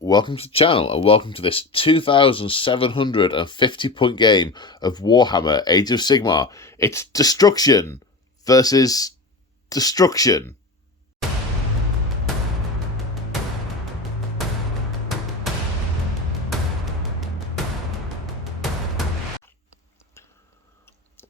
welcome to the channel and welcome to this 2,750 point game of Warhammer Age of Sigmar. It's destruction versus destruction.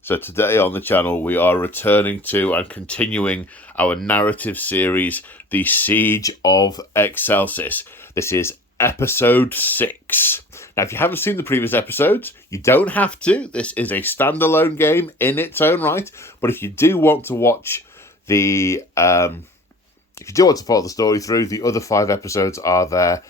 So today on the channel we are returning to and continuing our narrative series, The Siege of Excelsis. This is episode 6. Now if you haven't seen the previous episodes, you don't have to. This is a standalone game in its own right. But if you do want to watch the, if you do want to follow the story through, the other 5 episodes are there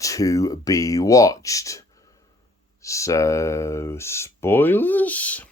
to be watched. So, spoilers?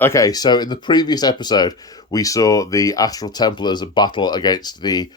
Okay, so in the previous episode, we saw the Astral Templars battle against the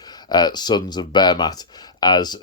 Sons of Behemat as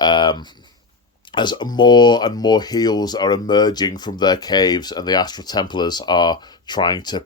as more and more heals are emerging from their caves, and the Astral Templars are trying to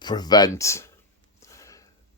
prevent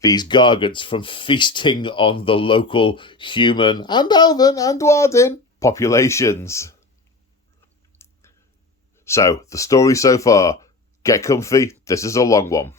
these gargants from feasting on the local human and elven and dwarven populations. So, the story so far. Get comfy, this is a long one.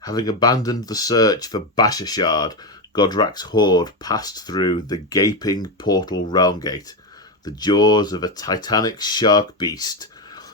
Having abandoned the search for Bashashard, Gordrak's horde passed through the gaping portal realm gate, the jaws of a titanic shark beast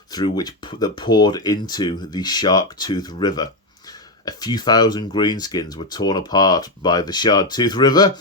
through which that poured into the Shark-Tooth River. A few thousand greenskins were torn apart by the Shard-Tooth River.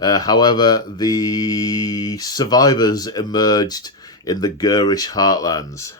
However, the survivors emerged in the Gurish heartlands.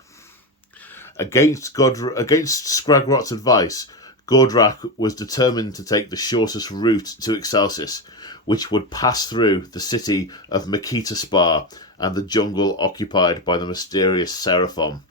Against Skragrot's advice, Gordrak was determined to take the shortest route to Excelsis, which would pass through the city of Makitaspar and the jungle occupied by the mysterious Seraphon.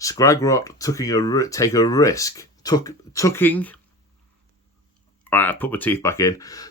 Skragrot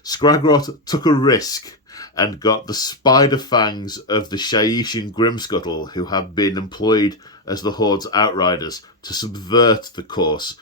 Skragrot took a risk and got the spider fangs of the Shaishan Grimscuttle, who had been employed as the Horde's outriders, to subvert the course,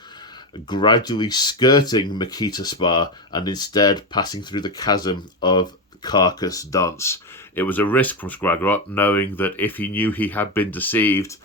gradually skirting Makitaspar and instead passing through the chasm of Carcass Dance. It was a risk from Skragrot, knowing that if he knew he had been deceived,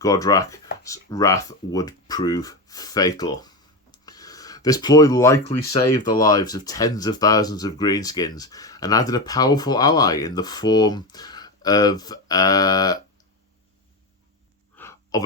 Gordrak's wrath would prove fatal. This ploy likely saved the lives of tens of thousands of greenskins and added a powerful ally in the form of a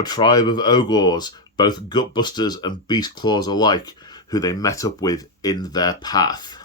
tribe of ogres, both gutbusters and beast claws alike, who they met up with in their path.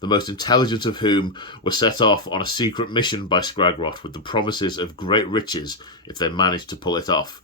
The most intelligent of whom were set off on a secret mission by Skragrot with the promises of great riches if they managed to pull it off.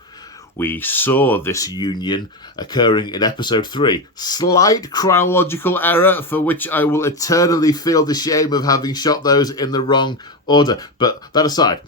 We saw this union occurring in episode 3. Slight chronological error for which I will eternally feel the shame of having shot those in the wrong order. But that aside,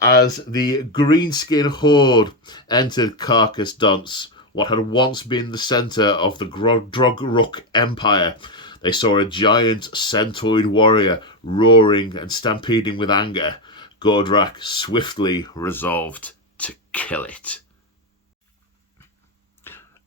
as the Greenskin Horde entered Carcass Dance, what had once been the centre of the Gordrak Empire, they saw a giant centoid warrior roaring and stampeding with anger. Gordrak swiftly resolved to kill it.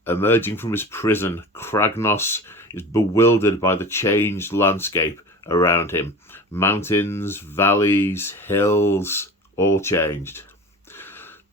Emerging from his prison, Kragnos is bewildered by the changed landscape around him. Mountains, valleys, hills, all changed.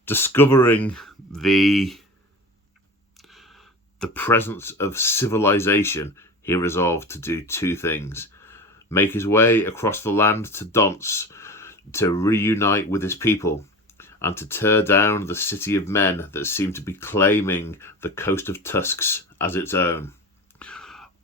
Discovering the presence of civilization, he resolved to do 2 things. Make his way across the land to Dance to reunite with his people, and to tear down the city of men that seemed to be claiming the coast of Tusks as its own.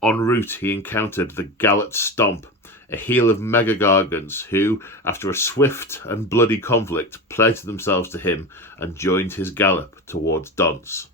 En route, he encountered the Gallat Stomp, a heel of mega-gargants who, after a swift and bloody conflict, pledged themselves to him and joined his gallop towards Dance.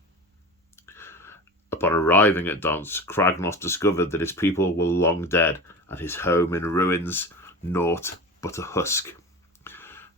Upon arriving at Dance, Kragnos discovered that his people were long dead, and his home in ruins, naught but a husk.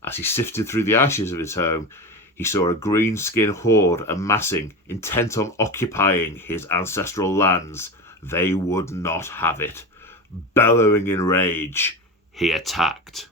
As he sifted through the ashes of his home, he saw a greenskin horde amassing, intent on occupying his ancestral lands. They would not have it. Bellowing in rage, he attacked.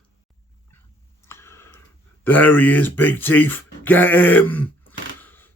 "There he is, Big Teeth! Get him!"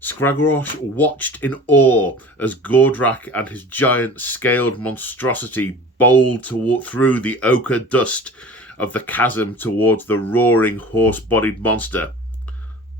Kragnos watched in awe as Gordrak and his giant scaled monstrosity bowled through the ochre dust of the chasm towards the roaring horse-bodied monster.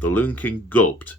The Loon King gulped.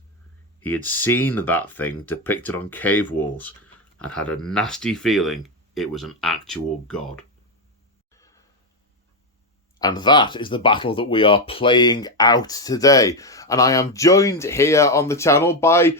He had seen that thing depicted on cave walls and had a nasty feeling it was an actual god. And that is the battle that we are playing out today. And I am joined here on the channel by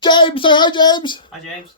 James. Say hi, James. Hi, James.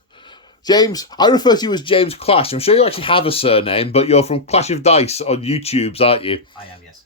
James, I refer to you as James Clash. I'm sure you actually have a surname, but you're from Clash of Dice on YouTube's, aren't you? I am, yes.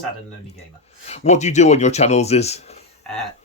Sad and lonely gamer. What do you do on your channels is?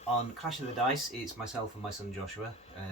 On Clash of the Dice, it's myself and my son Joshua,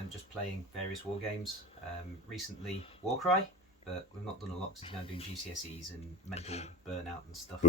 just playing various war games. Recently, Warcry, but we've not done a lot because he's now doing GCSEs and mental burnout and stuff.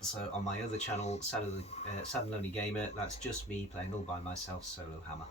So on my other channel, Sad and Lonely Gamer, that's just me playing all by myself, solo hammer.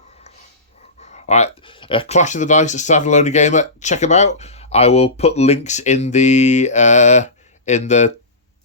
All right, Clash of the Dice, Sad and Lonely Gamer, check them out. I will put links in the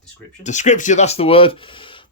description. That's the word.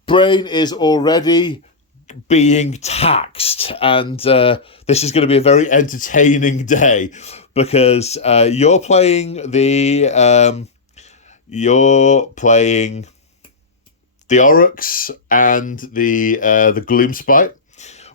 Brain is already being taxed, and this is going to be a very entertaining day because you're playing the Orruks and the Gloomspite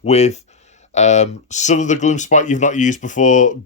with some of the Gloomspite you've not used before.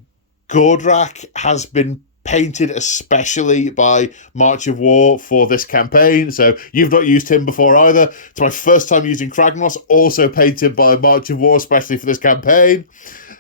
Gordrak has been painted especially by March of War for this campaign, so you've not used him before either. It's my first time using Kragnos, also painted by March of War especially for this campaign.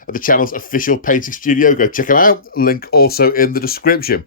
At the channel's official painting studio, go check them out, link also in the description.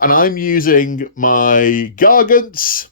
And I'm using my Gargants,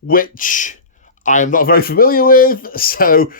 which I am not very familiar with, so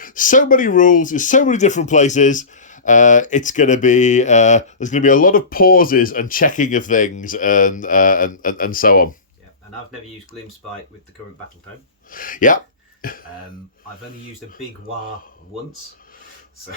many rules in so many different places. It's going to be there's going to be a lot of pauses and checking of things and so on. Yeah, and I've never used Gloomspite with the current battle tone. Yeah. I've only used a big War once. So.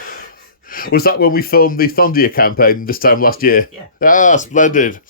Was that when we filmed the Thondia campaign this time last year? Yeah. Ah, splendid.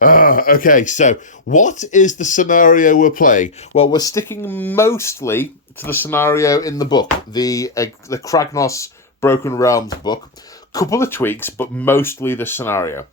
Okay, so what is the scenario we're playing? Well, we're sticking mostly to the scenario in the book, the Kragnos Broken Realms book. Couple of tweaks, but mostly the scenario.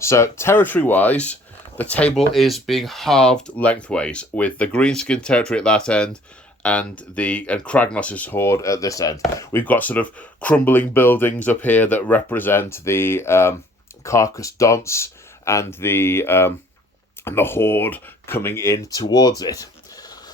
So territory-wise, the table is being halved lengthways, with the greenskin territory at that end and Kragnos' horde at this end. We've got sort of crumbling buildings up here that represent the Carcass Donts and the horde coming in towards it.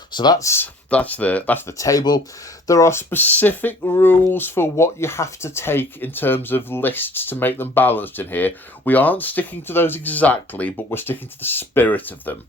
So that's the table. There are specific rules for what you have to take in terms of lists to make them balanced in here. We aren't sticking to those exactly, but we're sticking to the spirit of them.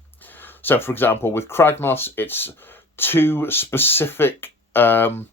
So, for example, with Kragnos, it's 2 specific Mega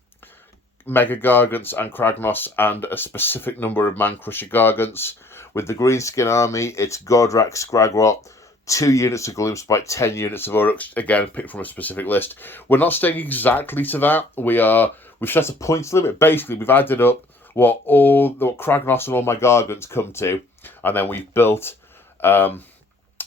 Gargants and Kragnos and a specific number of Man Crusher Gargants. With the Greenskin Army, it's Gordrak, Skragrot, 2 units of Gloomspite, 10 units of Orruk, again, picked from a specific list. We're not staying exactly to that. We've set a points limit. Basically, we've added up what Kragnos and all my Gargants come to, and then we've built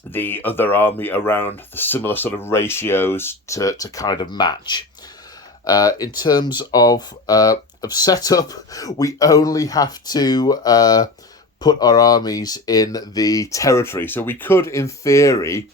the other army around the similar sort of ratios to kind of match. In terms of setup, we only have to put our armies in the territory. So we could, in theory,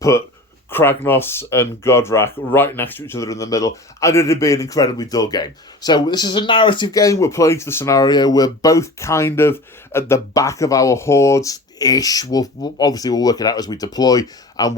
put Kragnos and Gordrak right next to each other in the middle, and it'd be an incredibly dull game. So this is a narrative game. We're playing to the scenario. We're both kind of at the back of our hordes ish. We'll work it out as we deploy, and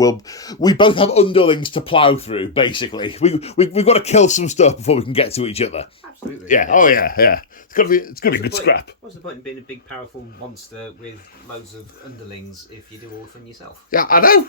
we both have underlings to plough through. Basically, we've got to kill some stuff before we can get to each other. Absolutely. Yeah. Oh yeah. It's got to be a good scrap. What's the point in being a big, powerful monster with loads of underlings if you do all the thing yourself? Yeah, I know.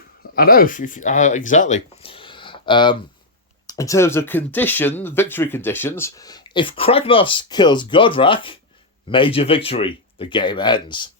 Exactly. In terms of victory conditions, if Kragnos kills Gordrak, major victory. The game ends.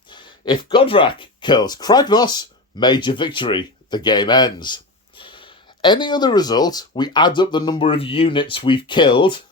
If Gordrak kills Kragnos, major victory. The game ends. Any other result, we add up the number of units we've killed.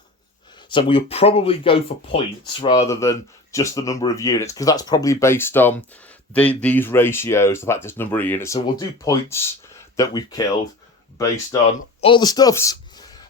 So we'll probably go for points rather than just the number of units, because that's probably based on these ratios, the fact it's number of units. So we'll do points that we've killed based on all the stuffs.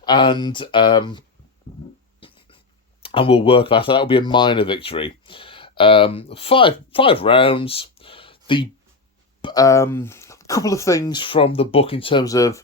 And and we'll work that. So that will be a minor victory. 5 rounds. The couple of things from the book in terms of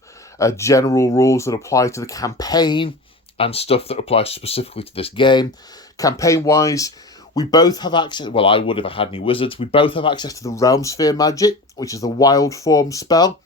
general rules that apply to the campaign and stuff that applies specifically to this game. Campaign-wise, we both have access... Well, I would if I had any wizards. We both have access to the Realm Sphere magic, which is the wild form spell,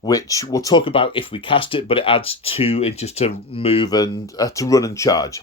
which we'll talk about if we cast it, but it adds 2 inches to move and to run and charge.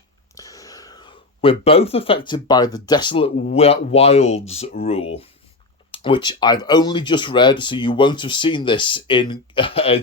We're both affected by the Desolate Wilds rule, which I've only just read, so you won't have seen this in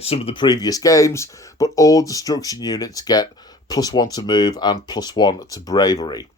some of the previous games, but all destruction units get +1 to move and +1 to bravery.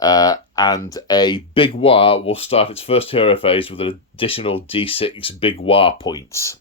And a Big War will start its first hero phase with an additional D6 Big War points.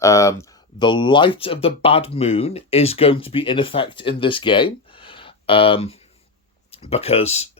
The Light of the Bad Moon is going to be in effect in this game, because...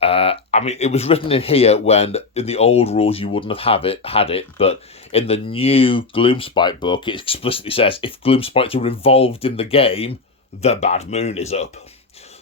it was written in here when in the old rules you wouldn't have had it, but in the new Gloomspite book it explicitly says if Gloomspites are involved in the game, the bad moon is up.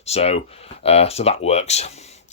So that works.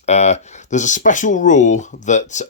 There's a special rule that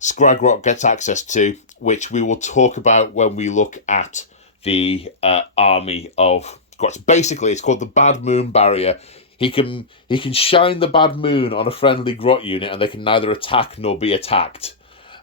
Kragnos gets access to, which we will talk about when we look at the army of Grots. Basically, it's called the Bad Moon Barrier. He can shine the bad moon on a friendly Grot unit, and they can neither attack nor be attacked.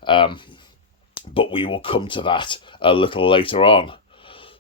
But we will come to that a little later on.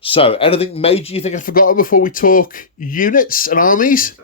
So, anything major you think I've forgotten before we talk units and armies?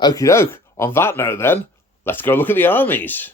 Okie doke. On that note, then, let's go look at the armies.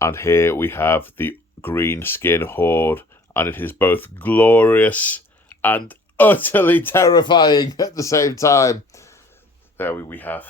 And here we have the Greenskin Horde, and it is both glorious and utterly terrifying at the same time. There we have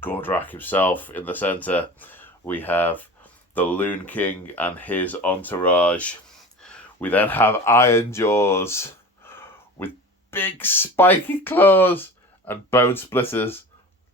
Gordrak himself in the centre. We have the Loon King and his entourage. We then have Iron Jaws with big spiky claws and bone splitters.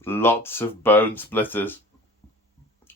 Lots of bone splitters.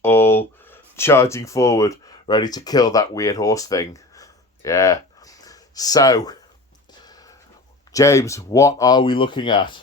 All charging forward, ready to kill that weird horse thing. Yeah. So... James, what are we looking at?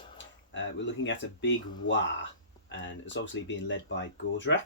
We're looking at a Big War, and it's obviously being led by Gordrak.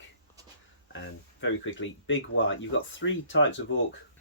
And very quickly, Big War, you've got 3 types of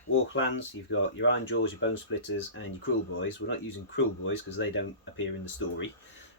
Warclans. You've got your Iron Jaws, your Bone Splitters, and your Cruel Boys. We're not using Cruel Boys because they don't appear in the story.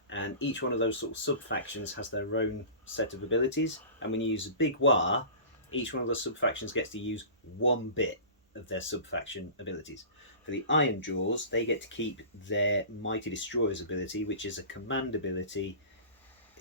And each one of those sort of sub-factions has their own set of abilities. And when you use a Big War, each one of those sub-factions gets to use 1 bit of their sub-faction abilities. For the Iron Jaws, they get to keep their Mighty Destroyer's ability, which is a command ability.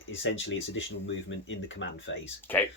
Essentially, it's additional movement in the command phase. Okay.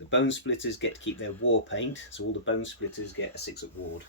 The Bone Splitters get to keep their War Paint, so all the Bone Splitters get a 6-up ward.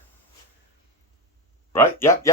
Right, yep.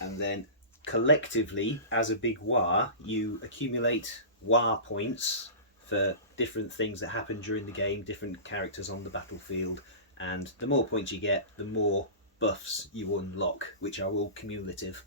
And then, collectively, as a Big War, you accumulate War points for different things that happen during the game, different characters on the battlefield, and the more points you get, the more buffs you unlock, which are all cumulative,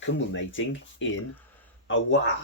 culminating in a War.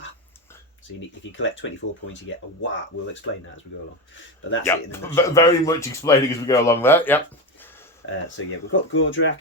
So if you collect 24 points, you get a War. We'll explain that as we go along. But that's it in a nutshell. Very much explaining as we go along there, yep. So yeah, we've got Gordrak.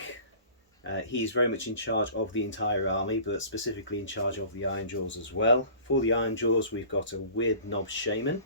He's very much in charge of the entire army, but specifically in charge of the Iron Jaws as well. For the Iron Jaws, we've got a Weird Knob Shaman.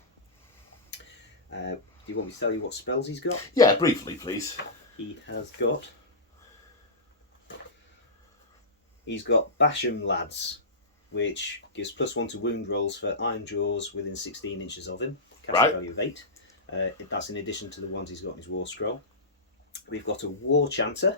Do you want me to tell you what spells he's got? Yeah, briefly, please. He's got Basham Lads, which gives +1 to wound rolls for Iron Jaws within 16 inches of him. Casting value of 8. That's in addition to the ones he's got in his War Scroll. We've got a War Chanter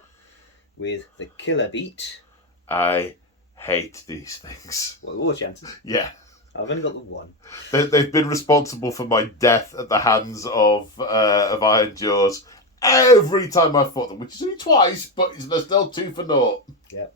with the Killer Beat. I hate these things. Well, the War Chanters? Yeah. I've only got the one. They've been responsible for my death at the hands of Iron Jaws every time I've fought them, which is only twice, but they're still 2 for 0. Yep.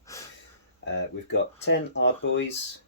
We've got 10 Ard Boys.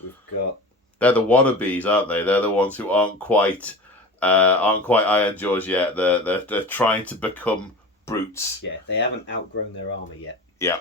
They're the wannabes, aren't they? They're the ones who aren't quite Iron Jaws yet. They're trying to become brutes. Yeah, they haven't outgrown their armour yet. Yeah.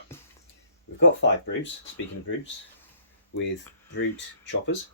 We've got 5 brutes, speaking of brutes, with brute choppers.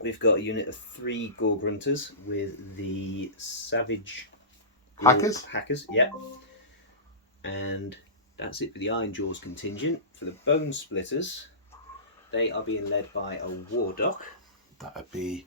We've got a unit of 3 Gore Grunters with the Savage Hackers, yeah. And that's it for the Iron Jaws contingent. For the Bone Splitters, They are being led by a war doc. That'd be...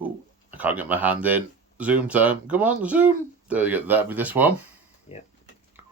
Ooh, I can't get my hand in. Zoom time. Come on, zoom. There you go. That'd be this one. Yeah.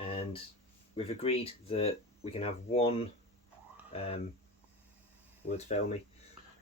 And we've agreed that we can have one... words fail me.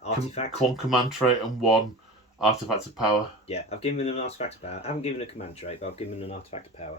Artifact. One command trait and one artifact of power. Yeah, I've given him an artifact of power. I haven't given a command trait, but I've given him an artifact of power.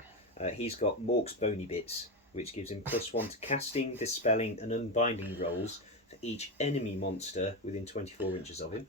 He's got Mork's Bony Bits, which gives him +1 to casting, dispelling, and unbinding rolls for each enemy monster within 24 inches of him.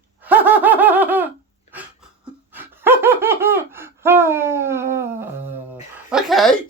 Okay.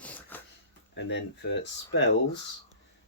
And then for spells,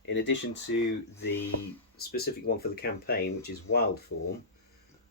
in addition to the specific one for the campaign, which is Wild Form.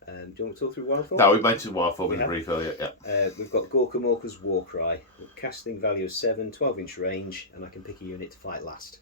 Do you want to talk through Wild Form? No, we mentioned Wild Form in a brief earlier. Yeah. We've got Gorka Morka's Warcry, casting value of 7, 12-inch range, and I can pick a unit to fight last.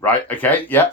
Right. Okay. Yeah.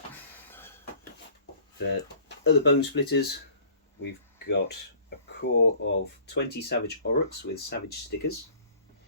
For other bone splitters, we've got a core of 20 Savage Orruks with Savage stickers.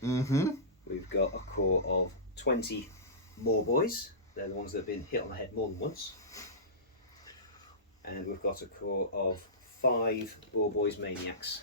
Mm-hmm. We've got a core of 20 Moor Boys. They're the ones that have been hit on the head more than once. And we've got a core of 5 Boar Boys Maniacs,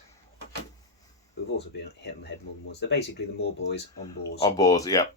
who've also been hit on the head more than once. They're basically the Moor Boys on boars. On boards, yeah.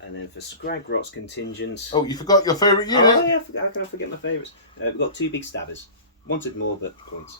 And then for Scragrot's contingent... Oh, you forgot your favourite unit? Oh, yeah, how can I forget my favourites? We've got 2 big stabbers. Wanted more, but points.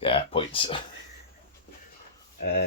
Yeah, points.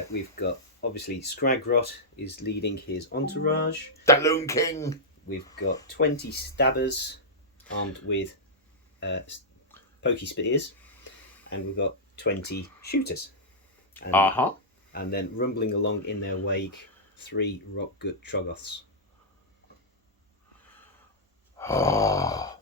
We've got, obviously, Scragrot is leading his entourage. The Loon King! We've got 20 stabbers armed with pokey spears, and we've got 20 shooters. And then rumbling along in their wake, 3 Rockgut Troggoths.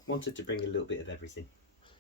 Wanted to bring a little bit of everything.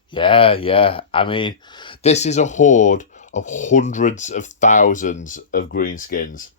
Yeah. I mean, this is a horde of hundreds of thousands of greenskins,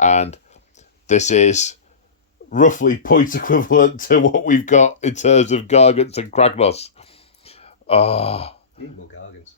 and this is roughly point equivalent to what we've got in terms of Gargants and Kragnos. Need more Gargants.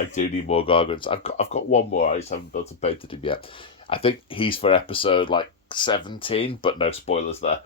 I do need more Gargants. I've got one more. I just haven't built and painted him yet. I think he's for episode 17, but no spoilers there.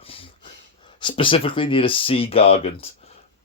Specifically need a sea Gargant,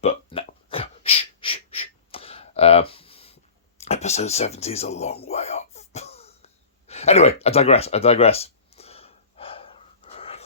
but no. Shh. Episode 70 is a long way off. Anyway, I digress.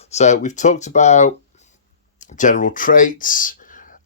So we've talked about general traits.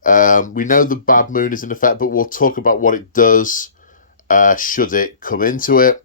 We know the Bad Moon is in effect, but we'll talk about what it does should it come into it.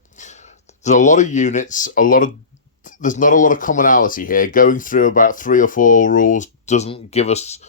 There's a lot of units, there's not a lot of commonality here. Going through about 3 or 4 rules doesn't give us...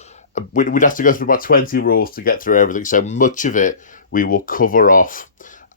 We'd have to go through about 20 rules to get through everything, so much of it we will cover off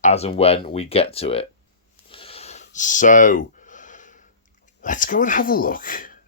as and when we get to it. So, let's go and have a look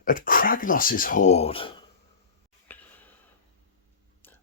at Kragnos' horde.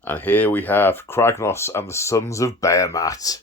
And here we have Kragnos and the Sons of Behemat.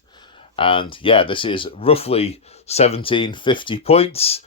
And yeah, this is roughly 1750 points.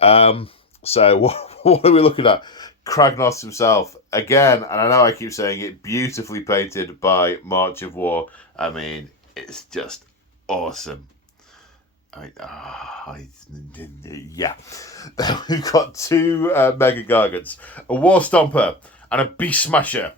So what are we looking at? Kragnos himself, again, and I know I keep saying it, beautifully painted by March of War. I mean, it's just awesome. Yeah. We've got 2 Mega Gargants, a War Stomper, and a Beast Smasher.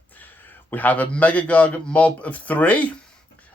We have a Mega Gargant mob of 3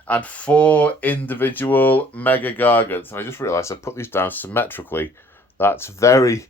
and 4 individual Mega Gargants. And I just realised I put these down symmetrically. That's very,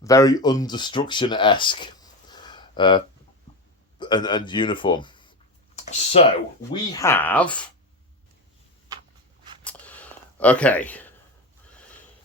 very Undestruction-esque and uniform. So, we have... Okay.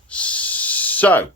So,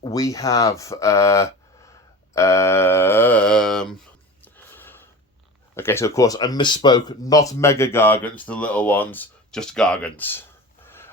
we have... Okay, so of course I misspoke. Not Mega Gargants, the little ones, just Gargants.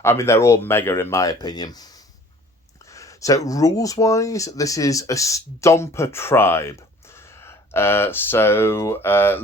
I mean, they're all mega in my opinion. So rules-wise, this is a Stomper tribe.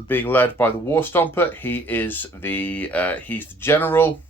Being led by the War Stomper, he's the general.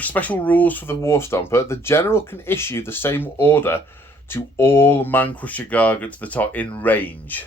Special rules for the War Stomper: the general can issue the same order to all Man-Crusher Gargants that are in range.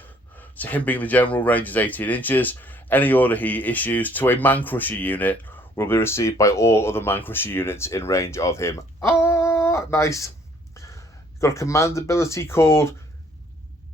So him being the general, range is 18 inches. Any order he issues to a Man-Crusher unit will be received by all other Man-Crusher units in range of him. Nice. He's got a command ability called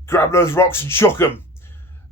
Grab Those Rocks and Chuck 'em.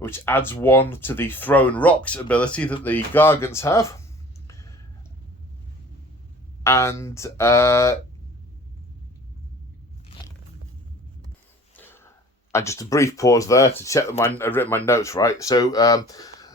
which adds 1 to the Throwing Rocks ability that the Gargants have. And just a brief pause there to check that I've written my notes right. So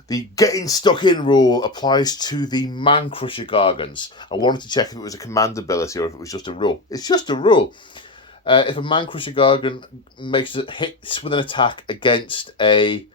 the getting stuck in rule applies to the Man Crusher Gargants. I wanted to check if it was a command ability or if it was just a rule. It's just a rule. If a Man Crusher Gargant hits with an attack against a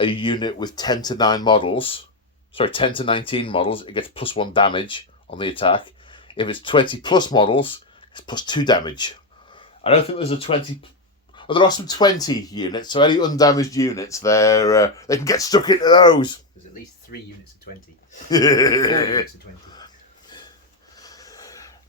unit with 10 to 9 models, 10 to 19 models, it gets +1 damage on the attack. If it's 20 plus models, it's +2 damage. I don't think there's a 20. Well, there are some 20 units, so any undamaged units, they can get stuck into those. There's at least 3 units of 20. 4 units of 20.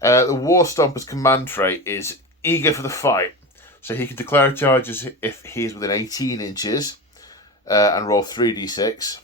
The War Stomper's command trait is eager for the fight, so he can declare charges if he is within 18 inches and roll 3d6.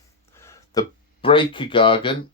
The Breaker Gargant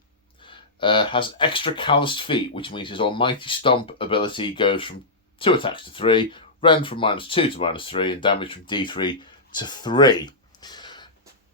has extra calloused feet, which means his Almighty Stomp ability goes from 2 attacks to 3, rend from -2 to -3, and damage from d3 to 3.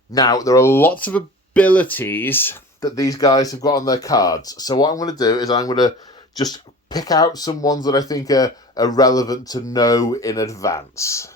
Now, there are lots of abilities that these guys have got on their cards, so what I'm going to do is I'm going to just pick out some ones that I think are relevant to know in advance.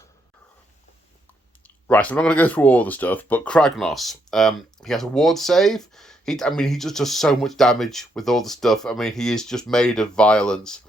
Right, so I'm not going to go through all the stuff, but Kragnos, he has a ward save. He just does so much damage with all the stuff. I mean, he is just made of violence.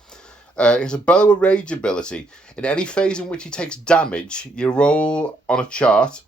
He has a Bellow of Rage ability. In any phase in which he takes damage, you roll on a chart,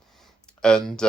and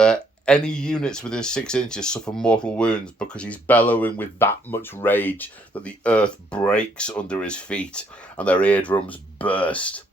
any units within 6 inches suffer mortal wounds because he's bellowing with that much rage that the earth breaks under his feet and their eardrums burst.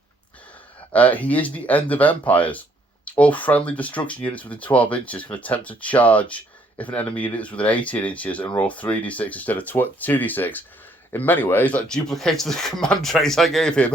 He is the End of Empires. All friendly destruction units within 12 inches can attempt to charge if an enemy unit is within 18 inches and roll 3d6 instead of 2d6. In many ways, that duplicates the command traits I gave him.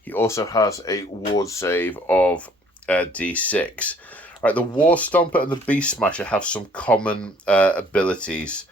He also has a ward save of d6. Right, the War Stomper and the Beast Smasher have some common abilities.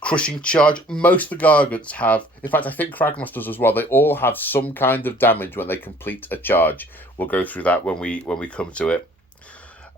Crushing Charge. Most of the Gargants have. In fact, I think Kragnos does as well. They all have some kind of damage when they complete a charge. We'll go through that when we come to it.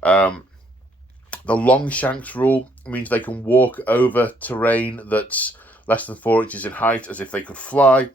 The Longshanks rule means they can walk over terrain that's less than 4 inches in height as if they could fly.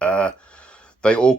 They all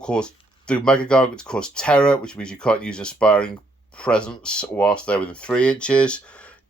the Mega Gargants cause terror, which means you can't use Inspiring Presence whilst they're within 3 inches.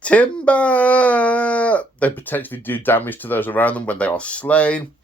Timber! They potentially do damage to those around them when they are slain.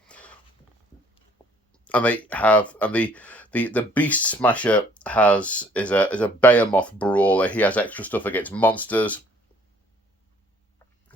And the Beast Smasher is a Behemoth brawler. He has extra stuff against monsters,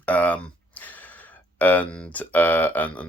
and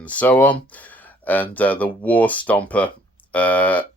so on. And the War Stomper,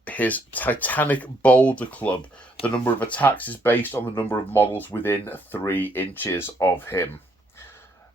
his Titanic Boulder Club. The number of attacks is based on the number of models within 3 inches of him,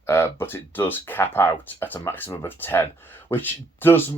but it does cap out at a maximum of 10, which does.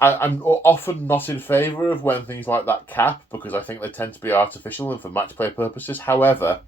I'm often not in favour of when things like that cap, because I think they tend to be artificial and for match play purposes. However,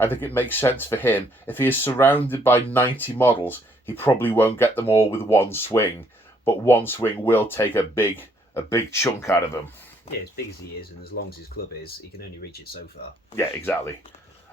I think it makes sense for him. If he is surrounded by 90 models, he probably won't get them all with one swing, but one swing will take a big chunk out of them. Yeah, as big as he is, and as long as his club is, he can only reach it so far. Yeah, exactly.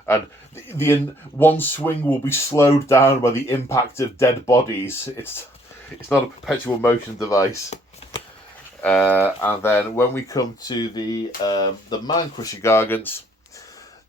And the one swing will be slowed down by the impact of dead bodies. It's not a perpetual motion device. And then when we come to the Man Crusher Gargants,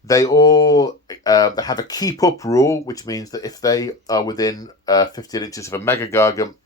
they all they have a keep up rule, which means that if they are within 15 inches of a Mega Gargant,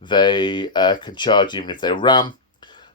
they can charge even if they ram.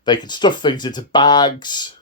They can stuff things into bags.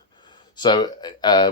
So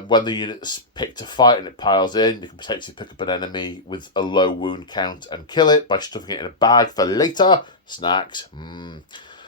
when the unit's picked to fight and it piles in, you can potentially pick up an enemy with a low wound count and kill it by stuffing it in a bag for later. Snacks.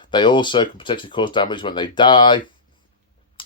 They also can potentially cause damage when they die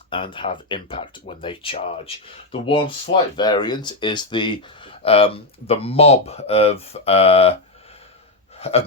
and have impact when they charge. The one slight variant is the mob of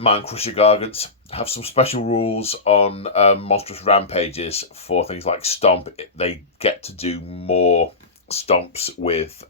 Man Crusher Gargants have some special rules on monstrous rampages for things like stomp. They get to do more stomps with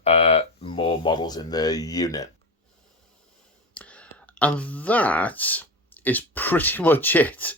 more models in their unit. And that is pretty much it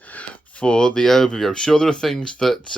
for the overview. I'm sure there are things that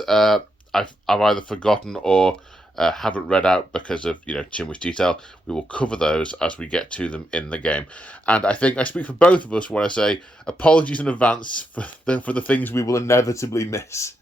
I've either forgotten or haven't read out because of too much detail. We will cover those as we get to them in the game. And I think I speak for both of us when I say apologies in advance for the things we will inevitably miss.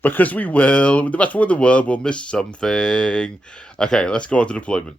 Because we will. No matter what in the world, we'll miss something. Okay, let's go on to deployment.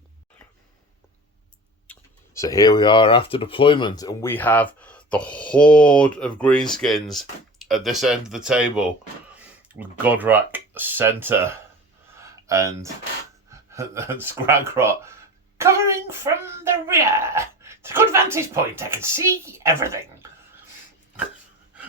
So here we are after deployment, and we have the horde of greenskins at this end of the table, with Gordrak centre, and Scragrot covering from the rear. It's a good vantage point. I can see everything.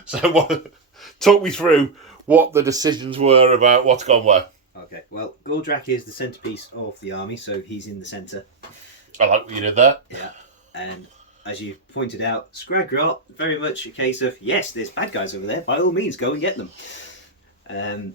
So, talk me through what the decisions were about what's gone where. Okay, well, Gordrak is the centrepiece of the army, so he's in the centre. I like what you did there. Yeah, and as you pointed out, Scragrot, very much a case of, yes, there's bad guys over there, by all means, go and get them. And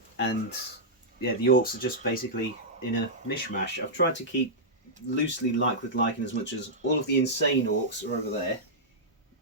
yeah, the orcs are just basically in a mishmash. I've tried to keep loosely like with like in as much as all of the insane orcs are over there,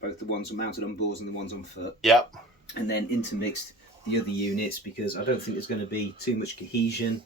both the ones mounted on boars and the ones on foot. Yep. And then intermixed the other units because I don't think there's going to be too much cohesion.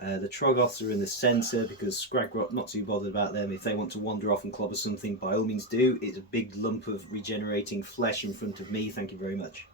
The Troggoths are in the centre because Scragrot not too bothered about them. If they want to wander off and clobber something, by all means do. It's a big lump of regenerating flesh in front of me, thank you very much.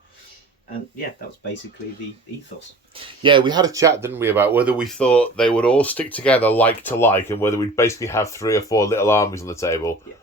And yeah, that was basically the ethos. Yeah, we had a chat, didn't we, about whether we thought they would all stick together like to like and whether we'd basically have 3 or 4 little armies on the table. Yeah.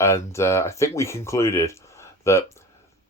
And I think we concluded that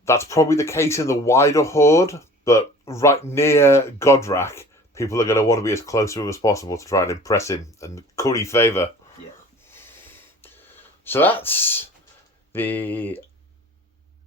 that's probably the case in the wider horde, but right near Gordrak, people are going to want to be as close to him as possible to try and impress him and curry favour. Yeah. So that's the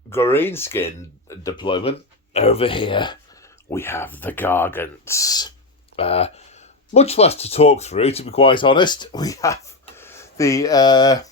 Greenskin deployment. Over here, we have the Gargants. Much less to talk through, to be quite honest. We have the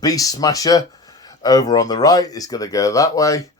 Beast Smasher over on the right is going to go that way.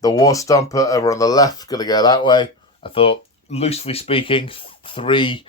The War Stomper over on the left going to go that way. I thought, loosely speaking, 3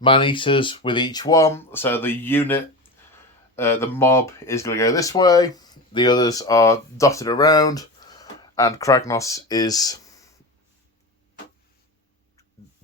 man-eaters with each one. So the unit, the mob, is going to go this way. The others are dotted around. And Kragnos is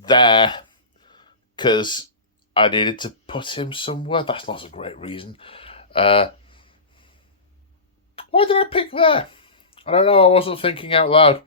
there because I needed to put him somewhere. That's not a great reason. Why did I pick there? I don't know. I wasn't thinking out loud.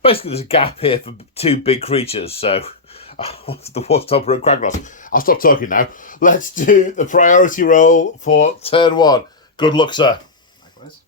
Basically, there's a gap here for 2 big creatures. So, the Warstopper and Kragnos. I'll stop talking now. Let's do the priority roll for turn 1. Good luck, sir. Likewise.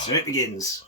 So it begins.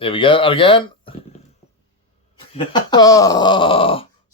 Here we go. And again.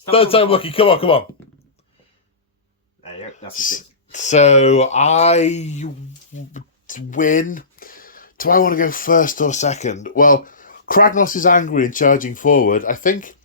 Third time lucky. Come on. There you go. That's the 6. So I win. Do I want to go first or second? Well, Kragnos is angry and charging forward. I think.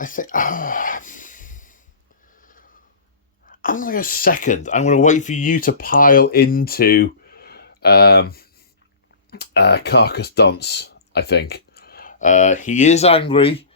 I'm going to go second. I'm going to wait for you to pile into Carcass Dunce, I think. He is angry,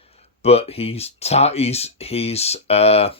but he's got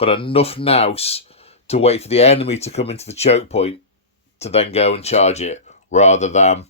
enough nous to wait for the enemy to come into the choke point to then go and charge it, rather than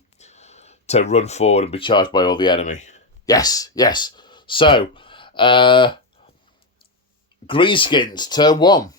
to run forward and be charged by all the enemy. Yes. So, Greenskins, turn 1.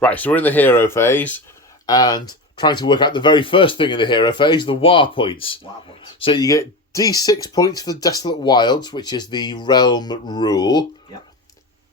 Right, so we're in the hero phase, and trying to work out the very first thing in the hero phase, the war points. So you get D6 points for the Desolate Wilds, which is the realm rule. Yep.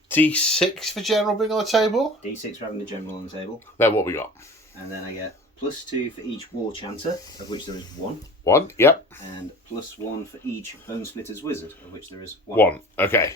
D6 for general being on the table. D6 for having the general on the table. Then what we got? And then I get +2 for each War Chanter, of which there is 1. 1, yep. And +1 for each Bone Splitter's Wizard, of which there is 1. 1, okay.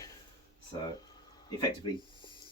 So, effectively,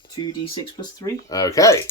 2d6 +3. Okay.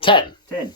10. 10.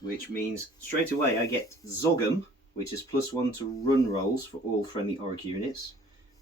Which means, straight away, I get Zogum, which is +1 to run rolls for all friendly Orruk units,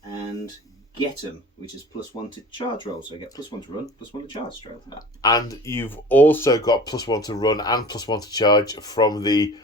and Get'em, which is +1 to charge rolls. So I get +1 to run, +1 to charge straight off the bat. And you've also got +1 to run and +1 to charge from the,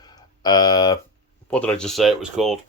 what did I just say it was called?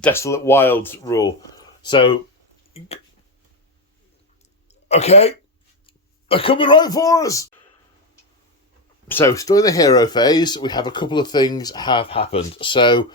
Desolate Wilds rule. So, okay, they're coming right for us. So, still in the hero phase, we have a couple of things have happened. So,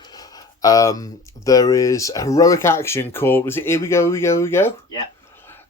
there is a heroic action called, is it Here We Go, Here We Go? Yeah.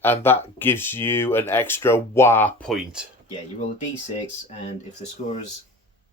And that gives you an extra war point. Yeah, you roll a d6, and if the score is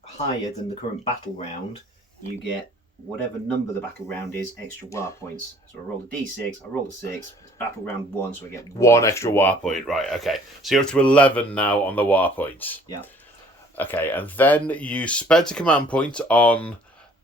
higher than the current battle round, you get whatever number the battle round is, extra war points. So I roll a d6, I roll a 6, it's battle round 1, so I get one extra war point, right, okay. So you're up to 11 now on the war points. Yeah. Okay, and then you spend a command point on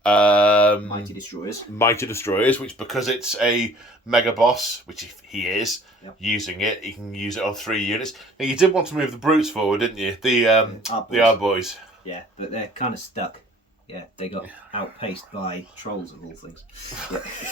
Mighty Destroyers, which, because it's a mega boss, which if he is, yep. using it, he can use it on 3 units. Now, you did want to move the brutes forward, didn't you? The Ard boys. Yeah, but they're kind of stuck. Yeah, they got outpaced by trolls of all things.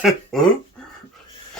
Yeah.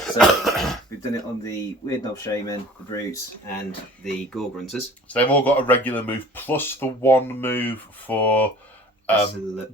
So we've done it on the Weird Knob Shaman, the brutes, and the Gore Grunters. So they've all got a regular move plus the one move for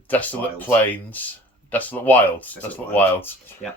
Desolate Plains, Desolate Wilds. Yeah.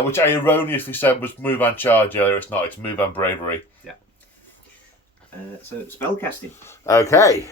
Which I erroneously said was move and charge earlier. It's not. It's move and bravery. Yeah. So spellcasting. Okay.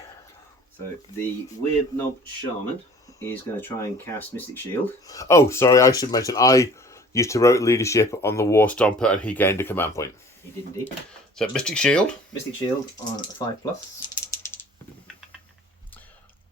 So the Weird Knob Shaman is going to try and cast Mystic Shield. Oh, sorry, I should mention I used heroic leadership on the War Stomper, and he gained a command point. He did indeed. So Mystic Shield. Mystic Shield on a 5+.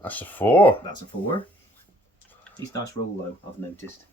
That's a 4. That's a 4. These dice roll low, I've noticed.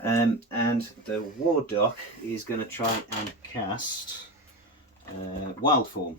And the War Doc is going to try and cast Wild Form.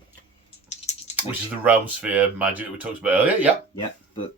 Which is the Realm Sphere magic that we talked about earlier, yeah. Yeah, but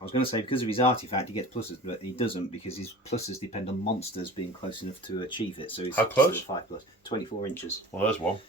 I was going to say because of his artifact he gets pluses, but he doesn't because his pluses depend on monsters being close enough to achieve it. So he's how close? 5+, 24 inches. Well, there's one.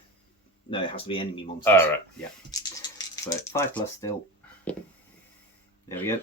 No, it has to be enemy monsters. Oh, right. Yeah. So 5+ still. There we go.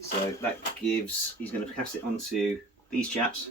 So that gives, he's going to cast it onto these chaps,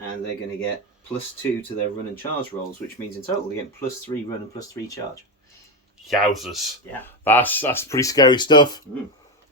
and they're going to get +2 to their run and charge rolls, which means in total they get +3 run and +3 charge. Yowzers. Yeah. That's pretty scary stuff.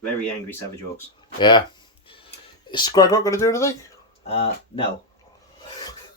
Very angry Savage Orcs. Yeah. Is Kragnos going to do anything? No.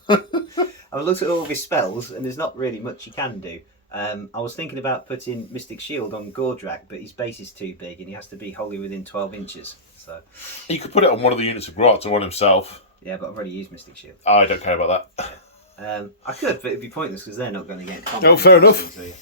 I've looked at all of his spells, and there's not really much he can do. I was thinking about putting Mystic Shield on Gordrak, but his base is too big, and he has to be wholly within 12 inches. So you could put it on one of the units of Grot or on himself. Yeah, but I've already used Mystic Shield. I don't care about that. I could, but it'd be pointless because they're not going to get combat. No, fair enough. So, yeah.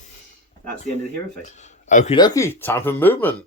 That's the end of the hero phase. Okie dokie, time for movement.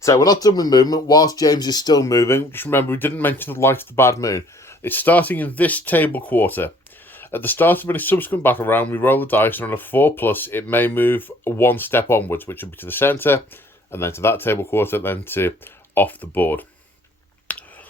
So we're not done with movement whilst James is still moving. Just remember, we didn't mention the light of the bad moon. It's starting in this table quarter. At the start of any subsequent battle round, we roll the dice, and on a 4+, it may move one step onwards, which will be to the centre, and then to that table quarter, then to off the board.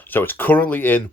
So it's currently in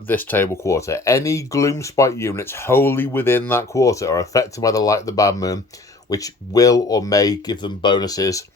this table quarter. Any Gloomspite units wholly within that quarter are affected by the light of the bad moon, which will or may give them bonuses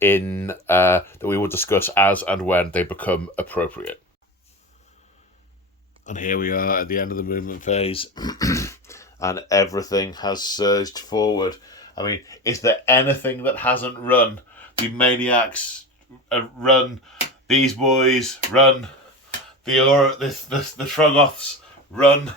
in that we will discuss as and when they become appropriate. And here we are at the end of the movement phase, and everything has surged forward. I mean, is there anything that hasn't run? The Maniacs run, these boys run, the Troggoths run,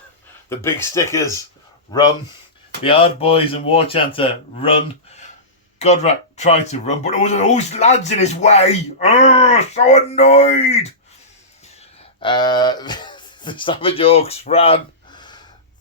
the Big Stickers run, the Ard boys and War Chanter run. Gordrak tried to run, but there was always lads in his way. So annoyed. The Savage Orcs ran.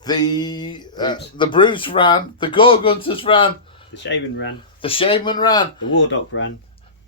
The Brutes ran. The Gore Gunters ran. The Shaman ran. The Shaman ran. The Wardock ran.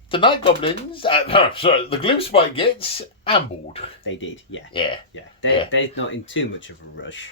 The Night Goblins, the Gloomspite gets ambled. They did, yeah. Yeah. They're not in too much of a rush.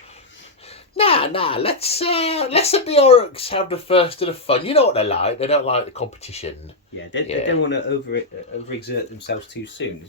Nah, let's let the Orruks have the first of the fun. You know what they like. They don't like the competition. Yeah, they don't want to overexert themselves too soon.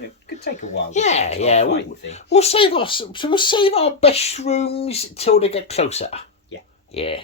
It could take a while. Yeah. We'll save our best rooms till they get closer. Yeah.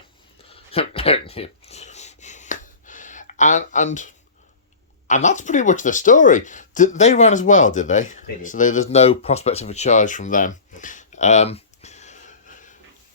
And that's pretty much the story. They ran as well, did they? They did. So there's no prospect of a charge from them.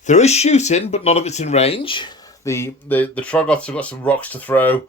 There is shooting, but none of it's in range. The Troggoths have got some rocks to throw.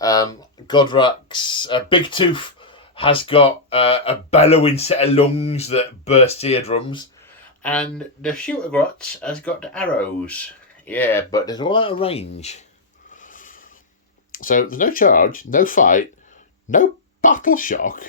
Gordrak's Big Tooth has got a bellowing set of lungs that burst eardrums. And the Shooter-Grot has got the arrows. Yeah, but there's all out of range. So there's no charge, no fight, No battle shock,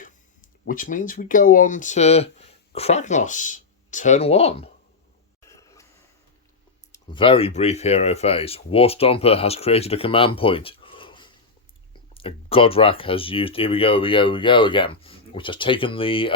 which means we go on to Kragnos, turn 1. Very brief hero phase. Warstomper has created a command point. Gordrak has used here we go again, which has taken the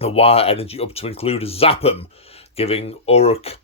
wire energy up to include a Zap'em, giving Orruk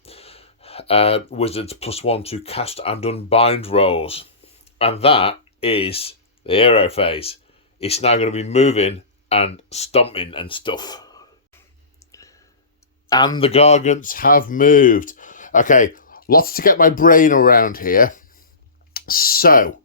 wizards +1 to cast and unbind rolls. And that is the hero phase. It's now going to be moving and stomping and stuff. And the Gargants have moved. Okay, lots to get my brain around here. So,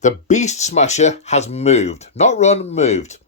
the Beast Smasher has moved. Not run, moved.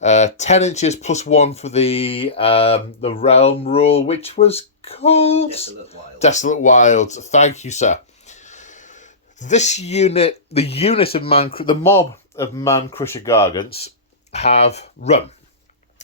10 inches +1 for the realm rule, which was called Desolate Wilds. Thank you, sir. This unit, the mob of Man Crusher Gargants have run.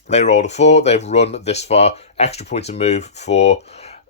They rolled a 4. They've run this far. Extra point to move for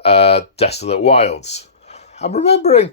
Desolate Wilds. I'm remembering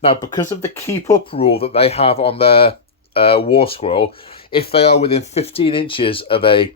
now, because of the keep up rule that they have on their war scroll, if they are within 15 inches of a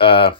Mega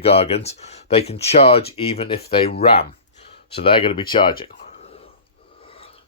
Gargant, they can charge even if they ram. So they're going to be charging.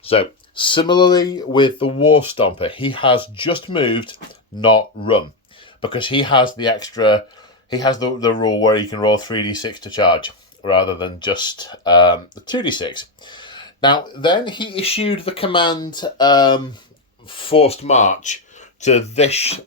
So, similarly with the War Stomper, he has just moved, not run. Because he has the extra, he has the rule where he can roll 3d6 to charge, rather than just the 2d6. Now, then he issued the command Forced March to this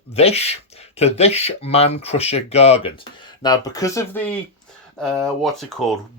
Man Crusher Gargant. Now, because of the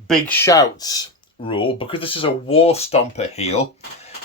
Big Shouts rule, because this is a War Stomper heal,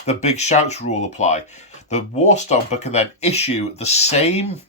the Big Shouts rule apply. The War Stomper can then issue the same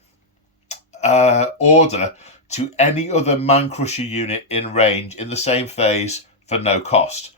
order to any other Man Crusher unit in range in the same phase for no cost.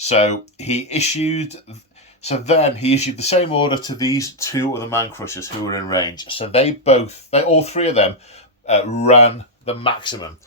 So he issued the same order to these 2 other Man Crushers who were in range. So all 3 of them ran the maximum.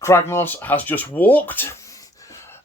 Kragnos has just walked,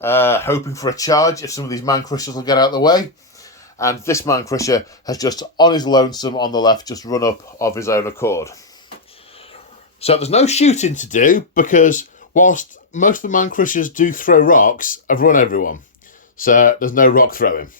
hoping for a charge if some of these Man Crushers will get out of the way. And this Man Crusher has just, on his lonesome on the left, just run up of his own accord. So there's no shooting to do, because whilst most of the Man Crushers do throw rocks, I've run everyone. So there's no rock throwing.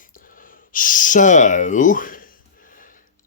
So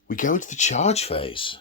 we go into the charge phase.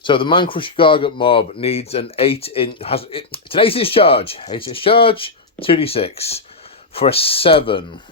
So the Man Crusher Gargant mob needs an 8-inch... It's an 8-inch charge. 8-inch charge, 2d6. For a 7.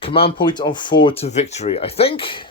Command point on forward to victory, I think.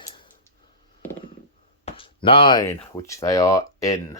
9, which they are in.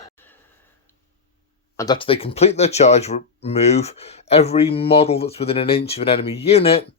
And after they complete their charge move, every model that's within an inch of an enemy unit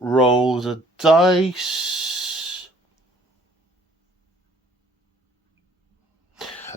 rolls a dice.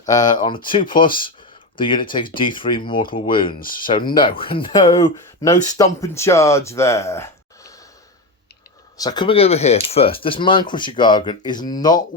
On a 2+, the unit takes D3 mortal wounds. So no stomping charge there. So coming over here first, this Man Crusher Gargant is not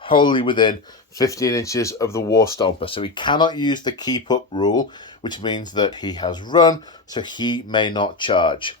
wholly within 15 inches of the War Stomper, so he cannot use the keep up rule, which means that he has run, so he may not charge.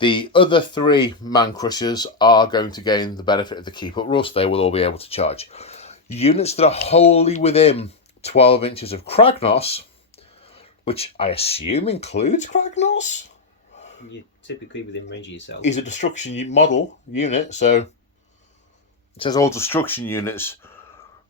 The other 3 Man Crushers are going to gain the benefit of the keep up rule, so they will all be able to charge. Units that are wholly within 12 inches of Kragnos, which I assume includes Kragnos? You're typically within range of yourself. He's a destruction model unit, so it says all destruction units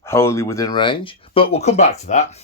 wholly within range. But we'll come back to that.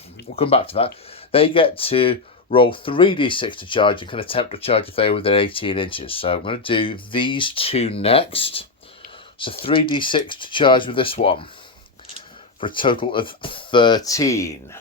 They get to roll 3d6 to charge and can attempt to charge if they're within 18 inches. So I'm going to do these 2 next. So 3d6 to charge with this one for a total of 13.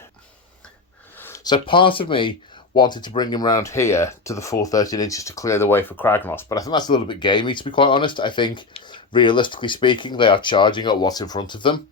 So part of me wanted to bring him around here to the full 13 inches to clear the way for Kragnos, but I think that's a little bit gamey, to be quite honest. I think, realistically speaking, they are charging at what's in front of them.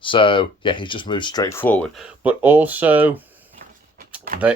So, yeah, he's just moved straight forward. But also,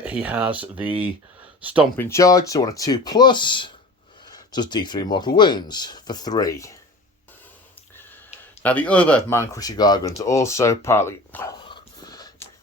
he has the Stomping Charge, so on a 2+, does D3 mortal wounds for 3. Now, the other Man Crusher Gargant also partly...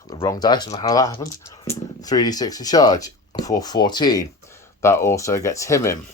the wrong dice, I don't know how that happened. 3d6 to charge for 14. That also gets him in.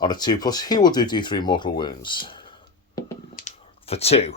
On a 2+, he will do D3 mortal wounds. For 2.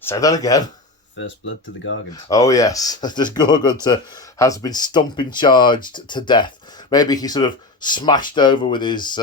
Say that again. First blood to the Gargant. Oh yes, this Gorgunter has been stomping charged to death. Maybe he sort of smashed over with his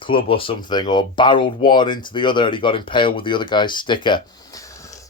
club or something, or barreled one into the other and he got impaled with the other guy's sticker.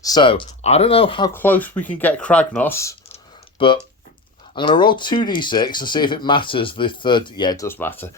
So, I don't know how close we can get Kragnos, but I'm going to roll 2d6 and see if it matters the third... Yeah, it does matter.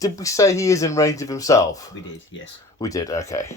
Did we say he is in range of himself? We did, yes. We did, okay.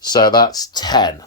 So that's 10.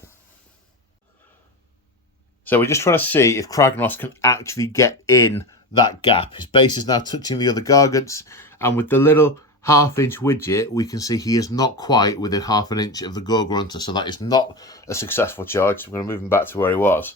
So we're just trying to see if Kragnos can actually get in that gap. His base is now touching the other Gargants, and with the little half-inch widget, we can see he is not quite within half an inch of the Gorgrunter, so that is not a successful charge. So we're going to move him back to where he was.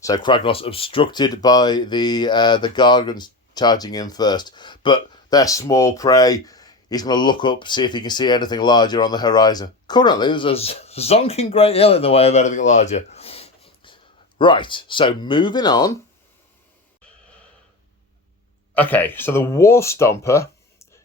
So Kragnos obstructed by the Gargants charging in first, but they're small prey. He's going to look up, see if he can see anything larger on the horizon. Currently, there's a zonking great hill in the way of anything larger. Right, so moving on. Okay, so the War Stomper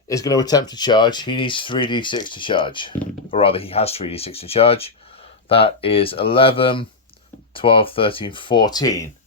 is going to attempt to charge. He needs 3d6 to charge. Or rather, he has 3d6 to charge. That is 11, 12, 13, 14.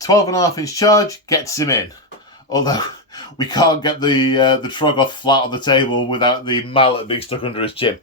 12.5-inch charge gets him in. Although we can't get the Troggoth flat on the table without the mallet being stuck under his chin.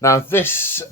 Now this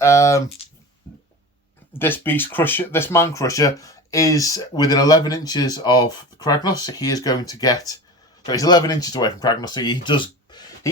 beast crusher, this man crusher, is within 11 inches of Kragnos. So he is going to get. So he's 11 inches away from Kragnos. So he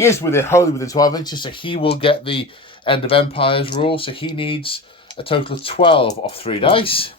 is wholly within 12 inches. So he will get the End of Empires rule. So he needs a total of 12 off 3 dice.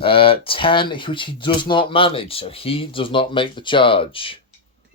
10, which he does not manage, so he does not make the charge.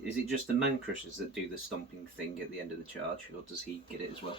Is it just the man crushers that do the stomping thing at the end of the charge, or does he get it as well?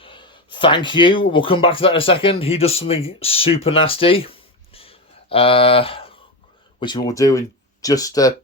Thank you. We'll come back to that in a second. He does something super nasty, which we will do in just a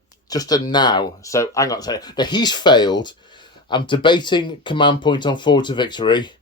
now. So hang on a second. Now he's failed. I'm debating command point on Forward to Victory.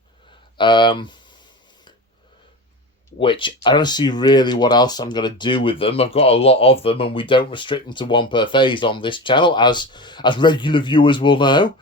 Which I don't see really what else I'm going to do with them. I've got a lot of them, and we don't restrict them to 1 per phase on this channel, as regular viewers will know.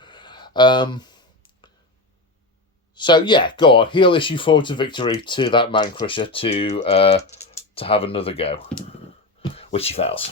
So yeah, go on. He'll issue Forward to Victory to that Man Crusher to have another go, which he fails.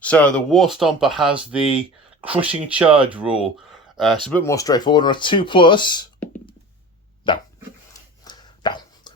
So the War Stomper has the Crushing Charge rule. It's a bit more straightforward. On a 2+. No.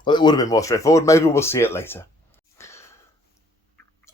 Well, it would have been more straightforward. Maybe we'll see it later.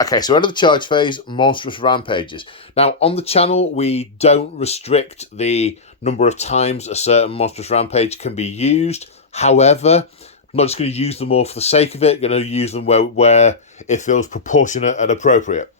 Okay, so end of the charge phase, monstrous rampages. Now, on the channel, we don't restrict the number of times a certain monstrous rampage can be used. However, I'm not just going to use them all for the sake of it. I'm going to use them where it feels proportionate and appropriate.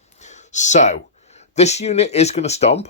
So, this unit is going to stomp.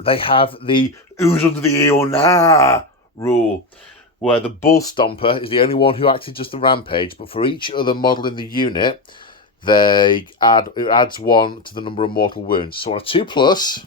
They have the ooze under the ear or nah rule, where the Bull Stomper is the only one who actually does the rampage, but for each other model in the unit, it adds 1 to the number of mortal wounds. So on a 2+,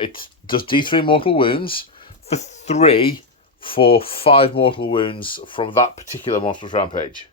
it does D3 mortal wounds for 3 for 5 mortal wounds from that particular monstrous rampage.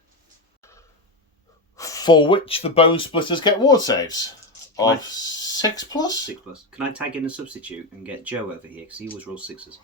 For which the Bone Splitters get ward saves of 6+. 6+. Can I tag in a substitute and get Joe over here, because he always rolls 6s?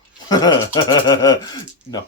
No.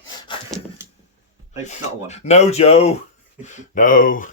Not a 1. No, Joe. No.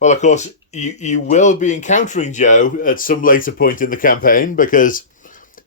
Well, of course, you will be encountering Joe at some later point in the campaign, because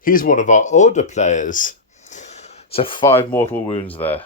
he's one of our Order players. So 5 mortal wounds there.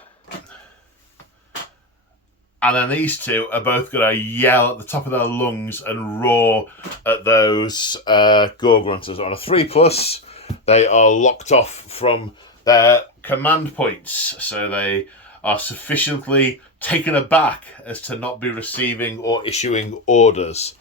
And then these two are both going to yell at the top of their lungs and roar at those Gorgrunters. On a 3+, they are locked off from their command points. So they are sufficiently taken aback as to not be receiving or issuing orders.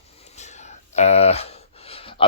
And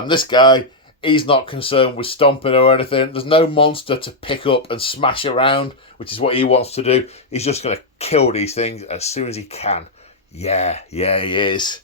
this guy, he's not concerned with stomping or anything. There's no monster to pick up and smash around, which is what he wants to do. He's just going to kill these things as soon as he can. Yeah, he is.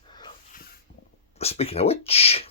Speaking of which,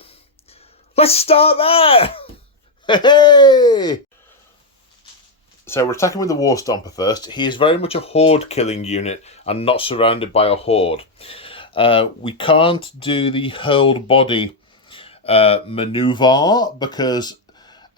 let's start there. Hey! So we're attacking with the War Stomper first. He is very much a horde killing unit and not surrounded by a horde. We can't do the hurled body maneuver because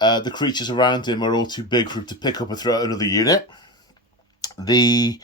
the creatures around him are all too big for him to pick up and throw at another unit. The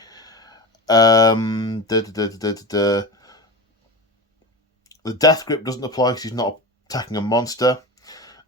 death grip doesn't apply because he's not attacking a monster.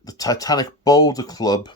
The Titanic Boulder Club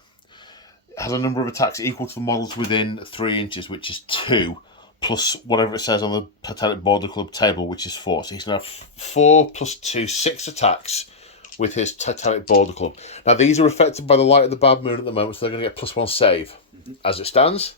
has a number of attacks equal to the models within 3 inches, which is 2, plus whatever it says on the Titanic Boulder Club table, which is 4. So he's going to have 4 plus 2, 6 attacks with his Titanic Boulder Club. Now, these are affected by the light of the bad moon at the moment, so they're going to get +1 save as it stands.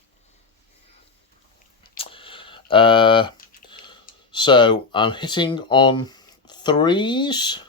So I'm hitting on 3s,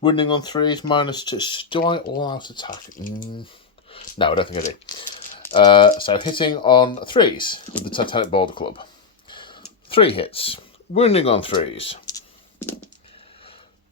wounding on 3s, -2. Do I all out attack? No, I don't think I do. So hitting on 3s with the Titanic Boulder Club. 3 hits, wounding on 3s.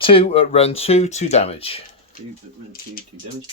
2 at run 2, 2 damage. 2 at run 2, 2 damage.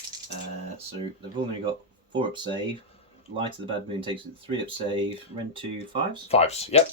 So they've only got 4 up save. Light of the Bad Moon takes it 3 up save. Rend 2 5s. 5s, yep.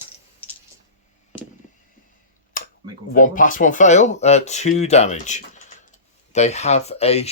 Make 1 1 pass, 1 fail. 2 damage. They have a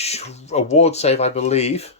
ward save, I believe.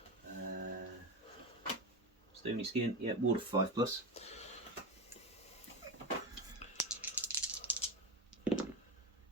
Stony Skin, yeah, ward of 5+.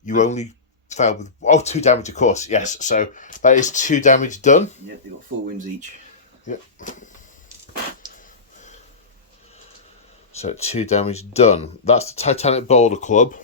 You only failed with 2 damage, of course. Yes, so that is 2 damage done. Yeah, they've got 4 wounds each. Yep. So 2 damage done. That's the Titanic Boulder Club.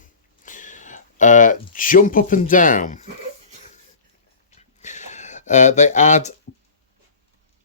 Jump up and down. They add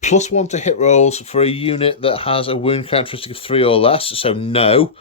+1 to hit rolls for a unit that has a wound characteristic of 3 or less. So no.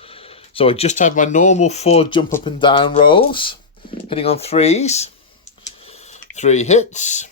So I just have my normal 4 jump up and down rolls. Hitting on 3s. 3 hits.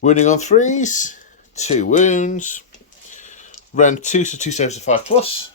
Wounding on 3s. 2 wounds. Rend 2, so 2 saves of 5+.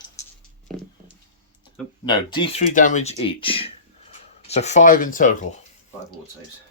No, D3 damage each. So 5 in total. 5 ward saves.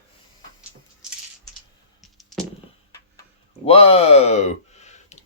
Whoa!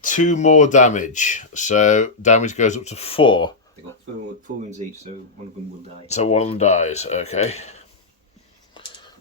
2 more damage. So damage goes up to 4. They've got 4 wounds each, so one of them will die. So one of them dies, okay.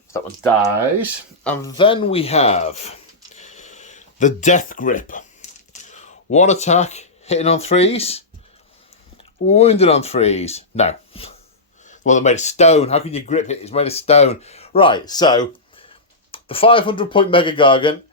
So that one dies. And then we have the Death Grip. 1 attack, hitting on 3s. Wounded on 3s. No. Well, they're made of stone. How can you grip it? It's made of stone. Right, so the 500-point Mega Gargant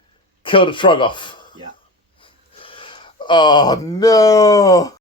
killed a Trogoth. Yeah. Oh, no.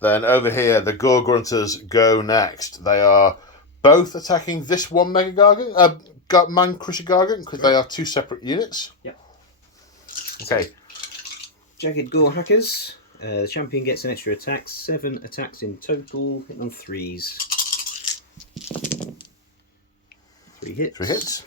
Then over here, the Gore Grunters go next. They are both attacking this one Mega Gargant, Man Crusher Gargant, because they are 2 separate units. Yep. Okay. Jagged Gore Hackers. The champion gets an extra attack. 7 attacks in total. Hitting on 3s. 3 hits. 3 hits.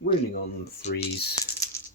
Wounding on 3s.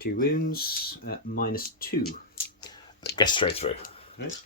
2 wounds. -2. Gets straight through. Right.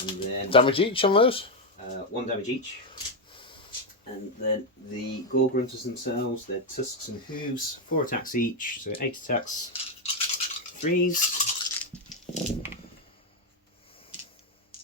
And then Damage each on those? 1 damage each. And then the Gore Grunters themselves, their tusks and hooves, 4 attacks each, so 8 attacks. 3s.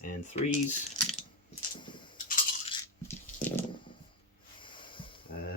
And 3s.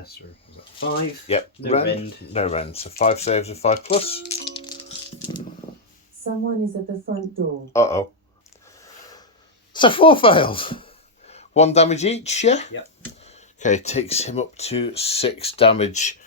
Sorry, was that 5? Yep. No rend. No rend. So 5 saves of 5+. Someone is at the front door. Uh-oh. So 4 fails. 1 damage each, yeah? Yep. Okay, takes him up to 6 damage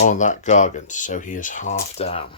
on that Gargant, so he is half down.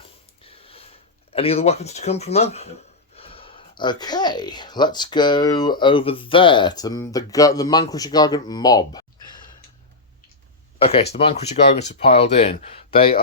Any other weapons to come from them? Nope. Okay, let's go over there to the Man Crusher Gargant mob. Okay, so the Man Crusher Gargants are piled in. They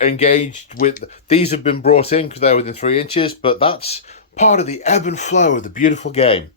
engaged with... These have been brought in because they're within 3 inches, but that's part of the ebb and flow of the beautiful game.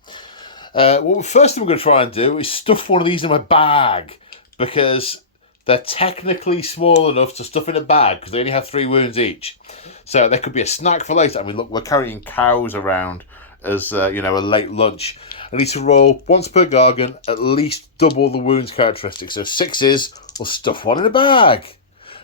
First thing we're going to try and do is stuff one of these in my bag, because they're technically small enough to stuff in a bag because they only have 3 wounds each. So there could be a snack for later. I mean, look, we're carrying cows around as a late lunch. I need to roll once per Gargant, at least double the wounds characteristic. So 6s, we'll stuff one in a bag.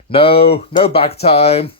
No bag time.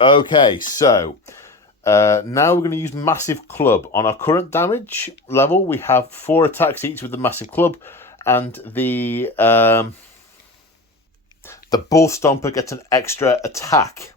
Okay, so Now we're going to use Massive Club. On our current damage level, we have 4 attacks each with the Massive Club, and the Bull Stomper gets an extra attack.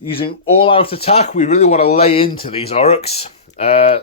Using all-out attack, we really want to lay into these Orruks.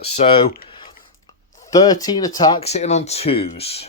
So 13 attacks hitting on 2s.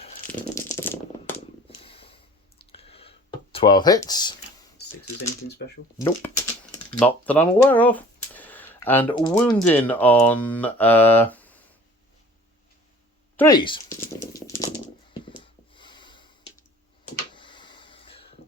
12 hits. 6s, anything special? Nope. Not that I'm aware of. And wounding on 3s.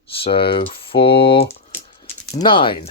So for 9.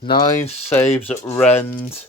9 saves at rend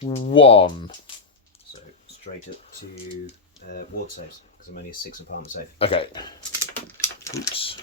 1. So straight up to ward saves, because I'm only a 6 apartment save. Okay. Oops.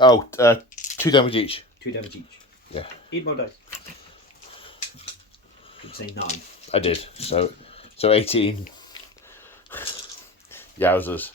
Oh, 2 damage each. 2 damage each. Yeah. Need more dice. Could say 9. I did. So 18. Yowzers.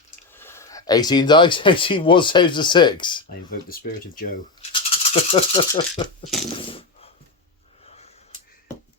18 dice, 18 ward saves a 6. I invoke the spirit of Joe.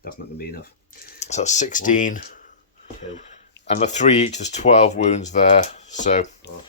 That's not going to be enough. So 16. 2. And the 3 each, there's 12 wounds there. So 4,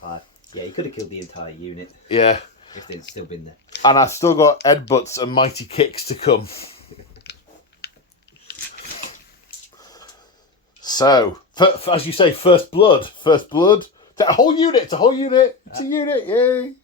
5. Yeah, you could have killed the entire unit yeah. if they'd still been there. And I've still got headbutts and mighty kicks to come. So, as you say, first blood. First blood. A whole unit. It's a whole unit. It's a unit. Yay.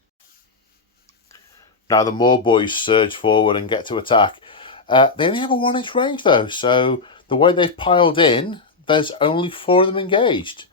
Now the more boys surge forward and get to attack. They only have a 1-inch range though. So the way they've piled in, there's only 4 of them engaged.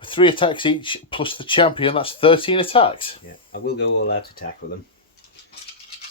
With 3 attacks each plus the champion, that's 13 attacks. Yeah, I will go all out attack with them.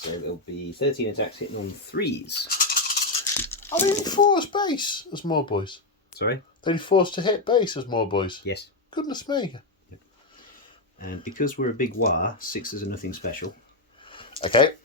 So there'll be 13 attacks hitting on 3s. Are they only forced base as more boys? Sorry? They're only forced to hit base as more boys? Yes. Goodness me. And because we're a big war, 6s are nothing special. Okay.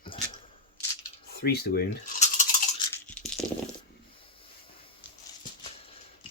3s to wound.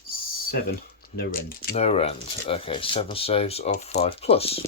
7, no rend. No rend. Okay, 7 saves of 5 plus.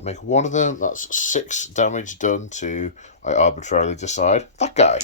Make one of them. That's 6 damage done to, I arbitrarily decide, that guy.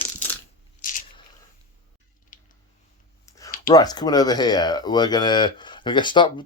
Right, coming over here, we're gonna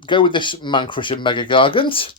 go with this Man Crusher Mega Gargant,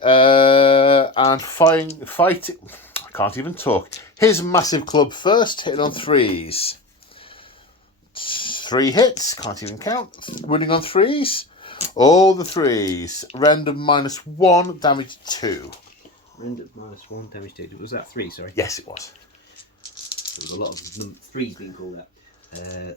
and fight. I can't even talk. His Massive Club first, hitting on 3s. 3 hits, can't even count. Winning on 3s. All the 3s. Random -1, damage 2. Rend of -1, damage 2. Was that 3, sorry? Yes, it was. There was a lot of 3s being called out.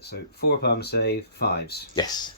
So 4 up armor save, 5s. Yes.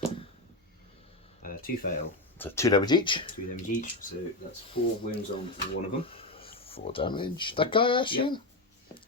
2 fail. So 2 damage each. 2 damage each, so that's 4 wounds on one of them. 4 damage. That guy, I assume? Yep.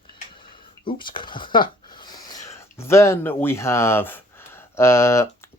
Oops. Then we have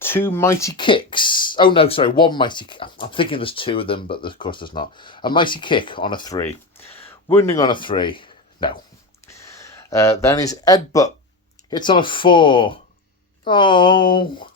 2 mighty kicks. Oh no, sorry, 1 mighty kick. I'm thinking there's 2 of them, but of course there's not. A mighty kick on a 3. Wounding on a 3. No. Then his headbutt. It's on a 4. Oh.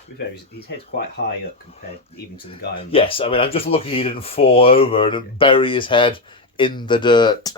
To be fair, his head's quite high up compared even to the guy on the... Yes, I mean, I'm just lucky he didn't fall over and bury his head in the dirt.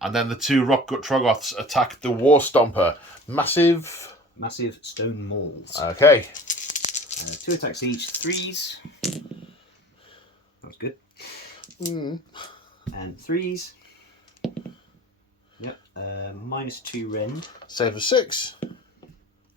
And then the 2 Rockgut Troggoths attack the War Stomper. Massive stone mauls. Okay. 2 attacks each, 3s. That's good. And 3s. Yep. -2 rend. Save of 6.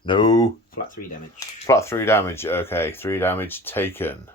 No. Flat 3 damage. Flat 3 damage. Okay, 3 damage taken.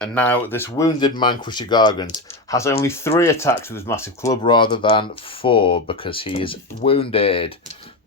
And now this wounded Man Crusher Gargant has only 3 attacks with his Massive Club rather than 4 because he is wounded.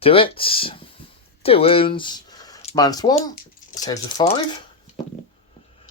2 hits. 2 wounds. -1. Saves of 5.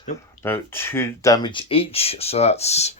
Nope. No, 2 damage each. So that's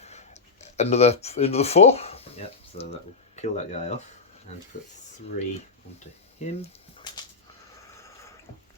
another 4. Yep, so that will kill that guy off and put 3 onto him.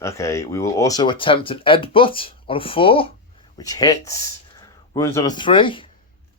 Okay, we will also attempt an headbutt on a 4, which hits. Wounds on a 3.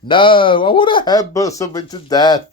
No, I want to headbutt something to death.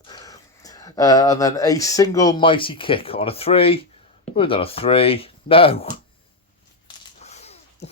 And then a single mighty kick on a 3. Wound on a 3. No.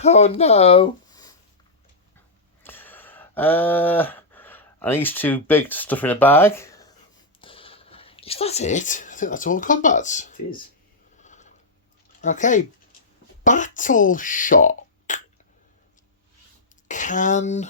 Oh no. And he's too big to stuff in a bag. Is that it? I think that's all the combats. It is. Okay. Battle Shock. Can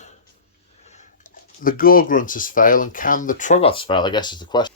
the Gorgrunters fail and can the Troggoths fail, I guess is the question.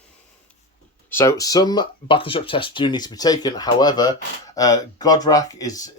So some Battle Shock tests do need to be taken. However, Gordrak is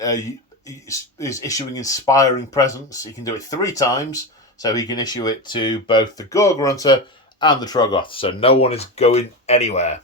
issuing Inspiring Presence. He can do it 3 times. So he can issue it to both the Gorgrunter and the Troggoth. So no one is going anywhere.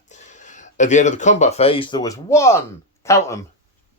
At the end of the combat phase, there was 1, count them,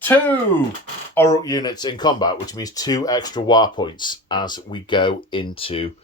2 Orruk units in combat, which means 2 extra war points as we go into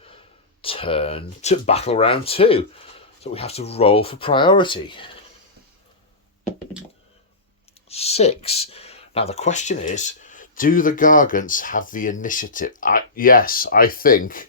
battle round 2. So we have to roll for priority. 6. Now the question is, do the Gargants have the initiative? Yes, I think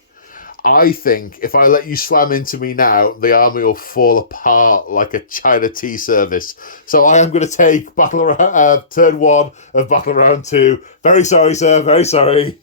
if I let you slam into me now, the army will fall apart like a China tea service. So I am going to take turn 1 of battle round 2. Very sorry, sir. Very sorry.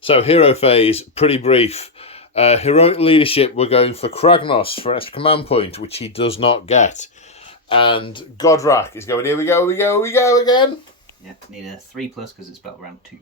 So hero phase, pretty brief. Heroic leadership, we're going for Kragnos for an extra command point, which he does not get. And Gordrak is going, here we go again. Yep, need a 3+ because it's battle round 2.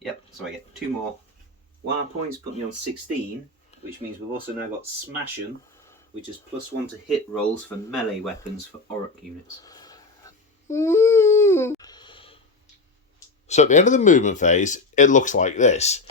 Yep, so I get 2 more war points, put me on 16, which means we've also now got Smashing, which is +1 to hit rolls for melee weapons for Orruk units. So at the end of the movement phase, it looks like this.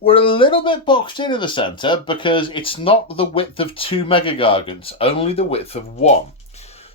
We're a little bit boxed in the centre because it's not the width of 2 Mega Gargants, only the width of 1.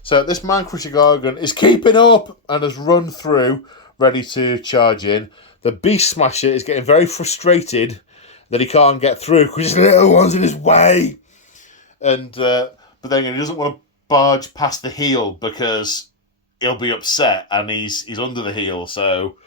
So this Man Crusher Gargant is keeping up and has run through, ready to charge in. The Beast Smasher is getting very frustrated that he can't get through because his little one's in his way. And but then he doesn't want to barge past the heel because he'll be upset and he's under the heel. So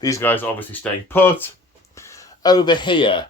these guys are obviously staying put. Over here,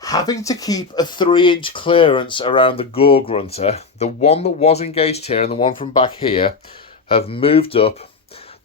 having to keep a 3-inch clearance around the Gorgrunter, the one that was engaged here and the one from back here have moved up,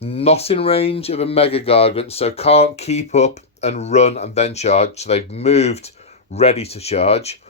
not in range of a Mega Gargant, so can't keep up and run and then charge. So they've moved ready to charge.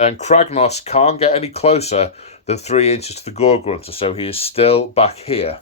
And Kragnos can't get any closer than 3 inches to the Gorgrunter, so he is still back here.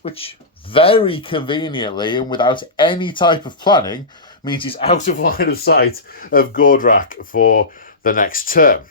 Which, very conveniently and without any type of planning, means he's out of line of sight of Gordrak for the next turn.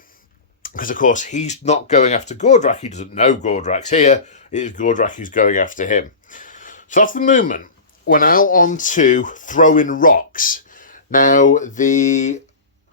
Because, of course, he's not going after Gordrak. He doesn't know Gordrak's here. It is Gordrak who's going after him. So that's the movement. We're now on to throwing rocks. Now, there's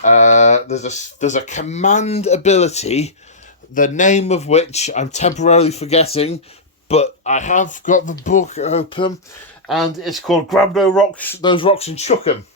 a command ability, the name of which I'm temporarily forgetting, but I have got the book open, and it's called Grab those rocks and chuck 'em,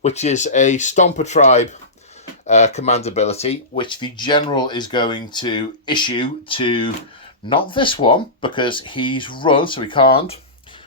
which is a Stomper Tribe command ability, which the General is going to issue to, not this one, because he's run, so he can't,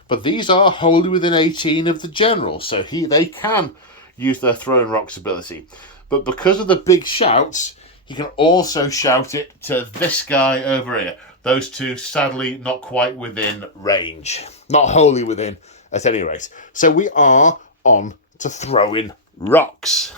but these are wholly within 18 of the General, so they can use their throwing rocks ability. But because of the big shouts, he can also shout it to this guy over here. Those two, sadly, not quite within range. Not wholly within, at any rate. So we are on to throwing rocks.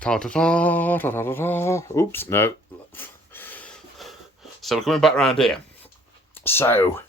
Ta-ta-ta, ta-ta-ta-ta. Oops, no. So we're coming back around here. So,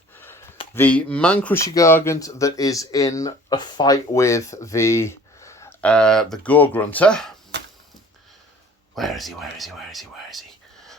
the Man Crusher Gargant that is in a fight with the Gorgrunter. Where is he?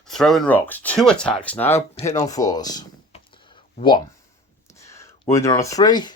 Throwing rocks. 2 attacks now, hitting on 4s. 1. Wounded on a 3?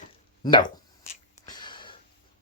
No.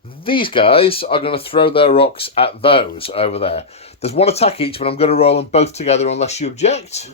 These guys are going to throw their rocks at those over there. There's 1 attack each, but I'm going to roll them both together unless you object.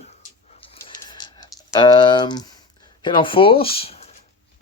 Hitting on 4s?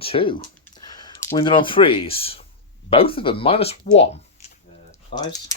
2. Wounded on 3s? Both of them, -1. 5s.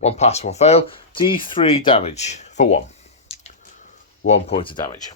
1 pass, 1 fail. D3 damage for 1. 1 point of damage.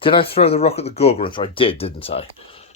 Did I throw the rock at the Gorgrunter? I did, didn't I?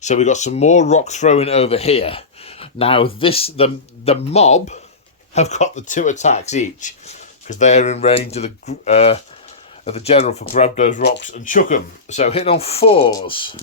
So we got some more rock throwing over here. Now the mob have got the 2 attacks each because they're in range of of the general for grab those rocks and chuck them. So hitting on 4s.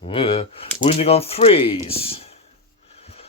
Wounding on 3s.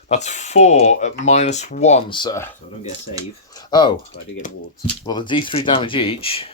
That's 4 at -1, sir. So I don't get a save. Oh. But I do get awards. Well, the D3 damage each.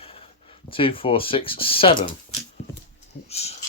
2, 4, 6, 7. Oops.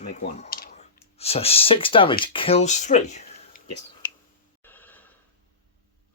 Make 1. So 6 damage kills 3. Yes.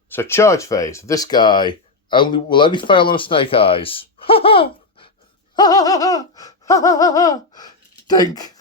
So charge phase. This guy will only fail on a snake eyes. Ha ha! Ha ha ha ha! Dink!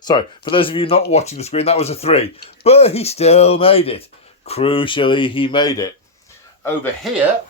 Sorry, for those of you not watching the screen, that was a 3. But he still made it. Crucially, he made it. Over here,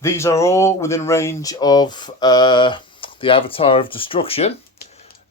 these are all within range of the Avatar of Destruction.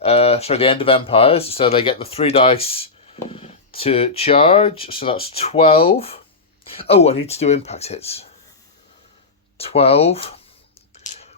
The End of Empires. So they get the 3 dice to charge. So that's 12. Oh, I need to do impact hits. 12.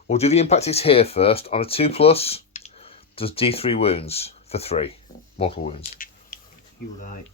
We'll do the impact hits here first. On a 2+, does D3 wounds for 3 mortal wounds. You lie,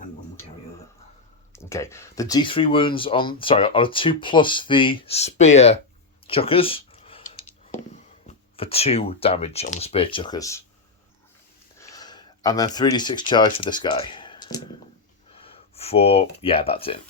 and 1 will carry over. Okay, the D3 wounds on a 2+ the spear chuckers for 2 damage on the spear chuckers, and then 3d6 charge for this guy. That's it.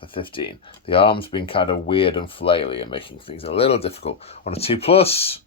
For 15. The arm's been kind of weird and flaily and making things a little difficult. On a 2+,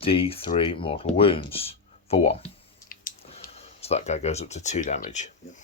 D3 mortal wounds for 1. So that guy goes up to 2 damage. Yep.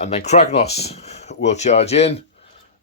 And then Kragnos will charge in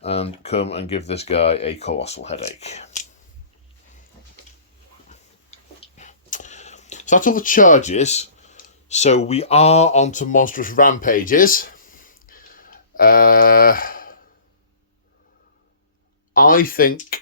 and come and give this guy a colossal headache. So that's all the charges. So we are on to monstrous rampages. I think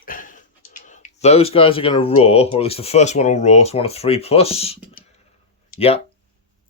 those guys are going to roar, or at least the first one will roar, so on a 3+. Yep.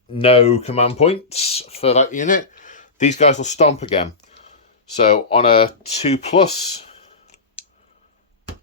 No command points for that unit. These guys will stomp again. So on a 2+.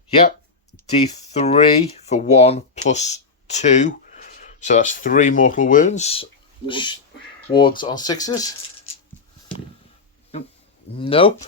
Yep. D3 for 1 + 2. So that's 3 mortal wounds. Wards on 6s. Nope.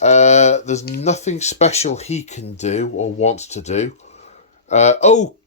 There's nothing special he can do or wants to do.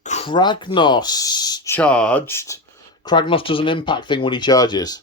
Kragnos charged. Kragnos does an impact thing when he charges.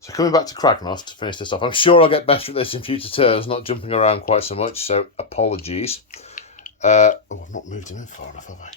So coming back to Kragnos to finish this off. I'm sure I'll get better at this in future turns, not jumping around quite so much, so apologies. I've not moved him in far enough, have I?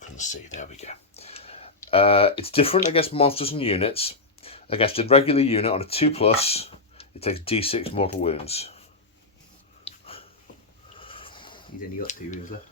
Couldn't see. There we go. It's different against monsters and units. Against a regular unit on a 2+, it takes D6 mortal wounds. He's only got 2 wounds left.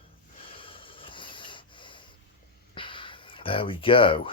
There we go.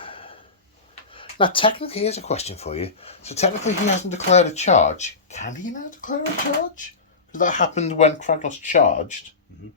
Now, technically, here's a question for you. So, technically, he hasn't declared a charge. Can he now declare a charge? Because that happened when Kragnos charged. Mm-hmm.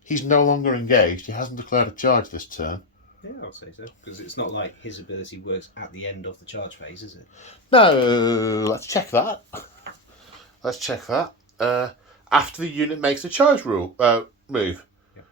He's no longer engaged. He hasn't declared a charge this turn. Yeah, I would say so. Because it's not like his ability works at the end of the charge phase, is it? No, let's check that. Let's check that. After the unit makes a charge move. Yeah.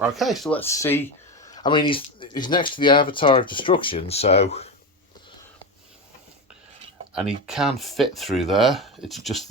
Okay, so let's see. I mean, he's next to the Avatar of Destruction, so... And he can fit through there. It's just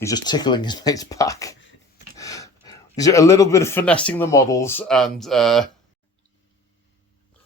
he's just tickling his mate's back. He's a little bit of finessing the models, and...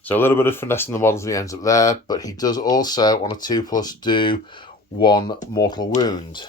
So a little bit of finessing the models, and he ends up there. But he does also, on a 2+, do 1 mortal wound.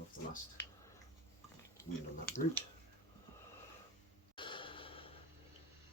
Off the last wound on that route.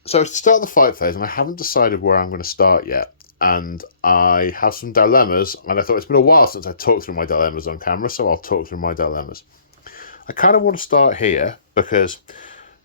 So to start the fight phase, and I haven't decided where I'm going to start yet, and I have some dilemmas, and I thought it's been a while since I talked through my dilemmas on camera, so I'll talk through my dilemmas. I kind of want to start here, because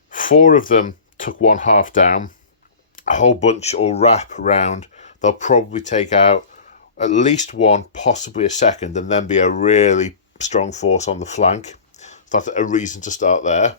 4 of them took 1 half down, a whole bunch will wrap around, they'll probably take out at least 1, possibly a second, and then be a really strong force on the flank. So that's a reason to start there.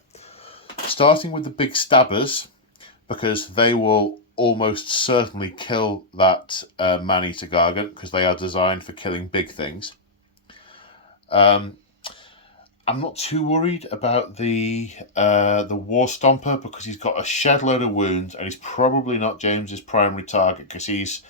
Starting with the big stabbers, because they will almost certainly kill that man-eater gargant, because they are designed for killing big things. I'm not too worried about the War Stomper, because he's got a shed load of wounds, and he's probably not James's primary target, because he's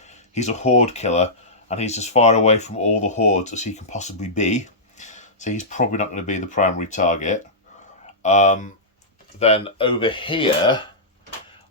a horde killer, and he's as far away from all the hordes as he can possibly be. So he's probably not going to be the primary target. Then over here,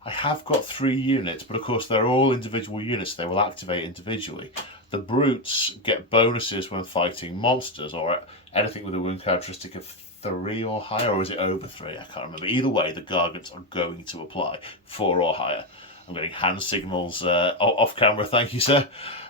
I have got 3 units, but of course they're all individual units. They will activate individually. The brutes get bonuses when fighting monsters or anything with a wound characteristic of 3 or higher, or is it over 3? I can't remember. Either way, the gargants are going to apply 4 or higher. I'm getting hand signals off camera. Thank you, sir.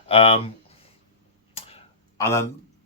But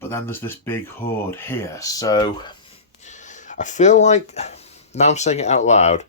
then there's this big horde here. So I feel like, now I'm saying it out loud,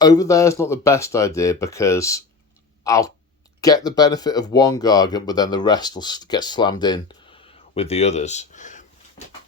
over there is not the best idea because I'll get the benefit of one gargant, but then the rest will get slammed in with the others.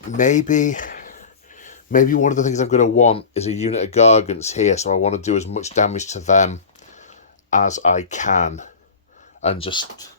Maybe one of the things I'm going to want is a unit of gargants here, so I want to do as much damage to them as I can and just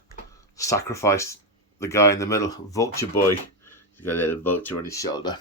sacrifice the guy in the middle. Vulture boy. He's got a little vulture on his shoulder.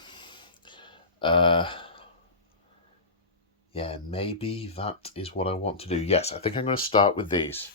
Yeah, maybe that is what I want to do. Yes, I think I'm going to start with these.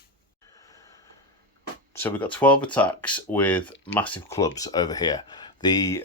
So we've got 12 attacks with massive clubs over here. The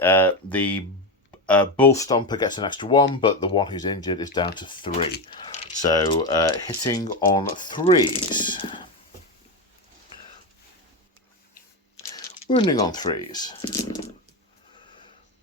bull stomper gets an extra 1, but the one who's injured is down to 3. So hitting on 3s. Wounding on 3s.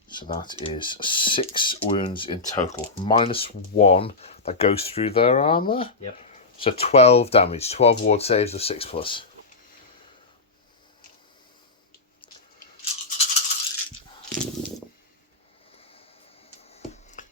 So that is 6 wounds in total. -1 that goes through their armour. Yep. So 12 damage. 12 ward saves of 6+.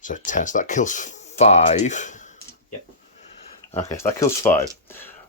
So 10. So that kills 5. Yep. Okay, so that kills 5.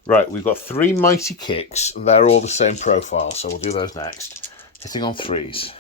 Right, we've got 3 mighty kicks, and they're all the same profile, so we'll do those next. Hitting on 3s.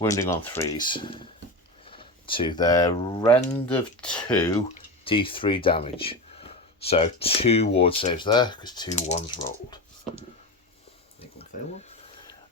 Wounding on 3s. To their rend of 2, d3 damage. So 2 ward saves there, because 2 1s rolled. Make one fail one.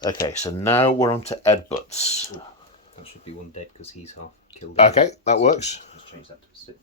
Okay, so now we're on to Edbutts. Ooh, that should be 1 dead because he's half killed. Okay, that works. Let's change that to a 6.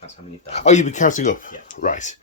That's how many you've done. Oh, you've been counting up? Yeah. Right.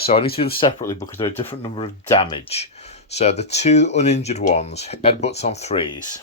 So I need to do them separately because they're a different number of damage. So the 2 uninjured ones, Edbutts on 3s.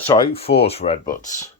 Sorry, 4s for Edbutts.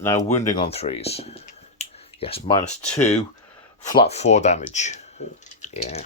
Now wounding on 3s. Yes, -2, flat 4 damage. Yeah.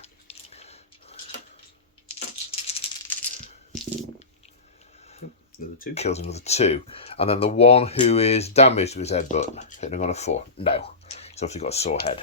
Another 2. Kills another 2. And then the one who is damaged with his headbutt, hitting on a 4. No. He's obviously got a sore head.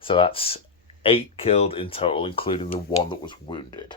So that's 8 killed in total, including the one that was wounded.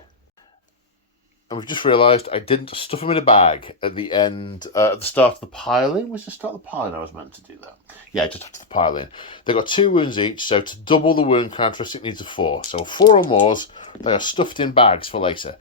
And we've just realised I didn't stuff them in a bag at the end, at the start of the pile-in. Was the start of the pile-in I was meant to do that? Yeah, just after the pile-in. They've got 2 wounds each, so to double the wound characteristic needs a 4. So 4 or more, they are stuffed in bags for later.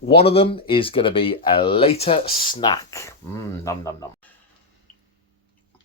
One of them is going to be a later snack. Nom nom nom.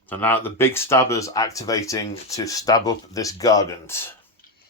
So now the big stabber's activating to stab up this gargant.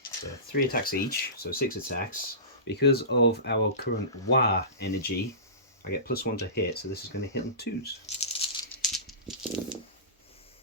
So 3 attacks each, so 6 attacks. Because of our current Wa energy, I get +1 to hit, so this is going to hit on 2s.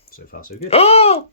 So far, so good. Oh!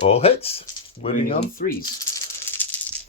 All hits. Wounding on 3s.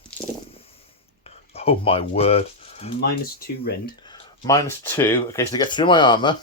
Oh my word. -2 rend. -2. Okay, so they get through my armour.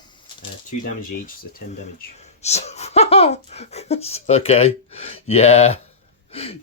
2 damage each, so 10 damage. So, okay. Yeah.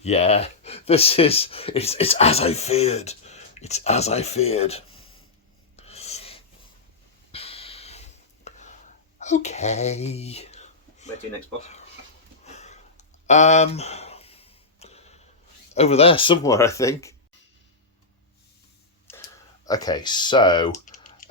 Yeah. This is... It's as I feared. It's as I feared. Okay. Where to next, boss? Over there somewhere, I think. Okay, so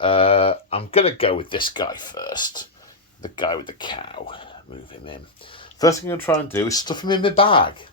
I'm going to go with this guy first. The guy with the cow. Move him in. First thing I'm going to try and do is stuff him in my bag.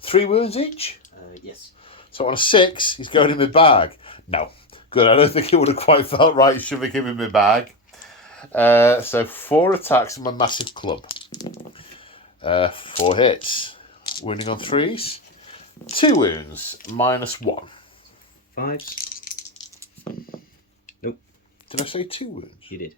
3 wounds each? Yes. So on a 6, he's going in my bag. No. Good, I don't think it would have quite felt right shoving him in my bag. So 4 attacks with my massive club. 4 hits. Wounding on 3s. 2 wounds. -1. 5s. Nope. Did I say 2 wounds? You did.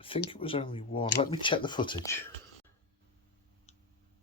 I think it was only 1. Let me check the footage.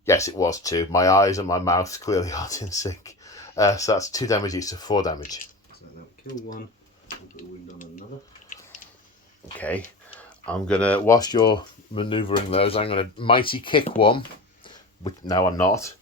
Yes, it was 2. My eyes and my mouth clearly aren't in sync. So that's 2 damage each, so 4 damage. So that'll kill one. I'll put a wound on another. Okay. I'm going to, whilst you're manoeuvring those, I'm going to mighty kick one. Which, no, I'm not.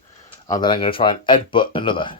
And then I'm going to try and headbutt another,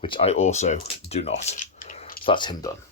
which I also do not. So that's him done.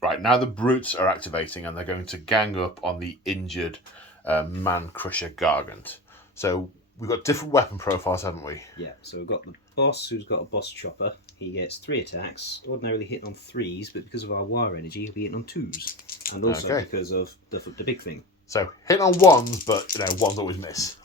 Right, now the brutes are activating and they're going to gang up on the injured man-crusher Gargant. So we've got different weapon profiles, haven't we? Yeah, so we've got the boss who's got a boss chopper. He gets 3 attacks, ordinarily hitting on 3s, but because of our wire energy, he'll be hitting on 2s. And also because of the big thing. So hitting on 1s, but 1s always miss.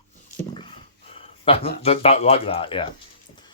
that like that, yeah.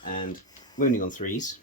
And wounding on 3s.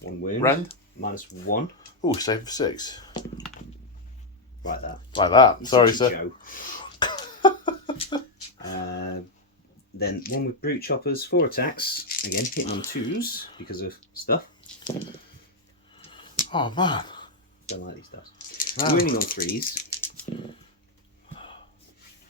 1 wound. Rend? -1. Oh, save for 6. Like that. Like that. He's Sorry, such a sir. Joe. Then 1 with brute choppers, 4 attacks. Again, hitting on 2s because of stuff. Oh, man. Don't like these stuff. No. Wounding on 3s.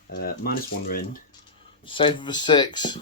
-1 rend. Save for 6.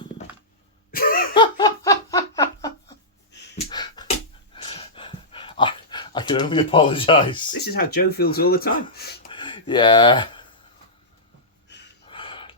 I can only apologise. This is how Joe feels all the time. Yeah.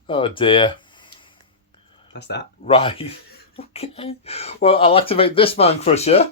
Oh dear. That's that. Right. Okay. Well, I'll activate this man crusher.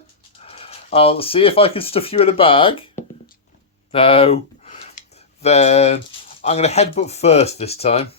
I'll see if I can stuff you in a bag. No. Then I'm going to headbutt first this time.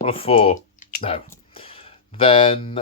On a 4. No. Then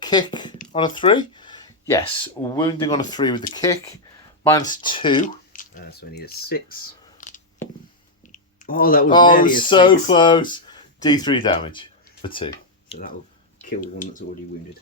kick on a 3. Yes. Wounding on a 3 with the kick. -2. So I need a 6. Oh, that was nearly a 6. So close. D3 damage for 2. So that will kill the one that's already wounded.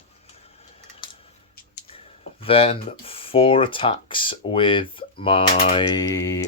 Then 4 attacks with my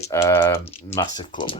massive club.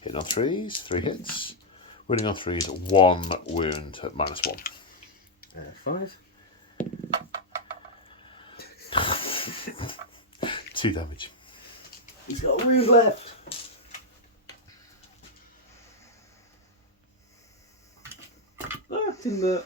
Hitting on 3s, 3 hits. Wounding on 3s, 1 wound at -1. 5. 2 damage. He's got a wound left. Ah, timber.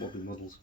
Wobbly models.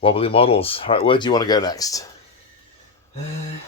Wobbly models. All right, where do you want to go next? Well,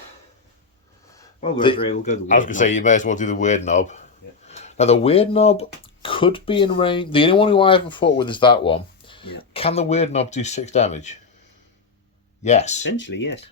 we're over here. We'll go the weird I was going to say, you may as well do the weird knob. Yeah. Now, the weird knob could be in range. The only one who I haven't fought with is that one. Yeah. Can the weird knob do 6 damage? Yes. Essentially, yes.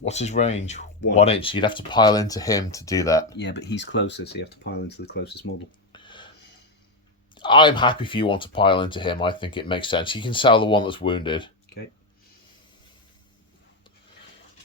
What's his range? 1. 1 inch. You'd have to pile into him to do that. Yeah, but he's closer, so you have to pile into the closest model. I'm happy if you want to pile into him. I think it makes sense. You can sell the one that's wounded. Okay.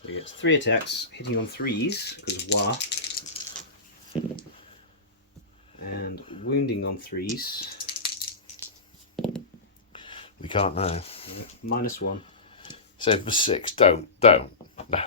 So he gets 3 attacks, hitting on 3s because of War. And wounding on 3s. We can't know. -1. Save for 6. Don't. No.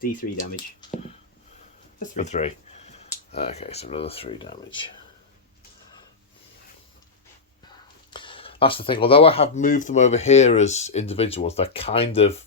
D3 damage. For 3. Okay, so another 3 damage. That's the thing. Although I have moved them over here as individuals, they're kind of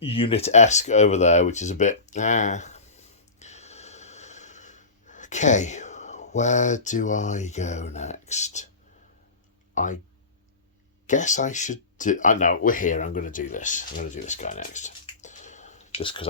unit-esque over there, which is a bit... Okay, where do I go next? I guess I should do... No, we're here. I'm going to do this. I'm going to do this guy next. Just because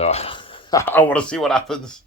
I want to see what happens.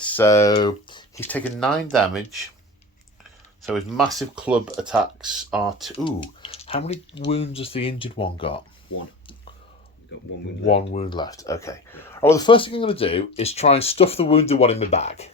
So he's taken 9 damage. So his massive club attacks are 2. Ooh, how many wounds has the injured one got? 1. You've got 1 wound left. 1 wound left. Okay. Oh, well, the first thing I'm going to do is try and stuff the wounded one in my bag.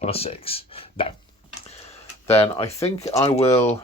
On a 6. No. Then I think I will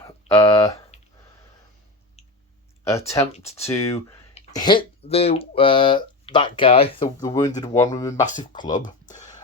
attempt to hit the that guy, the wounded one, with a massive club,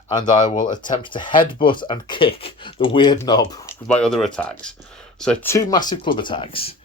and I will attempt to headbutt and kick the weird knob with my other attacks. So 2 massive club attacks,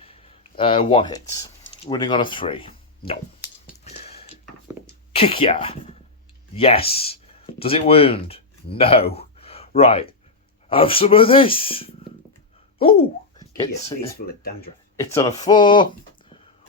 1 hits, winning on a 3. No. Kick ya. Yes. Does it wound? No. Right. Have some of this. Ooh. Yes, it's full of dandruff. It's on a 4.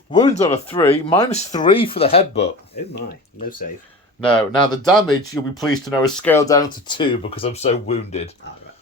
Wounds on a 3. -3 for the headbutt. Oh my, no save. No. Now the damage, you'll be pleased to know, is scaled down to 2 because I'm so wounded. Ah, right.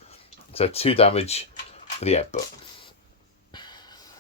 So 2 damage for the headbutt.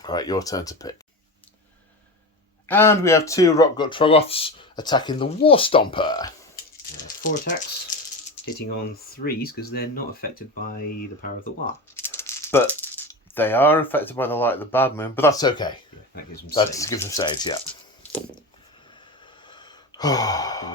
Alright, your turn to pick. And we have 2 Rockgut Troggoths attacking the War Stomper. 4 attacks, hitting on 3s because they're not affected by the power of the War. But they are affected by the light of the bad moon, but that's okay. Yeah, that gives them That saves. gives them saves, yeah.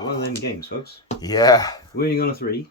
One of them games, folks. Yeah. Winning on a 3.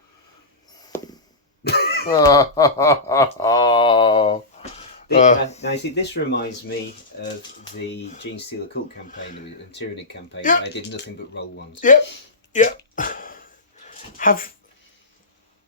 Now, you see, this reminds me of the Gene Stealer Cult campaign and Tyranid campaign, Yep. where I did nothing but roll ones. Yep.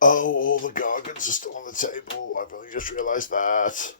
All the gargants are still on the table. I've only just realised that.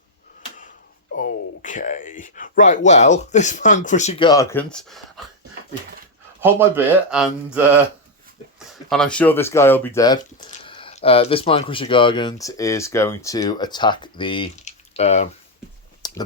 Okay. Right, well, this man Crusher Gargant. Hold my beer, and I'm sure this guy will be dead. This man Crusher Gargant is going to attack the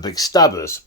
big stabbers.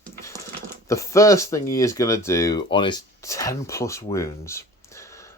The first thing he is going to do on his 10 plus wounds,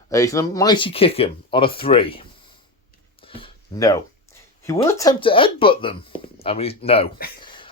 he's going to mighty kick him on a 3. No. He will attempt to headbutt them. No.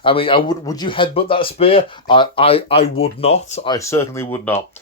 Would you headbutt that spear? I would not. I certainly would not.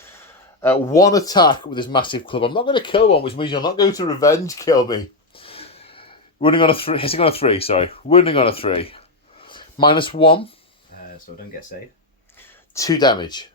1 attack with his massive club. I'm not going to kill one, which means you're not going to revenge kill me. Wounding on a 3. Hitting on a 3, sorry. Wounding on a 3. -1. So don't get saved. 2 damage.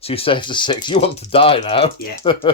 2 saves to 6. You want to die now. Yeah. Come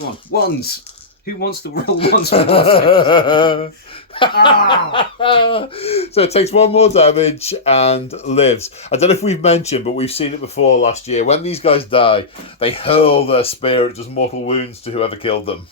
on, ones. Who wants to roll ones for more? So it takes 1 more damage and lives. I don't know if we've mentioned, but we've seen it before last year. When these guys die, they hurl their spear at just mortal wounds to whoever killed them.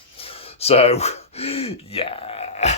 So, yeah.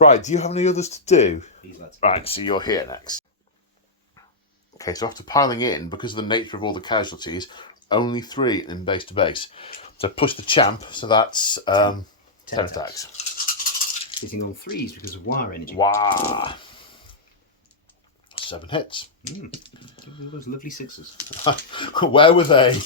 Right, do you have any others to do? These lads. Right, so you're here next. Okay, so after piling in, because of the nature of all the casualties, only 3 in base to base. So push the champ, so that's 10 attacks. Hitting on 3s because of War energy. Wow. 7 hits. All those lovely 6s. Where were they?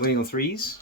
Winning on 3s.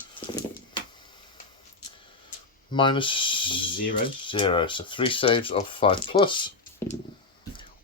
-0. -0. So 3 saves of 5 plus.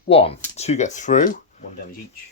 1. 2 get through. 1 damage each.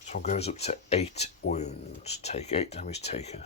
This one goes up to 8 wounds. Take 8 damage taken.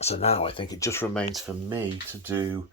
So now I think it just remains for me to do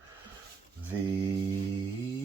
he's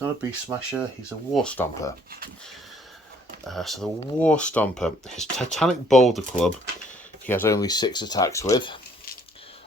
not a beast smasher, he's a war stomper. So the war stomper, his Titanic Boulder Club, he has only 6 attacks with.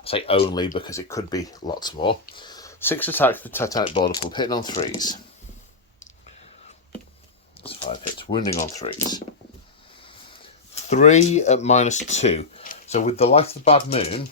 I say only because it could be lots more. 6 attacks with Titanic Boulder Club, hitting on 3s. That's 5 hits, wounding on 3s. 3 at -2. So with the light of the bad moon,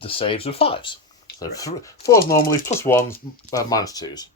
the saves are 5s. So 4s normally, +1s, -2s.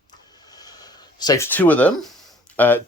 Saves 2 of them,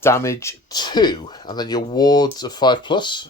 damage 2, and then your wards are 5 plus.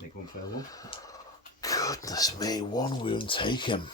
Make 1 fail 1. Goodness me, 1 wound taken.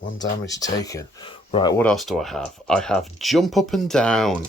1 damage taken. Right, what else do I have? I have jump up and down.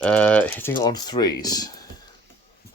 Hitting on 3s.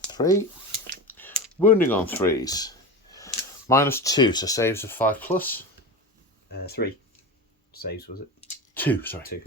3. Wounding on 3s. -2, so saves of 5 plus. 3. Saves, was it? 2, sorry. 2.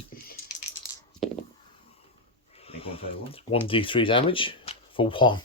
Make 1 fail 1. 1d3 damage for 1,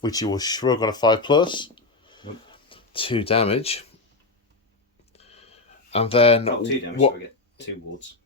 which you will shrug on a 5 plus. Nope. 2 damage. And then... Oh, 2 damage, so I get 2 wards.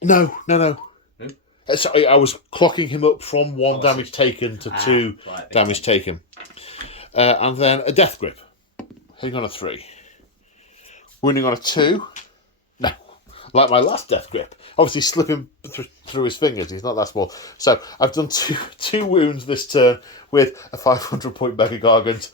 No. No? Sorry, I was clocking him up from 1 damage taken to 2 right, damage taken. And then a death grip. Hitting on a 3. Wounding on a 2. No. Like my last death grip. Obviously slipping through his fingers. He's not that small. So I've done two wounds this turn with a 500 point Mega Gargant. ...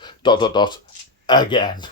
Again.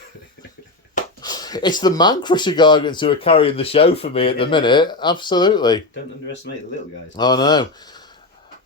It's the Man Crusher Gargants who are carrying the show for me at the minute. Absolutely. Don't underestimate the little guys. Oh no.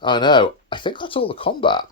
I know. I think that's all the combat.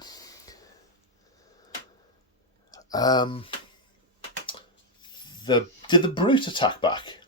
Did the brute attack back?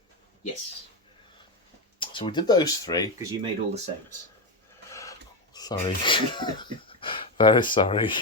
Yes. So we did those 3. Because you made all the saves. Sorry. Very sorry.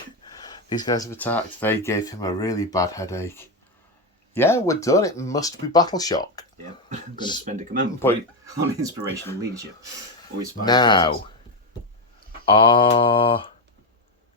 These guys have attacked. They gave him a really bad headache. Yeah, we're done. It must be Battle Shock. Yeah, I'm going to spend a command point on inspirational leadership. Or now,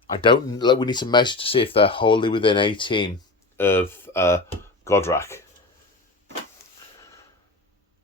I don't. We need to measure to see if they're wholly within 18 of Gordrak.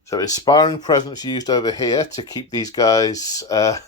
So, inspiring presence used over here to keep these guys. I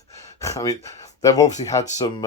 mean, they've obviously had some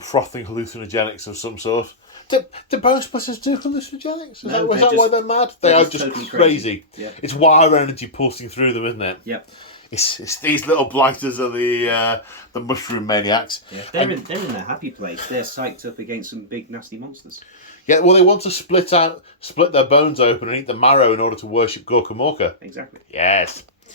frothing hallucinogenics of some sort. Do bone splitters do hallucinogenics? Is that why they're mad? They are just totally crazy. Yeah. It's wire energy pulsing through them, isn't it? Yep. It's these little blighters are the mushroom maniacs. Yeah. They're in their happy place. They're psyched up against some big nasty monsters. Yeah, well, they want to split their bones open and eat the marrow in order to worship Gorkamorka. Exactly. Yes.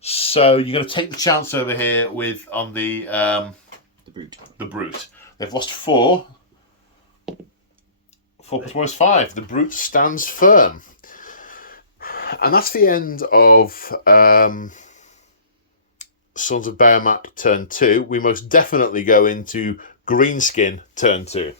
So you're going to take the chance over here on the brute. The brute. They've lost 4. 4 plus 1 is 5. The brute stands firm. And that's the end of Sons of Behemat turn 2. We most definitely go into Greenskin turn 2.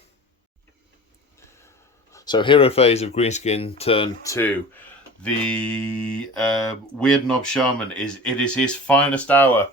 So hero phase of Greenskin turn 2. The Weird Knob Shaman is his finest hour.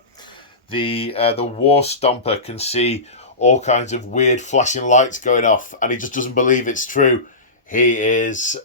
The War Stomper can see all kinds of weird flashing lights going off, and he just doesn't believe it's true. He is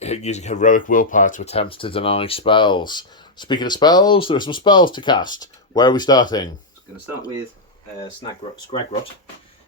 using heroic willpower to attempt to deny spells. Speaking of spells, there are some spells to cast. Where are we starting? I'm going to start with Scragrot.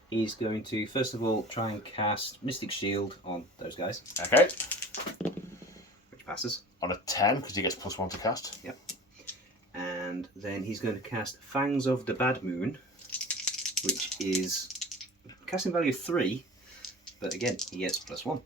He's going to, first of all, try and cast Mystic Shield on those guys. Okay. Which passes. On a 10, because he gets +1 to cast. Yep. And then he's going to cast Fangs of the Bad Moon, which is casting value 3, but again, he gets +1.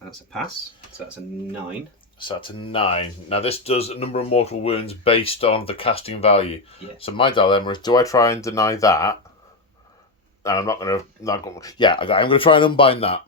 That's a pass, so that's a 9. So that's a 9. Now this does a number of mortal wounds based on the casting value. Yeah. So my dilemma is, do I try and deny that? And I'm not going to... Yeah, I'm going to try and unbind that.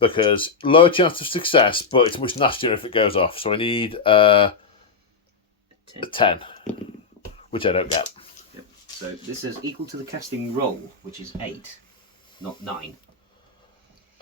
Because lower chance of success, but it's much nastier if it goes off. So I need a 10, which I don't get. Yep. So this is equal to the casting roll, which is 8, not 9.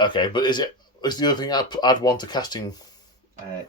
Okay, but is the other thing add 1 to casting?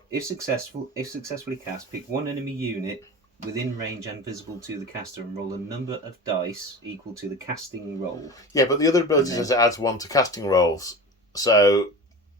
If successfully cast, pick one enemy unit within range and visible to the caster and roll a number of dice equal to the casting roll. Yeah, but the other ability says it adds 1 to casting rolls. So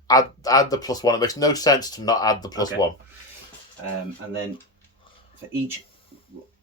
add the +1. It makes no sense to not add the +1. And then for each,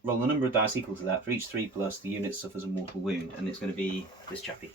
roll a number of dice equal to that. For each 3+, the unit suffers a mortal wound, and it's going to be this chappy.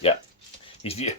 Yeah. The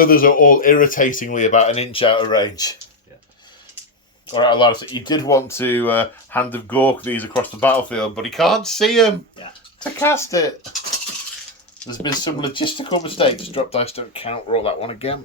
others are all irritatingly about an inch out of range. All right, Alara, so you did want to Hand of Gork these across the battlefield, but he can't see them to cast it. There's been some logistical mistakes. Drop dice don't count. Roll that one again.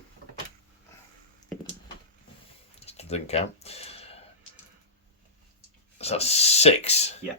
Still didn't count. So that's 6. Yeah.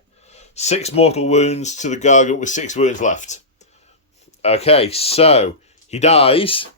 6 mortal wounds to the Gargant with 6 wounds left. Okay, so he dies,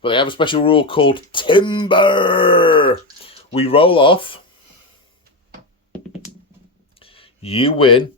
but they have a special rule called Timber. We roll off, you win,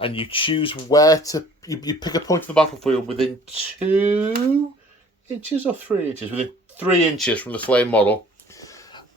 and you choose where to... You pick a point of the battlefield within 2 inches or 3 inches? Within 3 inches from the slain model.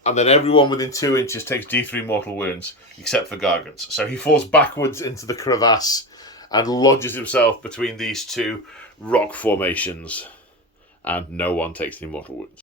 And then everyone within 2 inches takes D3 mortal wounds, except for Gargants. So he falls backwards into the crevasse and lodges himself between these 2 rock formations. And no one takes any mortal wounds.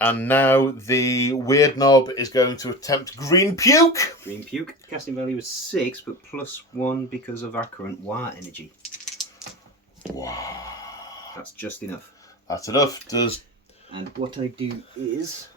And now the Weird Knob is going to attempt Green Puke. Green Puke. Casting value is 6, but +1 because of our current wire energy. Wow. That's just enough. That's enough. And what I do is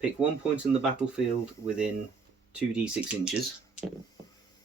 pick 1 point on the battlefield within 2d6 inches.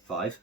5.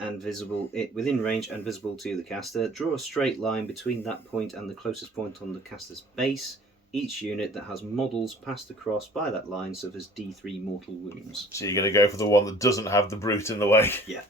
And visible within range and visible to the caster. Draw a straight line between that point and the closest point on the caster's base. Each unit that has models passed across by that line suffers D3 mortal wounds. So you're going to go for the one that doesn't have the brute in the way. Yeah.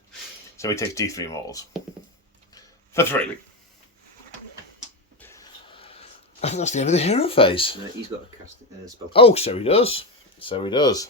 So he takes D3 mortals. For 3. I think that's the end of the hero phase. He's got a cast spell. Oh, so he does. So he does.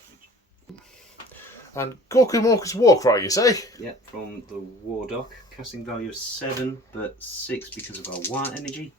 And Gorky Morcus Warcry, you say? Yep, from the War Dock. Casting value of 7, but 6 because of our War energy.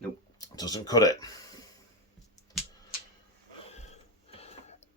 Nope. Doesn't cut it.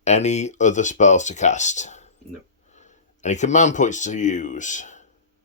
Any other spells to cast? No. Any command points to use?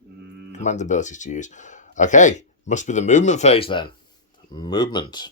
No. Command abilities to use. Okay, must be the movement phase then. Movement.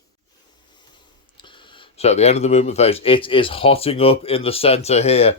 So at the end of the movement phase, it is hotting up in the centre here.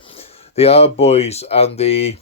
The Ard Boys and the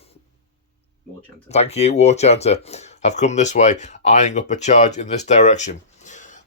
War Chanter. Thank you, War Chanter, have come this way, eyeing up a charge in this direction.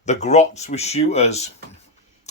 The Grots with shooters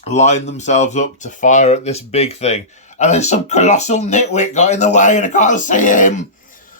line themselves up to fire at this big thing. And then some colossal nitwit got in the way and I can't see him.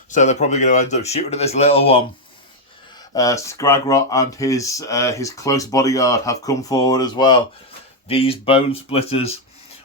So they're probably going to end up shooting at this little one. Skragrot and his close bodyguard have come forward as well. These bone splitters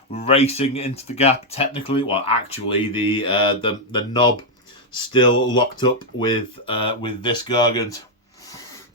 racing into the gap. Technically, well, actually, the knob still locked up with this gargant.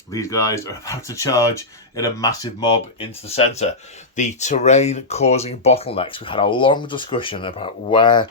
These guys are about to charge in a massive mob into the centre. The terrain causing bottlenecks. We had a long discussion about where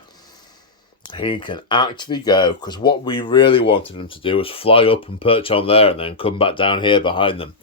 he can actually go, because what we really wanted him to do was fly up and perch on there and then come back down here behind them.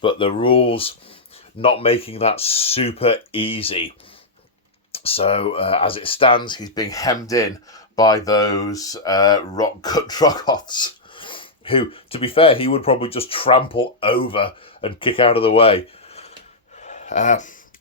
But the rules not making that super easy. So as it stands, he's being hemmed in by those rock cut Troggoths, who, to be fair, he would probably just trample over and kick out of the way.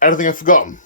Anything I've forgotten?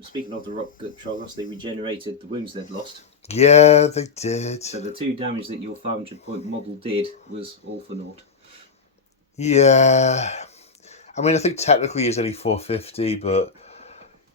Speaking of the rock gut Troggoths, they regenerated the wounds they'd lost. Yeah, they did. So the 2 damage that your 500 point model did was all for naught. Yeah. I mean, I think technically he's only 450, but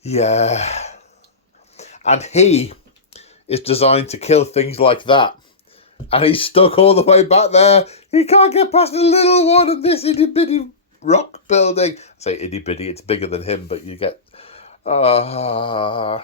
yeah. And he is designed to kill things like that. And he's stuck all the way back there. He can't get past the little one of this itty-bitty rock building. I say itty-bitty, it's bigger than him, but you get... Right,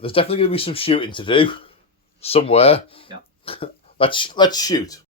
there's definitely going to be some shooting to do. Somewhere. Yeah. Let's shoot.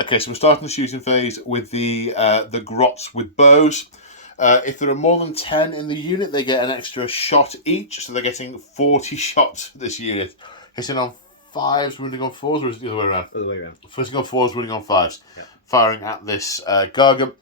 Okay, so we're starting the shooting phase with the Grots with bows. If there are more than 10 in the unit, they get an extra shot each, so they're getting 40 shots for this unit. Hitting on 5s, wounding on 4s, or is it the other way around? Other way around. Hitting on 4s, wounding on 5s. Yeah. Firing Firing at this Gargant.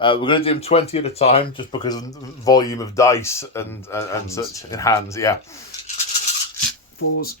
We're going to do them 20 at a time, just because of the volume of dice and such in hands, yeah. 4s.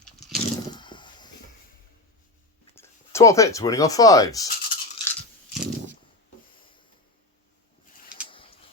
12 hits, winning on 5s.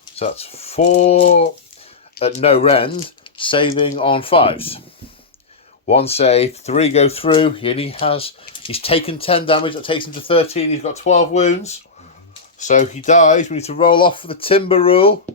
So that's 4 at no rend, saving on 5s. 1 save, 3 go through, and he's taken 10 damage, that takes him to 13, he's got 12 wounds. So he dies, we need to roll off for the timber rule.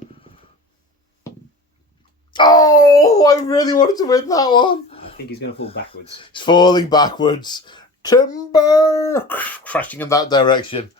Oh, I really wanted to win that one. I think he's going to fall backwards. He's falling backwards. Timber! Crashing in that direction.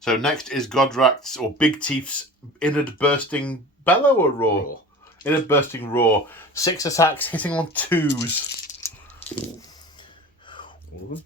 So next is Gordrak's, or Big Teeth's, Inward Bursting Bellow or Roar? Inward Bursting Roar. 6 attacks, hitting on 2s.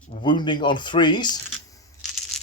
Wounding on 3s.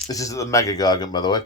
This is the Mega Gargant, by the way.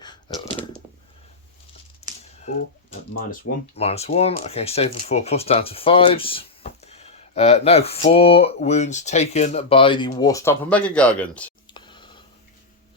4 at -1. -1. Okay, save for 4 plus down to 5s. No, 4 wounds taken by the War Stomper Mega Gargant.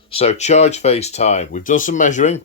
So, charge phase time. We've done some measuring.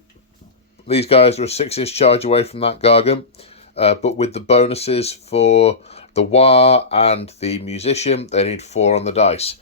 These guys are a 6-inch charge away from that Gargant. But with the bonuses for the War and the Musician, they need 4 on the dice.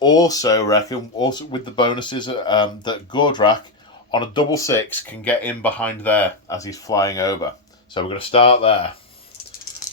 Also with the bonuses that Gordrak, on a double 6, can get in behind there as he's flying over. So we're going to start there.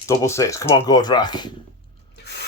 Double 6. Come on, Gordrak.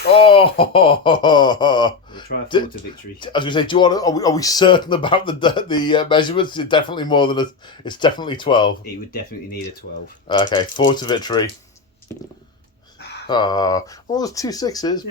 Oh! We'll try 4 to victory. I was going to say, do you want? Are we certain about the measurements? It's definitely more than it's definitely 12. He would definitely need a 12. Okay, 4 to victory. Well, there's 2 6s,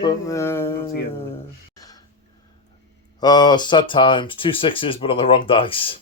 but sad times. 2 6s, but on the wrong dice.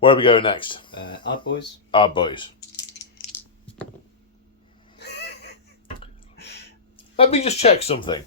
Where are we going next? Ard Boys. Ard Boys. Let me just check something.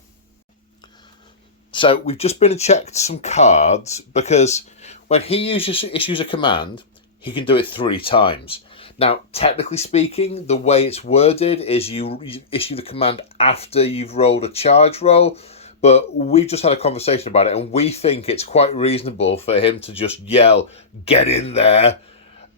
So we've just been and checked some cards, because when he issues a command, he can do it 3 times. Now, technically speaking, the way it's worded is you issue the command after you've rolled a charge roll, but we've just had a conversation about it, and we think it's quite reasonable for him to just yell, "Get in there!"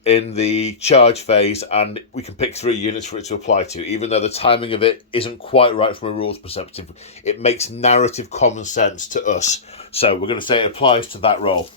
in the charge phase, and we can pick 3 units for it to apply to, even though the timing of it isn't quite right from a rules perspective. It makes narrative common sense to us. So we're going to say it applies to that roll.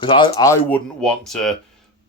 Because I wouldn't want to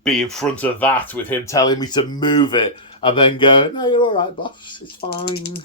be in front of that with him telling me to move it and then go, "No, you're all right, boss. It's fine.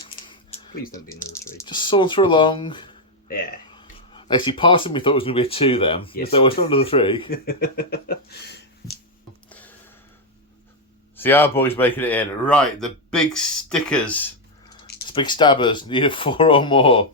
Please don't be another 3. Just saunter along." Yeah. Actually, part of me thought it was going to be a 2 then. Yes. So it's not another 3. See, our boys making it in. Right, the big stickers, big stabbers, need 4 or more.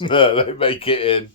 No, they make it in.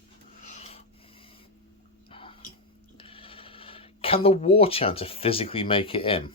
Can the War Chanter physically make it in?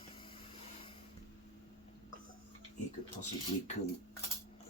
He could possibly come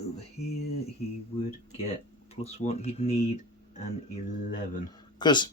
over here. He would get +1. He'd need an 11. Because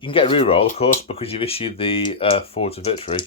you can get a reroll, of course, because you've issued the Forward to Victory.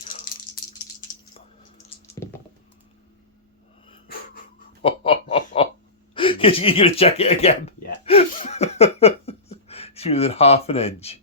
You're going to check it again? Yeah. He's within half an inch.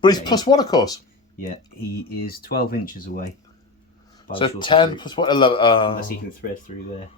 But he's +1, of course. Yeah, he is 12 inches away. So 10 +1, 11. Unless he can thread through there.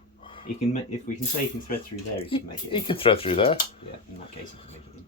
He can. If we can say he can thread through there, he can make it in. He can thread through there. Yeah, in that case, he can make it in.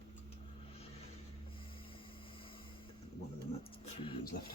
One of them, 3 wounds left.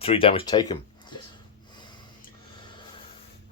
3 damage taken. Yes.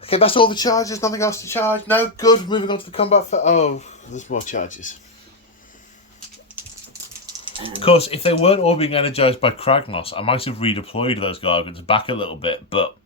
Okay, that's all the charges. Nothing else to charge. No, good. Moving on to the combat. Oh, there's more charges. Of course, if they weren't all being energized by Kragnos, I might have redeployed those Gargants back a little bit. But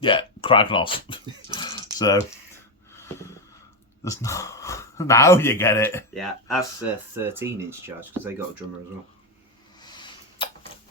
yeah, Kragnos. So there's no. Now you get it. Yeah, that's a 13-inch charge because they got a drummer as well.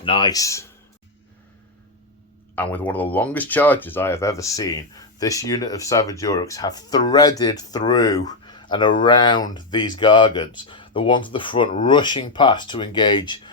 Nice. And with one of the longest charges I have ever seen, this unit of Savage Orruks have threaded through and around these Gargants, the ones at the front rushing past to engage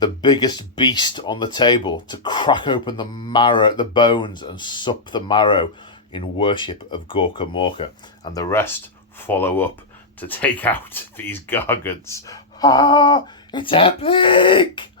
the biggest beast on the table, to crack open the marrow, the bones, and sup the marrow in worship of Gorka Morka, and the rest follow up to take out these Gargants. Ah, it's epic!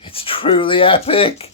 It's truly epic!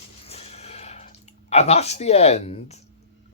And that's the end.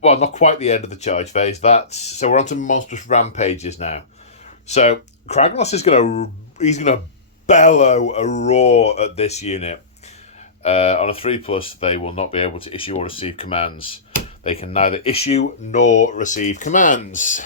Well, not quite the end of the charge phase. So we're on to monstrous rampages now. So Kragnos is gonna bellow a roar at this unit. On a 3+, they will not be able to issue or receive commands. They can neither issue nor receive commands.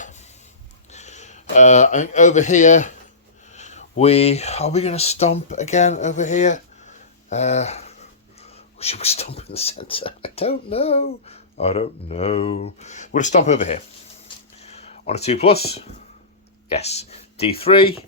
I think over here, are we going to stomp again over here? Should we stomp in the centre? I don't know. We're going to stomp over here. On a 2+. Yes. D3.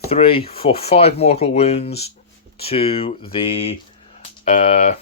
3 for 5 mortal wounds to the Bone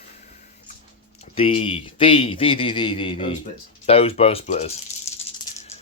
splits. those bone splitters.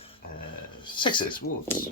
6s. Wolves.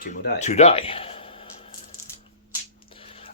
2 more die. 2 die.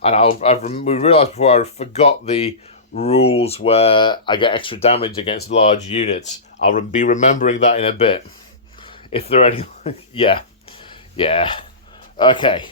And we realised before I forgot the rules where I get extra damage against large units. I'll be remembering that in a bit. If there are any... Yeah. Okay.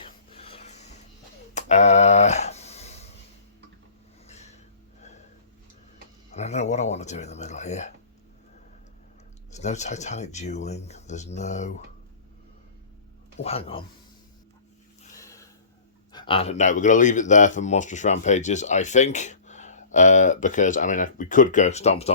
I don't know what I want to do in the middle here. There's no Titanic dueling. There's no... Oh, hang on. And no, we're going to leave it there for monstrous rampages, I think. Because, I mean, we could go stomp. It's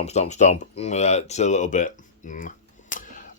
a little bit...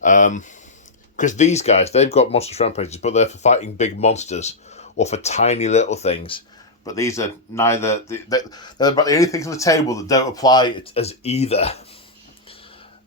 Because these guys, they've got monstrous rampages, but they're for fighting big monsters or for tiny little things. But these are neither... They're about the only things on the table that don't apply as either.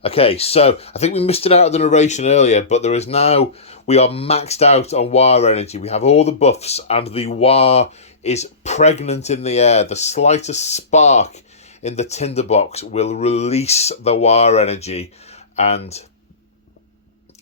Okay, so I think we missed it out of the narration earlier, but there is now... We are maxed out on War energy. We have all the buffs, and the War is pregnant in the air. The slightest spark in the tinderbox will release the War energy, and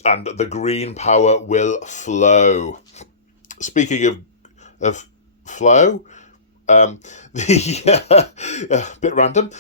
the green power will flow. Speaking of flow, A bit random.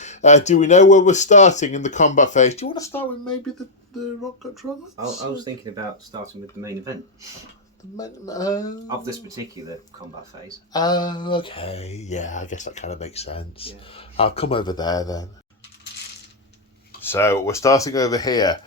Do we know where we're starting in the combat phase? Do you want to start with maybe the rock drums? I was thinking about starting with the main event of this particular combat phase. Oh, okay. Yeah, I guess that kind of makes sense. Yeah. I'll come over there then. So we're starting over here.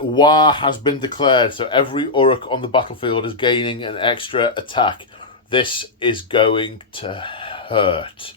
War has been declared, so every Orruk on the battlefield is gaining an extra attack. This is going to hurt.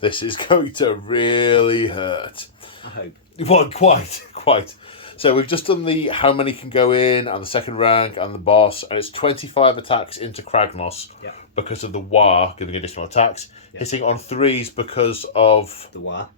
This is going to really hurt. I hope. Well, quite. So we've just done the how many can go in, and the second rank, and the boss, and it's 25 attacks into Kragnos because of the War giving additional attacks. Hitting on 3s because of the War.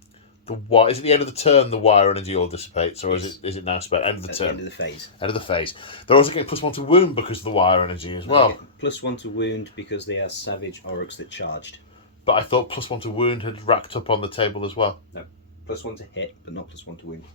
The War. Is it the end of the turn the War energy all dissipates, or is it now spent? End of the turn. End of the phase. End of the phase. They're also getting +1 to wound because of the War energy as well. +1 to wound because they are savage Orruks that charged. But I thought +1 to wound had racked up on the table as well. No, +1 to hit, but not +1 to wound.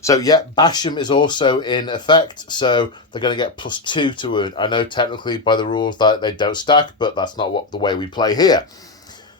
So yeah, Basham is also in effect, so they're going to get +2 to wound. I know technically by the rules that they don't stack, but that's not the way we play here.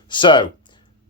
So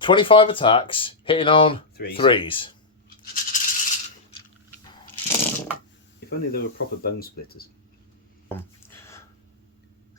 25 attacks, hitting on 3s. If only there were proper bone splitters.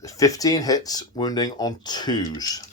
15 hits, wounding on 2s.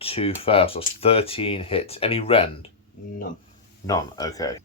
2 fails, so that's 13 hits. Any rend? None. None, okay.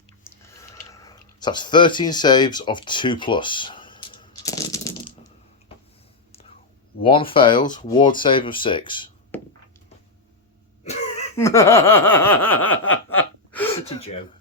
So that's 13 saves of 2+. 1 fails, ward save of 6. Such a joke.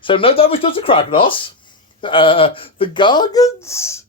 So no damage done to Kragnos. The Gargants.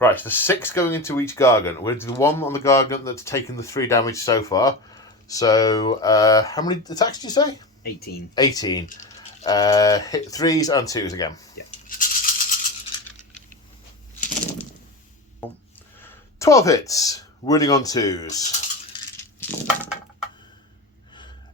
Right, so 6 going into each Gargant. We're going to do 1 on the Gargant that's taken the 3 damage so far. So how many attacks did you say? 18. 18. Hit 3s and 2s again. Yeah. 12 hits, wounding on 2s.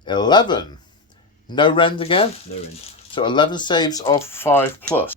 11. No rend again? No rend. So 11 saves of 5+.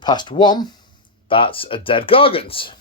Past 1. That's a dead Gargant.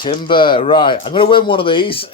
Timber, right. I'm going to win one of these.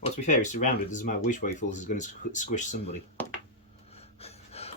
Well, to be fair, he's surrounded. Doesn't matter which way he falls, he's going to squish somebody.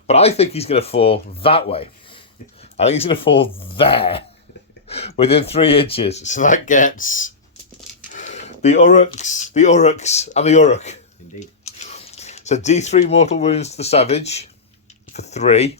But I think he's going to fall that way. I think he's going to fall there. Within 3 inches. So that gets the Orruks, and the Orruk. Indeed. So D3 mortal wounds to the savage for 3.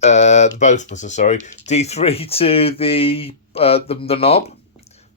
The bowsmaster, sorry. D3 to the knob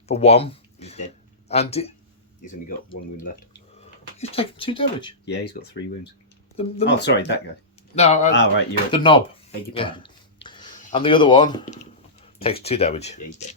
for 1. He's dead. And He's only got 1 wound left. He's taken 2 damage. Yeah, he's got 3 wounds. The sorry, that guy. No, right, you're the knob. Beg your pardon. And the other one takes 2 damage. Yeah, he's dead.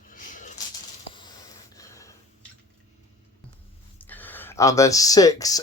And then 6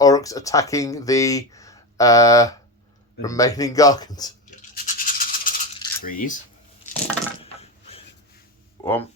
Orruks attacking the remaining Gargants. 3s. 1.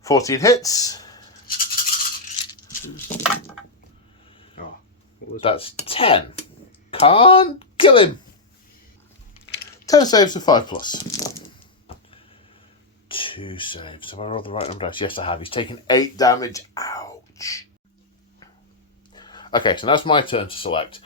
14 hits. Oh, what was That's 10. Can't kill him. 10 saves for 5+. 2 saves. Have I rolled the right number dice? Yes, I have. He's taken 8 damage. Ouch. Okay, so now it's my turn to select.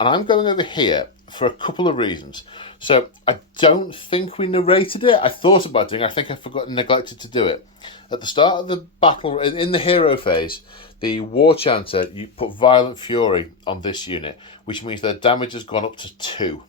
And I'm going over here for a couple of reasons. So I don't think we narrated it. I thought about doing it. I think I neglected to do it. At the start of the battle, in the hero phase, the War Chanter, you put Violent Fury on this unit, which means their damage has gone up to 2.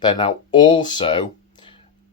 They're now also,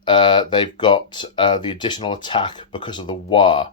they've got the additional attack because of the War.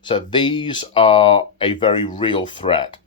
So these are a very real threat.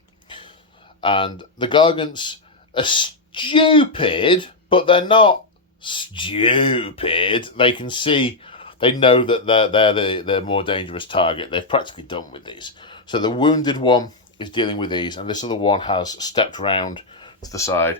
And the Gargants are stupid, but they're not stupid. They can see, they know that they're the more dangerous target. They're practically done with these. So the wounded one is dealing with these, and this other one has stepped round to the side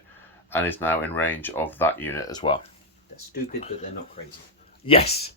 and is now in range of that unit as well. They're stupid, but they're not crazy. Yes.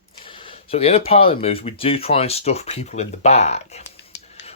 So at the end of piling moves, we do try and stuff people in the back.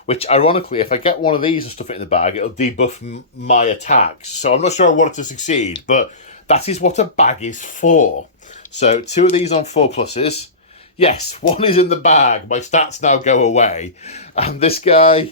which ironically, if I get one of these and stuff it in the bag, it'll debuff my attacks. So I'm not sure I want it to succeed, but that is what a bag is for. So 2 of these on 4+. Yes, 1 is in the bag. My stats now go away. And this guy...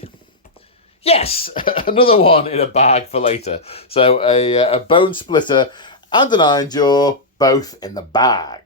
Yes! Another 1 in a bag for later. So a Bone Splitter and an Iron Jaw, both in the bag.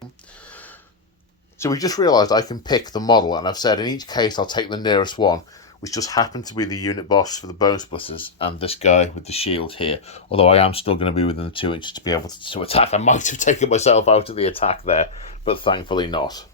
So we just realised I can pick the model, and I've said in each case I'll take the nearest one, which just happened to be the unit boss for the Bone Splitters and this guy with the shield here. Although I am still going to be within the 2 inches to be able to attack. I might have taken myself out of the attack there, but thankfully not.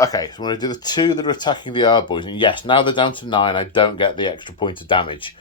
Okay, so I'm going to do the 2 that are attacking the Ardboys, and yes, now they're down to 9, I don't get the extra point of damage.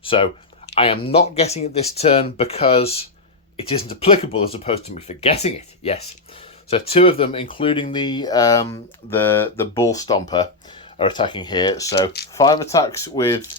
So I am not getting it this turn because it isn't applicable as opposed to me forgetting it. Yes. So 2 of them, including the Bull Stomper, are attacking here. So 5 attacks with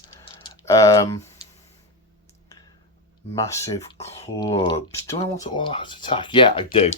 massive clubs. Do I want to all-out attack? Yeah, I do.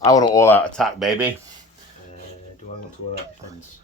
I want to all-out attack, baby. Do I want to all-out defense?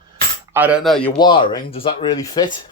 I don't know. You're wiring. Does that really fit?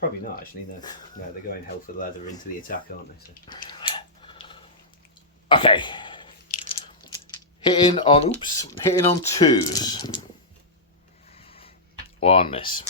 Probably not, actually. No, they're going hell for leather into the attack, aren't they? So. Okay. Hitting on 2s. 1 miss.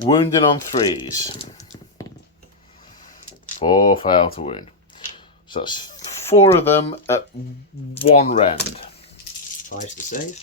Wounding on 3s. 4 fail to wound. So that's 4 of them at 1 rend. 5's the save.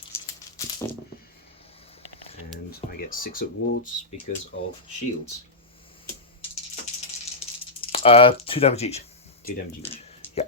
And I get 6 at wards because of shields. 2 damage each. 2 damage each. Yeah.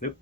Nope.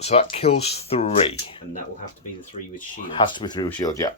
So that kills 3. And that will have to be the 3 with shields. Has to be 3 with shield, yeah.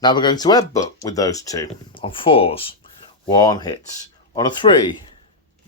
Now we're going to headbutt with those 2 on 4s. 1 hits. On a 3,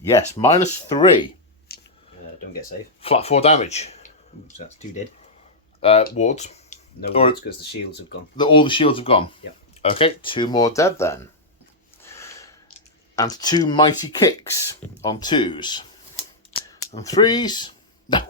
yes, -3. Don't get save. Flat 4 damage. Ooh, so that's 2 dead. Wards. No wards because the shields have gone. All the shields have gone? Yep. Okay, 2 more dead then. And 2 mighty kicks on 2s. And 3s. No.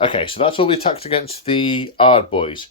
Okay, so that's all the attacks against the Ardboys.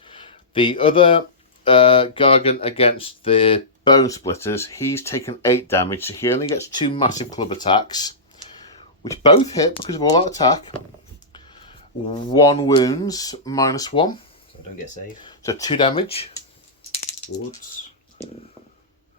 The other Gargant against the Bone Splitters, he's taken 8 damage, so he only gets 2 massive club attacks, which both hit because of all that attack. 1 wounds, -1. So I don't get save. So 2 damage. Wards.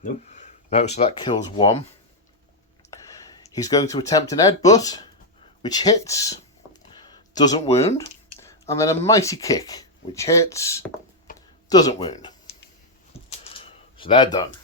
Nope. No, so that kills 1. He's going to attempt an headbutt, which hits, doesn't wound, and then a mighty kick, which hits, doesn't wound. So they're done.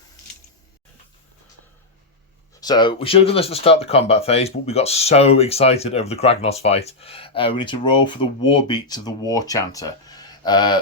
So we should have done this at the start of the combat phase, but we got so excited over the Kragnos fight. We need to roll for the war beats of the war chanter.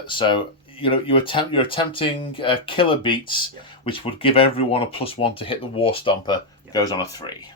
So you're attempting killer beats, yep, which would give everyone a +1 to hit the war stomper. Yep. Goes on a 3.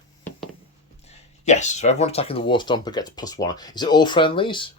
Yes, so everyone attacking the war stomper gets +1. Is it all friendlies?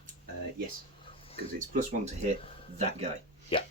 Yes, because it's +1 to hit that guy. Yeah,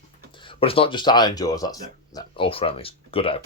but it's not just Iron Jaws. That's no all friendlies. Good-o.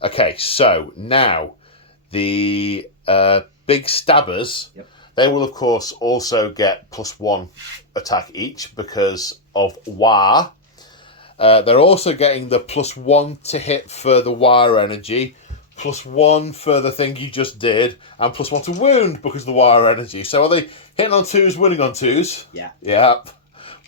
Okay, so now the big stabbers, yep, they will of course also get +1 attack each because of War. They're also getting the +1 to hit for the Wire energy, +1 for the thing you just did, and +1 to wound because of the Wire energy. So are they hitting on 2s, winning on 2s? Yeah. Yeah.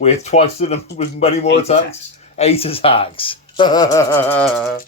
With twice the number, with many more 8 attacks. 8 attacks. I've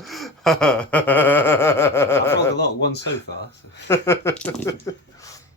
rolled a lot of 1 so far. So.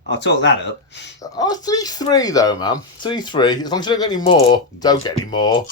I'll talk that up. Oh, 3-3 though, man. 3-3. As long as you don't get any more, don't get any more.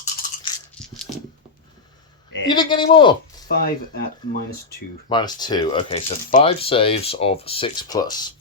Yeah. You didn't get any more. 5 at -2. -2. Okay, so 5 saves of 6+.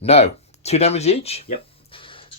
No. 2 damage each? Yep.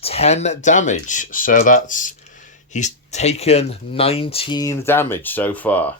10 damage. So that's... He's taken 19 damage so far.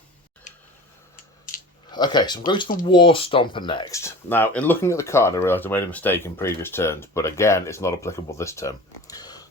Okay, so I'm going to the War Stomper next. Now, in looking at the card, I realised I made a mistake in previous turns, but again, it's not applicable this turn.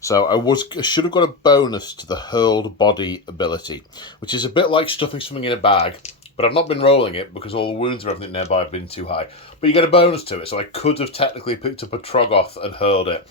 So I should have got a bonus to the Hurled Body ability, which is a bit like stuffing something in a bag, but I've not been rolling it because all the wounds and everything nearby have been too high. But you get a bonus to it, so I could have technically picked up a Troggoth and hurled it.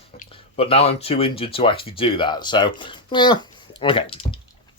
but now I'm too injured to actually do that. So, yeah, okay.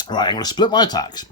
Right, I'm going to split my attacks.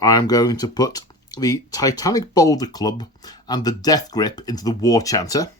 I'm going to put the Titanic Boulder Club and the Death Grip into the War Chanter,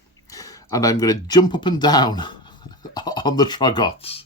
and I'm going to jump up and down on the Tragoths.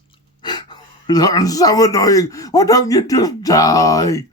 That's so annoying. Why don't you just die?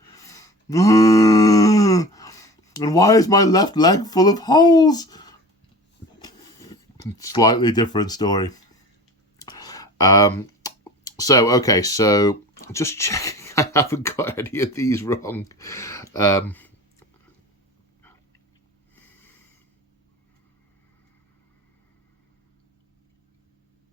And why is my left leg full of holes? Slightly different story. So just checking I haven't got any of these wrong.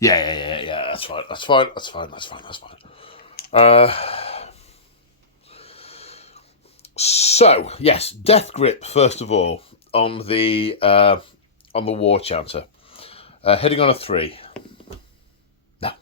Yeah. That's fine. So yes, Death Grip first of all on the War Chanter, hitting on a 3. No.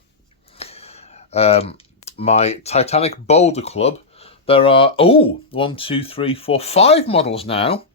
My Titanic Boulder Club. There are 1, 2, 3, 4, 5 models now.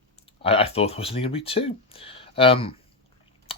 I thought there was only going to be 2.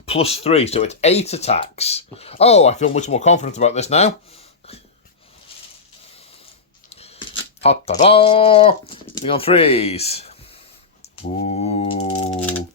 Plus 3, so it's 8 attacks. Oh, I feel much more confident about this now. Ha-ta-da! Hitting on 3s. Ooh.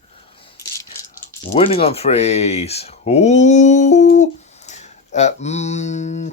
Winning on 3s. Ooh.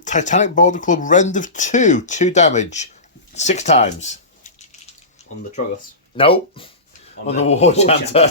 Titanic Boulder Club Rend of 2. 2 damage. 6 times. On the Trogoths? Nope. On the War Chanter.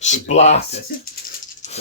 Splat. So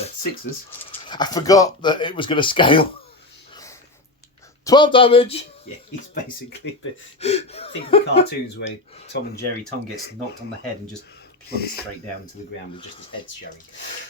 6s. I forgot that it was going to scale. 12 damage. Yeah, he's basically... Think of the cartoons where Tom gets knocked on the head and just plummets straight down to the ground with just his head showing.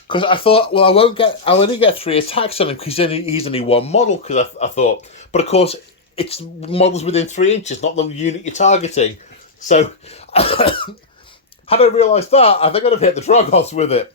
Because I thought, well, I'll only get 3 attacks on him because he's only one model. Because I thought, but of course, it's models within 3 inches, not the unit you're targeting. So, had I realised that, I think I'd have hit the Trogoths with it.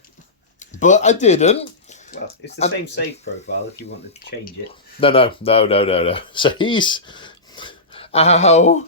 But I didn't. Well, it's the same save profile if you want to change it. No. So he's... Ow.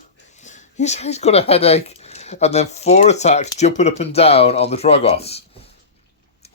He's got a headache. And then 4 attacks, jumping up and down on the Trogoths.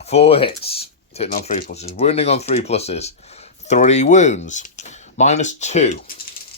4 hits. Hitting on 3 pluses. Wounding on 3 pluses. 3 wounds. -2.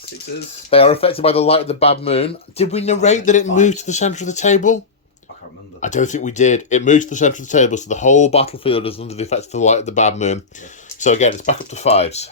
6s. They are affected by the light of the bad moon. Did we narrate that it moved to the centre of the table? I can't remember. I don't think we did. It moved to the centre of the table, so the whole battlefield is under the effects of the light of the bad moon. Yeah. So again, it's back up to 5s.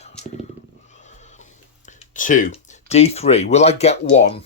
2. D3. Will I get 1?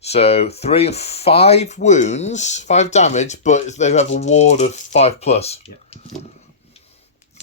So 3 and 5 wounds, 5 damage, but they have a ward of 5+. Yeah.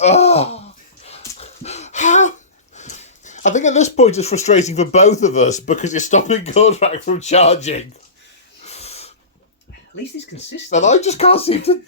Oh! How? I think at this point it's frustrating for both of us because you're stopping Gordrak from charging. At least he's consistent. And I just can't seem to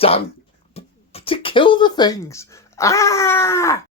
kill the things. Ah!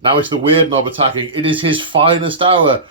Now it's the weird knob attacking. It is his finest hour.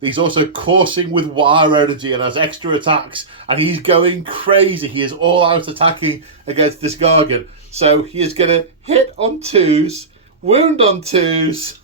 He's also coursing with wire energy and has extra attacks. And he's going crazy. He is all out attacking against this Gargan. So he is going to hit on 2s, wound on 2s,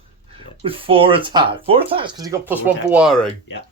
with 4 attacks. 4 attacks because he got +1 for wiring. Yeah.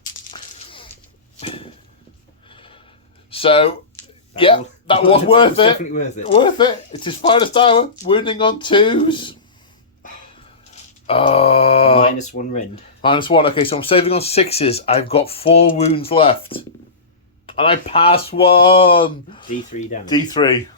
So, that was worth it. Definitely worth it. Worth it. It's his finest hour. Wounding on 2s. -1 rend. -1. Okay, so I'm saving on 6s. I've got 4 wounds left. And I pass 1. D3 damage. D3.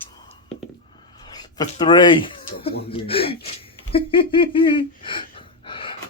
For 3. Got 1 wound.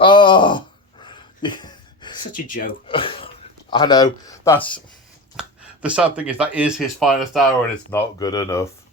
Oh. Such a joke. I know. That's... The sad thing is that is his finest hour and it's not good enough.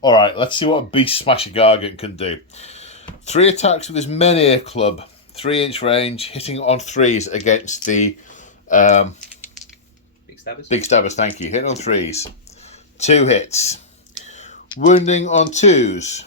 Alright, let's see what a Beast Smasher Gargant can do. 3 attacks with his Menhir Club. 3-inch range, hitting on 3s against the... Big Stabbers? Big Stabbers, thank you. Hitting on 3s. 2 hits. Wounding on 2s.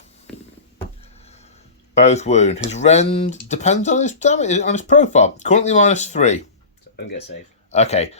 Both wound. His rend depends on his damage, on his profile. Currently -3. So don't get saved. Okay.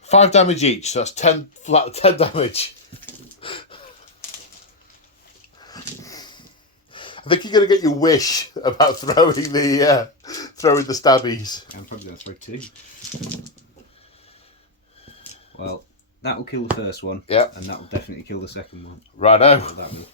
5 damage each, so that's 10 damage. I think you're going to get your wish about throwing the stabbies. I'm probably going to throw 2. Well, That will kill the first one. Yep. And that will definitely kill the second one. Righto. That will.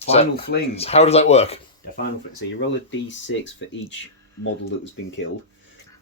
Final fling. So how does that work? A final fling. So you roll a d6 for each model that has been killed,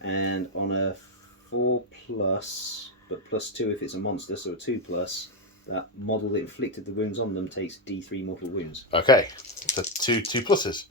and on a 4+, but +2 if it's a monster, so a 2+, that model that inflicted the wounds on them takes d3 mortal wounds. Okay, so two pluses.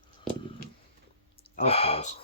Of course.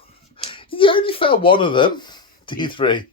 You only found one of them. D3.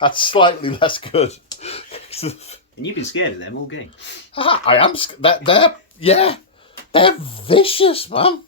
That's slightly less good. And you've been scared of them all game. I am. They're vicious, man.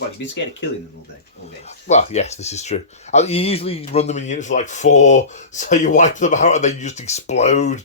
Well, you've been scared of killing them all game. Well, yes, this is true. You usually run them in units of like 4, so you wipe them out and then you just explode.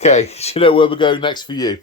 Okay, do you know where we're going next for you?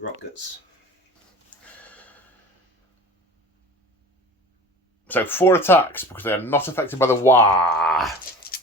Rock guts. So 4 attacks because they are not affected by the wah.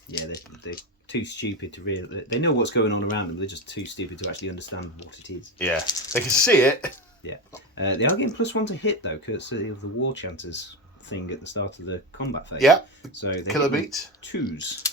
Yeah, they're too stupid to really. They know what's going on around them. They're just too stupid to actually understand what it is. Yeah, they can see it. Yeah, they are getting +1 to hit though, courtesy of the War Chanters thing at the start of the combat phase. Yeah. So they Killer beat 2s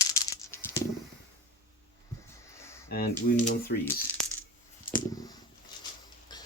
and wounding on 3s.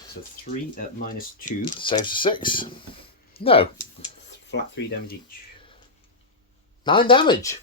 So 3 at -2. Saves for 6. No. Flat 3 damage each. 9 damage.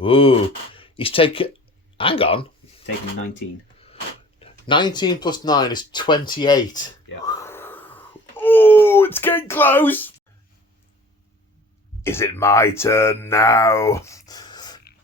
Ooh, he's taken. Hang on. Taking 19. 19 plus 9 is 28. Yeah. Oh, it's getting close. Is it my turn now?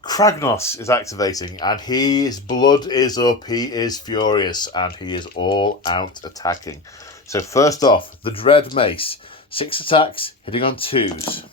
Kragnos is activating, and his blood is up. He is furious, and he is all out attacking. So first off, the Dread Mace. 6 attacks, hitting on 2s.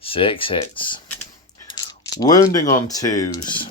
6 hits. Wounding on 2s.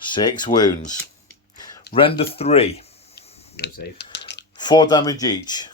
6 wounds. Render 3. No save. 4 damage each.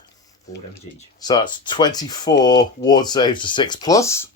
4 damage each. So that's 24 ward saves of 6+.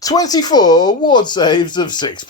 24 ward saves of 6+.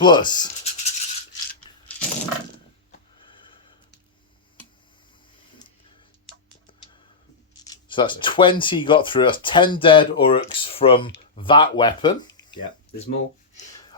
So that's 20 got through. That's 10 dead Orruks from that weapon. Yeah. There's more.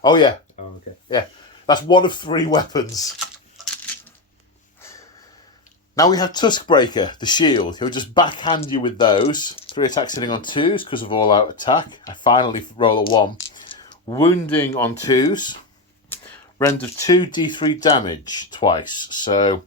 Oh, yeah. Oh, okay. Yeah. That's 1 of 3 weapons. Now we have Tuskbreaker, the shield. He'll just backhand you with those. 3 attacks hitting on 2s because of all-out attack. I finally roll a 1. Wounding on 2s. Render 2 d3 damage twice. So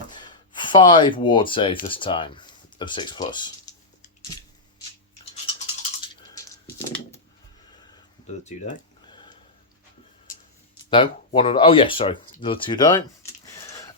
5 ward saves this time of 6+. Another 2 die. No, 1 of... Oh, yes, sorry. Another 2 die.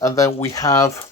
And then we have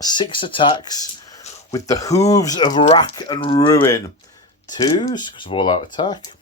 6 attacks with the Hooves of Rack and Ruin. 2s, because of all-out attack.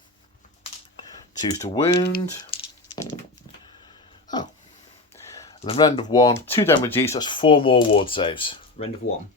2s to wound. Oh. And then rend of 1. 2 damage each, that's 4 more ward saves. Rend of 1.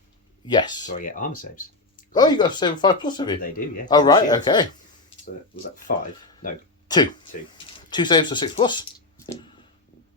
Yes. So I get armor saves. Oh, you got to save 5+, have you? They do, yeah. Oh, right, Shields. okay. So was that 5? No. 2. 2. 2 saves for 6+.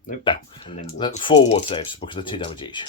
Nope. No. And then Then 4 ward saves because of 2 damage each.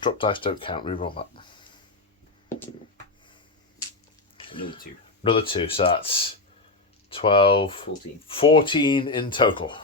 Drop dice don't count, reroll that. another 2. Another 2, so that's 12, 14. 14 in total.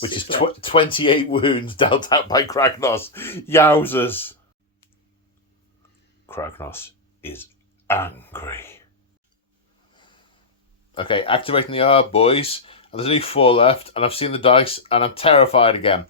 Which is 28 wounds dealt out by Kragnos. Yowzers. Kragnos is angry. Okay, activating the R, boys. And there's only 4 left, and I've seen the dice, and I'm terrified again.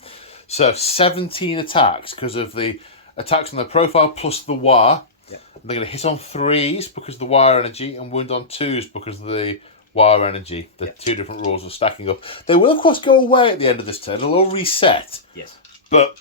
So 17 attacks because of the attacks on the profile plus the WA. Yep. They're going to hit on 3s because of the wire energy, and wound on 2s because of the wire energy. The 2 different rules are stacking up. They will, of course, go away at the end of this turn. They'll all reset. Yes. But,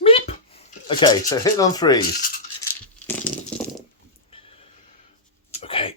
meep! Okay, so hitting on 3s. Okay.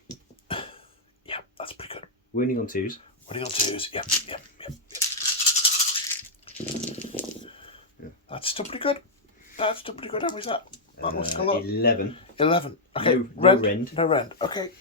Yeah, that's pretty good. Wounding on 2s. Wounding on 2s. Yep. That's still pretty good. How much is that? That must come up. 11. 11. Okay. No rend. No rend. Okay.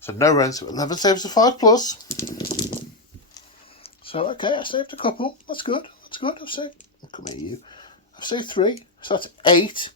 So no rend. So 11 saves to 5+. So okay, I saved a couple. That's good. I've saved. Come here, you. I've saved 3. So that's 8.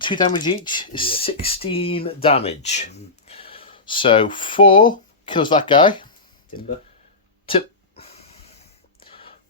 2 damage each is 16 damage. So 4 kills that guy. Timber.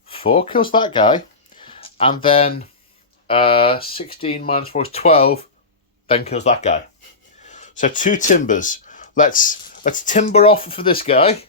4 kills that guy. And then 16 minus 4 is 12. Then kills that guy. So 2 timbers. Let's timber off for this guy.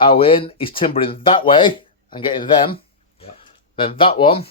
Owen is timbering that way and getting them. Yep. Then that one.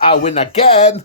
Owen again.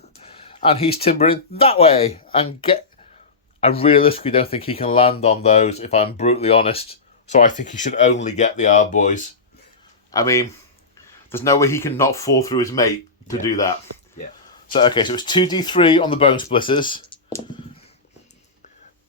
And he's timbering that way and get. I realistically don't think he can land on those, if I'm brutally honest. So I think he should only get the R boys. I mean, there's no way he can not fall through his mate to do that. Yeah. So, okay, so it's 2d3 on the bone splitters.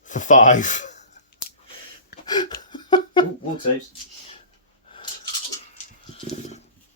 For 5. Wall saves.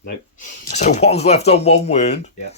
Nope. So 1's left on 1 wound. Yeah.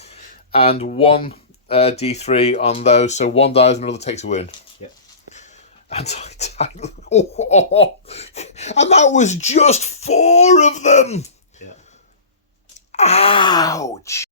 And 1 d3 on those. So 1 dies and another takes a wound. Yep. And and that was just 4 of them. Yeah. Ouch.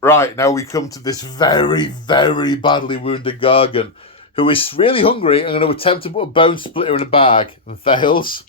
Right, now we come to this very, very badly wounded Gargan, who is really hungry and going to attempt to put a bone splitter in a bag and fails.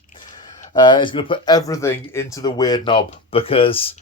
He's going to put everything into the weird knob because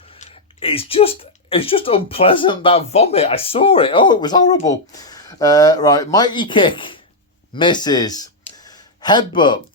it's just unpleasant, that vomit. I saw it. Oh, it was horrible. Right, mighty kick. Misses. Headbutt.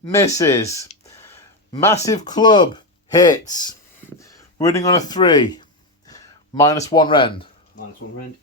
Misses. Massive club. Hits. Winning on a 3. -1 rend. -1 rend.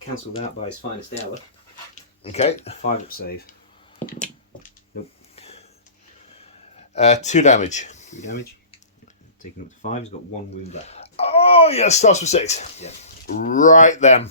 Cancelled out by his finest hour. Okay. 5 up save. Nope. 2 damage. 2 damage. Taking up to 5. He's got 1 wound left. Oh, yeah, starts with 6. Yeah. Right then.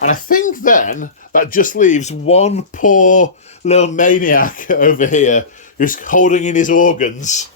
And I think then that just leaves one poor little maniac over here who's holding in his organs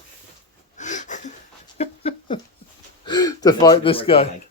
to fight this guy.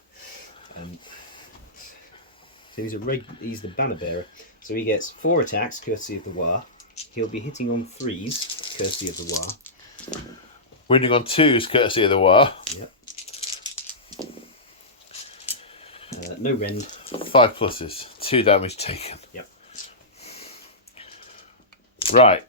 So he's the banner bearer. So he gets 4 attacks, courtesy of the War. He'll be hitting on 3s, courtesy of the War. Winning on 2s, courtesy of the War. Yep. No rend. 5 pluses. 2 damage taken. Yep. Right.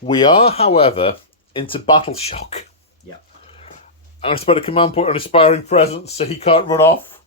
We are, however, into battle shock. Yep. I'm going to spend a command point on Inspiring Presence so he can't run off.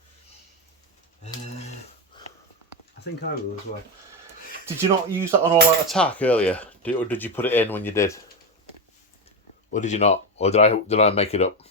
I think I will as well. Did you not use that on all-out attack earlier? Or did you put it in when you did? Or did you not? Or did I make it up?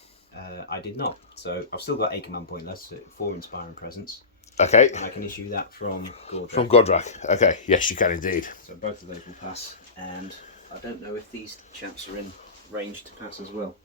I did not. So I've still got a command point left, so 4 Inspiring Presence. Okay. And I can issue that from Gordrak. From Gordrak. Okay, yes, you can indeed. So both of those will pass. And I don't know if these chaps are in range to pass as well.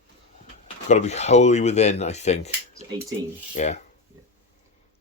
Got to be wholly within, I think. It's 18. Yeah.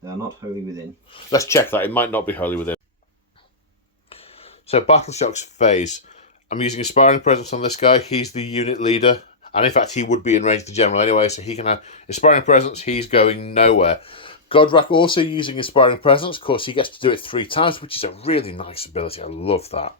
They are not wholly within. Let's check that. It might not be wholly within. So, Battle Shock's phase. I'm using Inspiring Presence on this guy. He's the unit leader. And in fact, he would be in range of the general anyway, so he can have Inspiring Presence. He's going nowhere. Gordrak also using Inspiring Presence. Of course, he gets to do it 3 times, which is a really nice ability. I love that.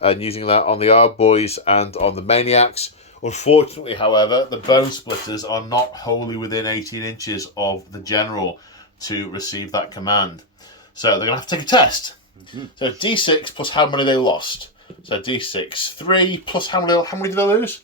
And using that on the Arb Boys and on the Maniacs. Unfortunately, however, the Bone Splitters are not wholly within 18 inches of the general to receive that command. So they're going to have to take a test. Mm-hmm. So D6 plus how many they lost. So D6, 3 plus how many did they lose?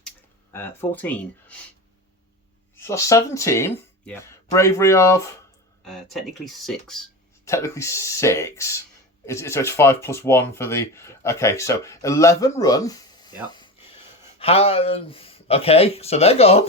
14. So 17. Yeah. Bravery of? Technically 6. Technically 6. So it's 5 plus 1 for the... Okay, so 11 run. Yeah. Okay, so they're gone.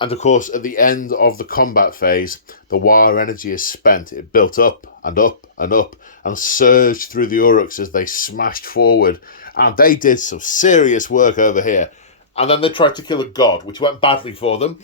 And of course, at the end of the combat phase, the War energy is spent. It built up and up and up and surged through the Orruks as they smashed forward. And they did some serious work over here. And then they tried to kill a god, which went badly for them.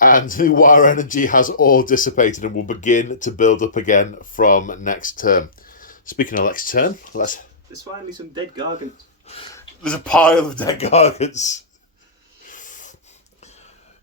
And the War energy has all dissipated and will begin to build up again from next turn. Speaking of next turn, There's finally some dead Gargants. There's a pile of dead Gargants.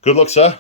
Good luck, sir.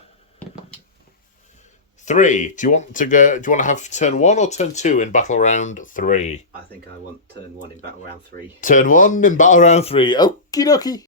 3. Do you want to have turn 1 or turn 2 in battle round 3? I think I want turn 1 in battle round 3. Turn 1 in battle round 3. Okie dokie.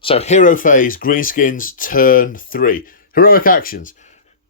So, hero phase, greenskins, turn 3. Heroic actions.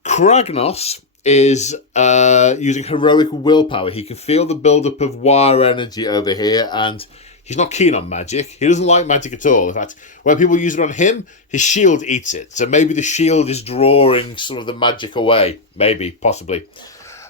Kragnos is using heroic willpower. He can feel the build-up of wire energy over here, and he's not keen on magic. He doesn't like magic at all. In fact, when people use it on him, his shield eats it. So maybe the shield is drawing some of the magic away. Maybe, possibly.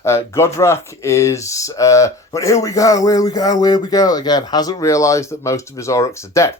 Gordrak is... but here we go. Again, hasn't realised that most of his Orruks are dead.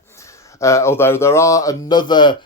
Although there are another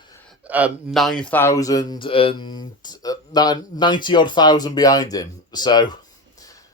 9,000 and 90-odd thousand behind him. So...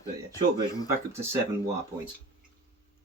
But yeah, short version, we're back up to 7 war points.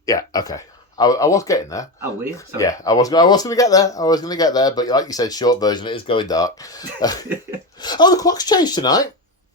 Yeah, okay. I was getting there. Oh, were you? Sorry. Yeah, I was going to get there. But like you said, short version, it is going dark. The clock's changed tonight.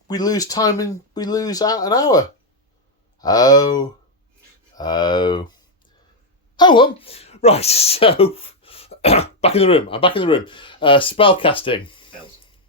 We lose time and we lose out an hour. Oh. Right, so back in the room. I'm back in the room. Spell casting.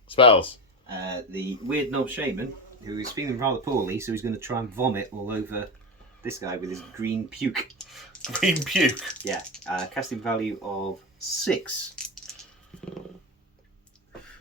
Spells. The weird knob shaman, who is feeling rather poorly, so he's going to try and vomit all over this guy with his green puke. Green puke. Yeah. Casting value of 6.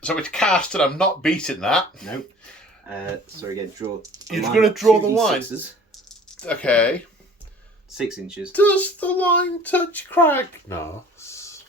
So it's cast, and I'm not beating that. Nope. So again, draw. You're going to draw the line. Okay. 6 inches. Does the line touch Kragnos?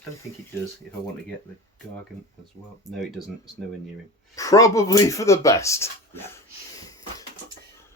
I don't think it does. If I want to get the gargant as well. No, it doesn't. It's nowhere near him. Probably for the best. Yeah.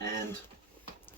And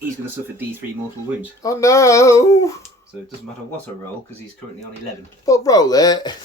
he's going to suffer D3 mortal wounds. Oh no! So it doesn't matter what I roll because he's currently on 11. But roll it.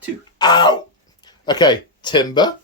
2. Ow! Okay, timber.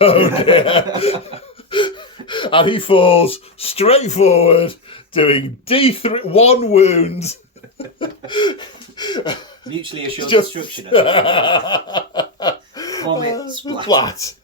Oh dear. And he falls straight forward, doing D3, 1 wound. Mutually assured destruction. Vomit, splat.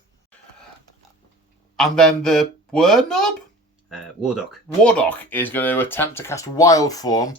And then the word knob? Wardock is going to attempt to cast Wild Form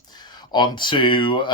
onto...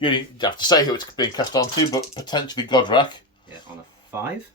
you don't have to say who it's being cast onto, but potentially Gordrak. Yeah, on a 5.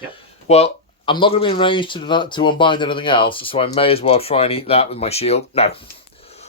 Yep. Well, I'm not going to be in range to unbind anything else, so I may as well try and eat that with my shield. No.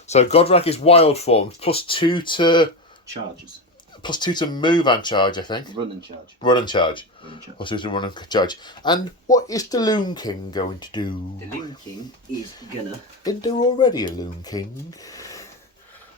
So Gordrak is Wild Form, +2 to... Charges. +2 to move and charge, I think. Run and charge. +2 to run and charge. And what is the Loon King going to do? The Loon King is gonna... Isn't there already a Loon King?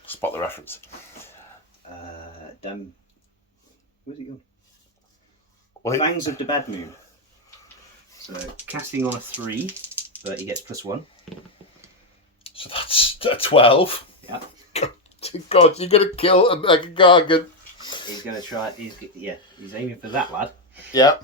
Spot the reference. Damn... Where's it gone? Wait. Fangs of the Bad Moon. So, casting on a 3, but he gets +1. So that's a 12. Yeah. God, you're going to kill a Mega Gargan. He's going to try... He's aiming for that lad. Yeah.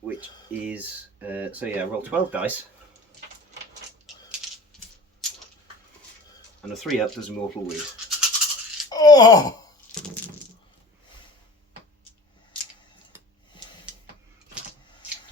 Which is... roll 12 dice. And a 3 up does a mortal wound. Oh!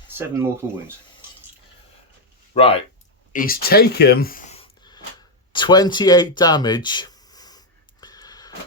Seven mortal wounds. Right. He's taken 28 damage.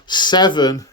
7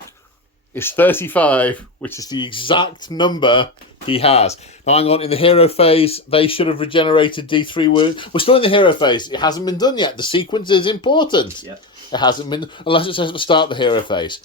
is 35, which is the exact number he has. Now, hang on, in the hero phase, they should have regenerated D3 wounds. We're still in the hero phase. It hasn't been done yet. The sequence is important. Yep. It hasn't been, unless it says at the start of the hero phase.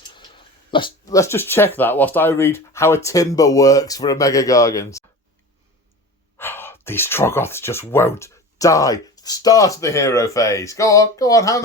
Let's just check that whilst I read how a timber works for a Mega Gargant. These Troggoths just won't die. Start the hero phase. Go on. How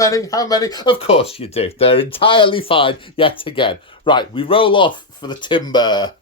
many? Of course you do. They're entirely fine yet again. Right, we roll off for the timber.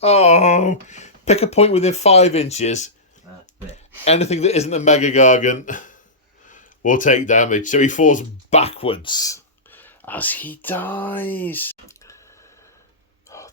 Oh, pick a point within 5 inches. Anything that isn't a Mega Gargant will take damage. So he falls backwards as he dies.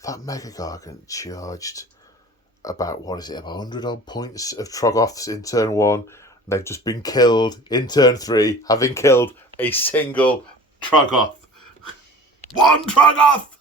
That Mega Gargant charged about 100 odd points of Troggoths in turn 1. They've just been killed in turn 3, having killed a single Troggoth. 1 Troggoth!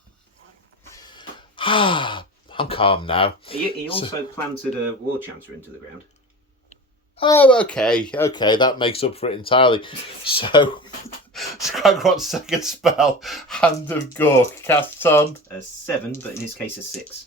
I'm calm now. He also planted a War Chancer into the ground. Oh, okay, that makes up for it entirely. So, Scragrot's second spell, Hand of Gork, casts on... A 7, but in his case a 6.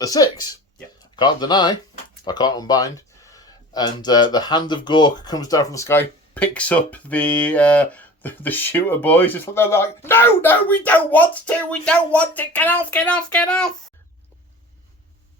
A 6? Yeah. Can't deny. I can't unbind. And the Hand of Gork comes down from the sky, picks up the the shooter boys, they're like, no, we don't want to, get off.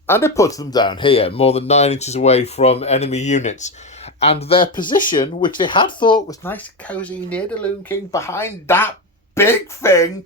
And it puts them down here, more than 9 inches away from enemy units. And their position, which they had thought was nice and cosy near the Loon King, behind that big thing,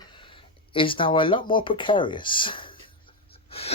is now a lot more precarious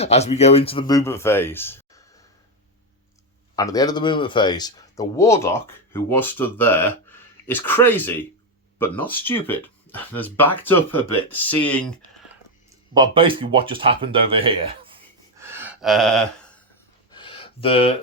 as we go into the movement phase. And at the end of the movement phase, the Warlock, who was stood there, is crazy, but not stupid, and has backed up a bit, seeing, well, basically what just happened over here. The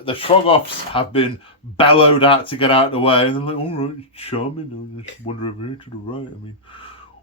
Troggoths have been bellowed at to get out of the way, and they're like, all right, it's charming, I just wander over here to the right. I mean,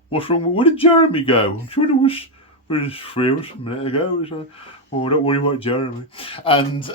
what's wrong? Where did Jeremy go? I'm sure there was 3 of us a minute ago. It's like, oh, don't worry about Jeremy. And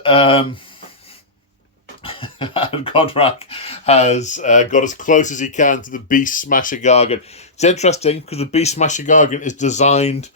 and Gordrak has got as close as he can to the Beast Smasher Gargan. It's interesting because the Beast Smasher Gargan is designed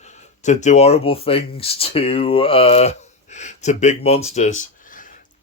to do horrible things to big monsters.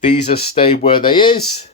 These are stay where they is.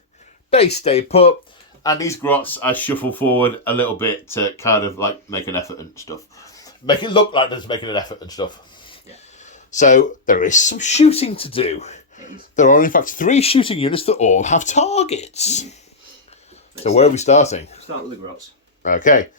They stay put. And these grots are shuffled forward a little bit to kind of like make an effort and stuff. Make it look like there's making an effort and stuff. Yeah. So there is some shooting to do. There are in fact 3 shooting units that all have targets. So where are we starting? Start with the grots. Okay.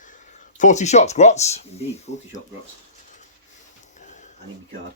40 shots, grots. Indeed, 40 shot grots. I need my card.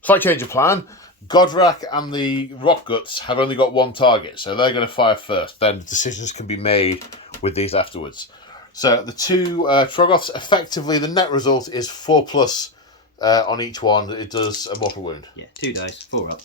Slight change of plan. Gordrak and the Rock Guts have only got 1 target, so they're going to fire first. Then decisions can be made with these afterwards. So the 2 Troggoths, effectively the net result is 4+ on each one. It does a mortal wound. Yeah, 2 dice, 4 up.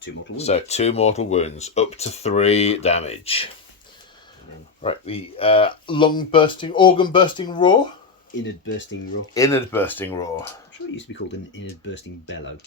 2 mortal wounds. So 2 mortal wounds, up to 3 damage. Right, the lung bursting, organ bursting roar. Inward bursting roar. Inward bursting roar. I'm sure it used to be called an inward bursting bellow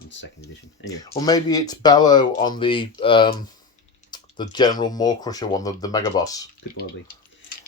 in 2nd edition. Anyway. Or maybe it's bellow on the General Maw Crusher one, the Mega Boss. Could well be.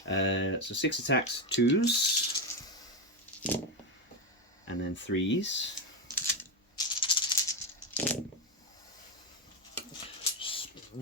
So 6 attacks, 2s. And then 3s.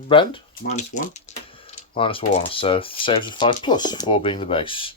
Rend? -1. -1, so saves of 5+, 4 being the base.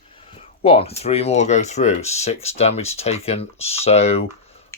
1, 3 more go through. 6 damage taken so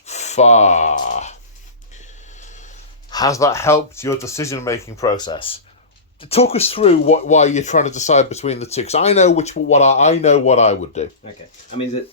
far. Has that helped your decision-making process? Talk us through why you're trying to decide between the 2, because I know what I would do. Okay, I mean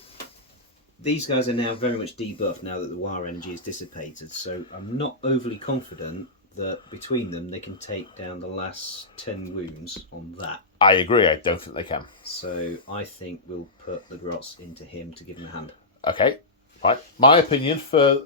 these guys are now very much debuffed now that the War energy is dissipated, so I'm not overly confident that between them they can take down the last 10 wounds on that. I agree, I don't think they can. So I think we'll put the grots into him to give him a hand. Okay, right. My opinion for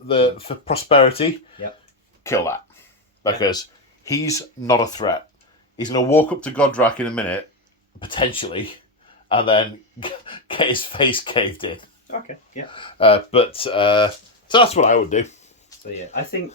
prosperity, Yep. kill that. Because he's not a threat. He's going to walk up to Gordrak in a minute, potentially, and then get his face caved in. Okay, yeah. So that's what I would do. So yeah, I think,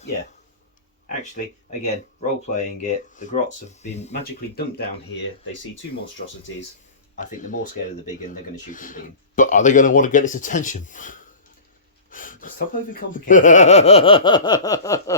actually, again, role-playing it, the grots have been magically dumped down here. They see 2 monstrosities. I think the more scared of the big one, they're going to shoot at the big one. But are they going to want to get its attention? Stop overcomplicating.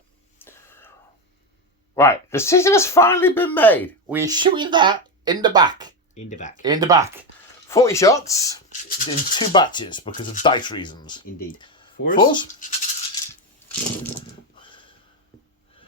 Right, decision has finally been made. We're shooting that in the back. In the back. In the back. 40 shots in 2 batches because of dice reasons. Indeed. 4s?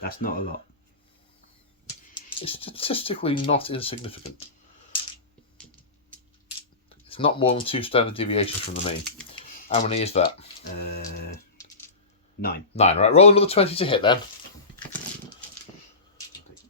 That's not a lot. It's statistically not insignificant. It's not more than 2 standard deviations from the mean. How many is that? 9. 9, right. Roll another 20 to hit then.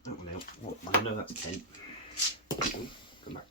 That one out. What? I know that's 10. Come back.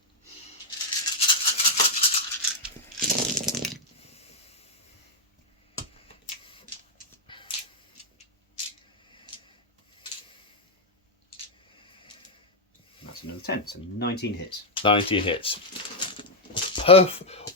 That's another 10, so 19 hits. 19 hits.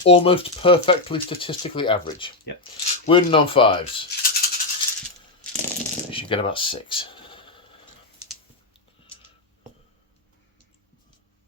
Almost perfectly statistically average. Yep. Wounding on 5s. You should get about 6.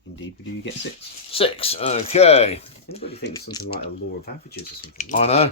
Indeed, do you get 6? 6, okay. Anybody think it's something like a law of averages or something? I know.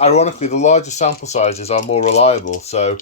Ironically, the larger sample sizes are more reliable, so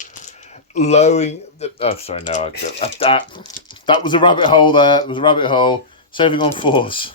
lowering... That was a rabbit hole there. It was a rabbit hole. Saving on force.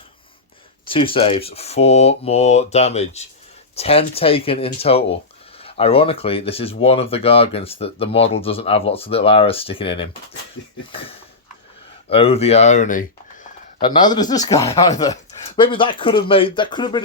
2 saves. 4 more damage. 10 taken in total. Ironically, this is one of the Gargants that the model doesn't have lots of little arrows sticking in him. Oh, the irony. And neither does this guy either. Maybe that could have been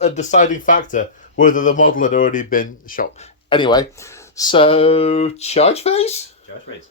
a deciding factor whether the model had already been shot. Anyway, so charge phase? Charge phase.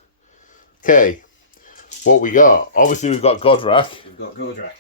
Okay. What we got? Obviously we've got Gordrak. We've got Gordrak,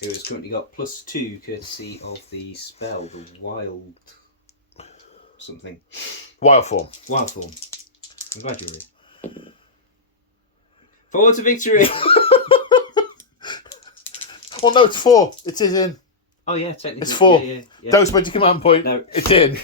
who has currently got +2 courtesy of the spell, the wild something. Wild form. Wild form. I'm glad you're here. Forward to victory! Oh no, it's 4. It is in. Oh yeah, technically. It's 4. Yeah. Don't spend your command point. No. It's in.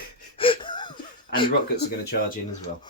And the Rockguts are going to charge in as well.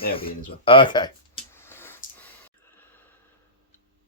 They'll be in as well. Okay.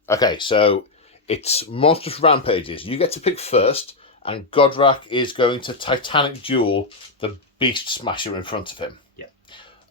Okay, so it's monstrous rampages. You get to pick first, and Gordrak is going to Titanic Duel the Beast Smasher in front of him. Yeah.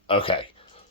Okay,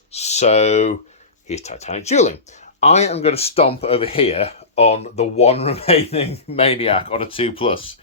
so he's Titanic Dueling. I am going to stomp over here on the one remaining Maniac on a 2+.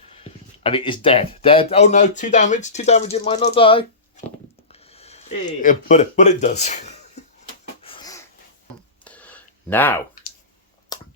And it is dead. Dead. Oh no, 2 damage. 2 damage, it might not die. Hey. But it does. Now,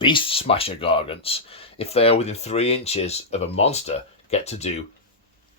Beast Smasher Gargants, if they are within 3 inches of a monster, get to do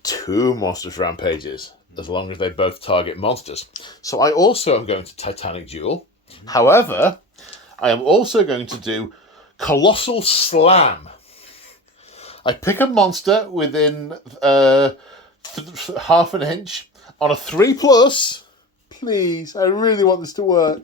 2 monstrous rampages, as long as they both target monsters. So I also am going to Titanic Duel. However, I am also going to do Colossal Slam. I pick a monster within half an inch on a 3+. Please, I really want this to work.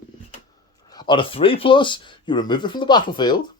On a 3+, you remove it from the battlefield.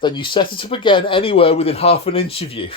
Then you set it up again anywhere within half an inch of you.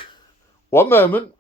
One moment.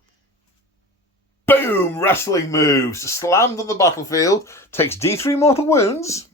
Boom! Wrestling moves. Slammed on the battlefield. Takes D3 mortal wounds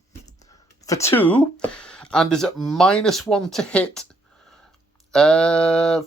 for 2. And is at -1 to hit. Oh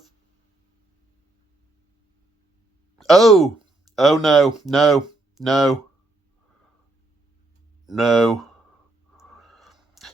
no.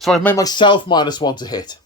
So I've made myself -1 to hit.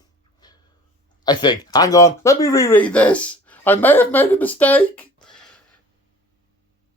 I think. Hang on, let me reread this. I may have made a mistake.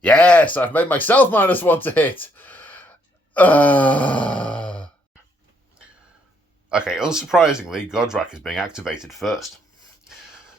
Yes, I've made myself -1 to hit. Okay, unsurprisingly, Gordrak is being activated first.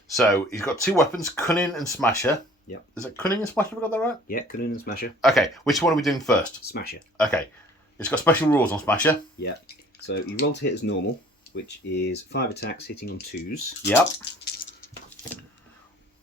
So he's got 2 weapons, Cunning and Smasher. Yep. Is it Cunning and Smasher? Have we got that right? Yeah, Cunning and Smasher. Okay, which one are we doing first? Smasher. Okay, it's got special rules on Smasher. Yeah. So you roll to hit as normal, which is 5 attacks hitting on 2s. Yep.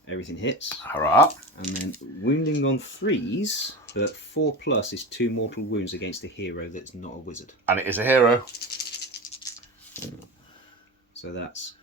Everything hits. Hurrah. And then wounding on 3s, but 4+ is 2 mortal wounds against a hero that's not a wizard. And it is a hero. So that's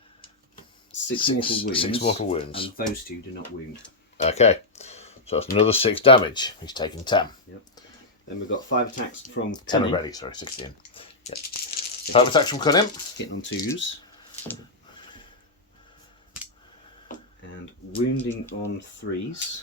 6 mortal wounds. 6 mortal wounds. And those 2 do not wound. Okay, so that's another 6 damage. He's taken 10. Yep. Then we've got 5 attacks from 10 Cunning. already, sorry, 16. Yep. 5 attacks from Cunning. Hitting on 2s. And wounding on 3s.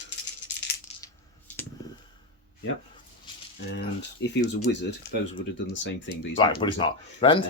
Yep. And if he was a wizard, those would have done the same thing. But he's Right, but he's not. Rend?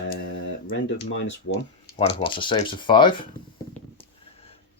Rend of -1. -1, so saves of 5.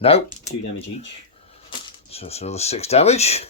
No. 2 damage each. So it's another 6 damage.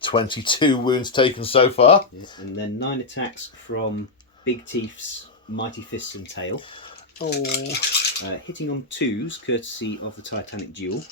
22 wounds taken so far. Yeah. And then 9 attacks from Big Teeth's Mighty Fists and Tail. Oh. Hitting on 2s, courtesy of the Titanic Duel.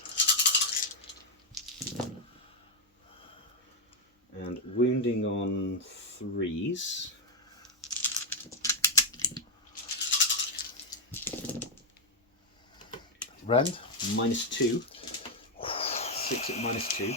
And wounding on 3s. Rend? -2. 6 at -2.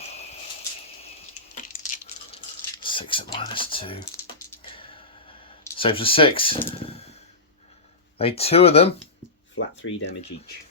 6 at -2. Saves of 6. Made 2 of them. Flat 3 damage each.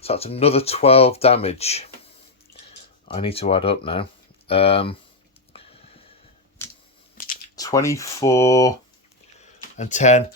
So that's another 12 damage. I need to add up now. 24 and 10.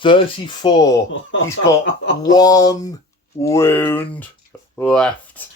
34. He's got 1 wound left.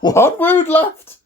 1 wound left.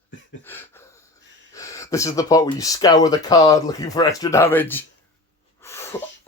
This is the part where you scour the card looking for extra damage.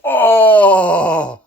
Oh!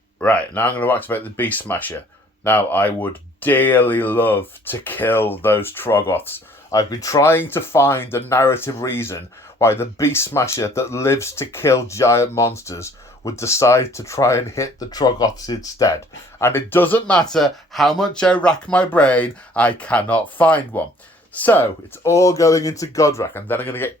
Right, now I'm going to activate the Beast Smasher. Now, I would dearly love to kill those Troggoths. I've been trying to find a narrative reason why the Beast Smasher that lives to kill giant monsters would decide to try and hit the Troggoths instead. And it doesn't matter how much I rack my brain, I cannot find one. So, it's all going into Gordrak, and then I'm going to get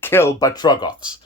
killed by Troggoths.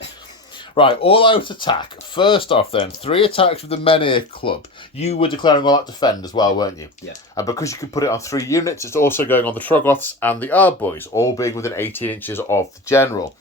Right, all out attack. First off then, 3 attacks with the Menhir Club. You were declaring all out defend as well, weren't you? Yeah. And because you can put it on 3 units, it's also going on the Troggoths and the Ardboys, all being within 18 inches of the General.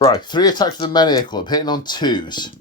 Right, 3 attacks with the Menhir Club, hitting on 2s.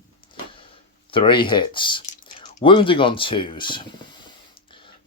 3 hits. Wounding on 2s.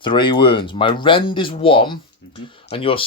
3 wounds. My rend is 1, and your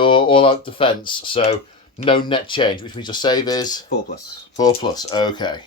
all out defense, so no net change, which means your save is 4+. 4+, okay.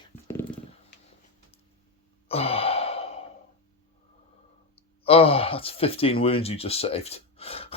Oh, that's 15 wounds you just saved.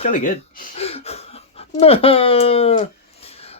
Jolly good.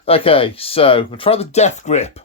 Okay, so we'll try the Death Grip.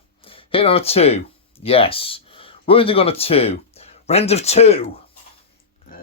Hitting on a 2. Yes. Wounding on a 2. Rend of 2.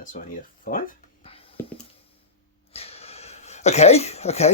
So I need a 5. Okay,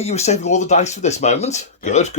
you were saving all the dice for this moment. Good.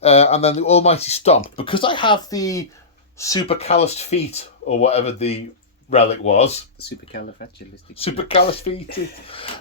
And then the Almighty Stomp. Because I have the Super Calloused Feet, or whatever the relic was. Supercalifragilistic. Supercallous Feet.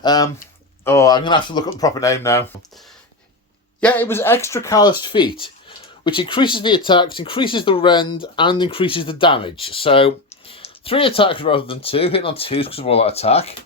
I'm going to have to look up the proper name now. Yeah, it was Extra Calloused Feet, which increases the attacks, increases the rend, and increases the damage. So, 3 attacks rather than 2. Hitting on 2s because of all that attack.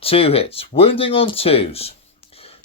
2 hits. Wounding on 2s.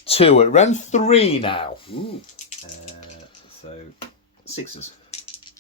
2 at rend 3 now. Ooh. So 6s.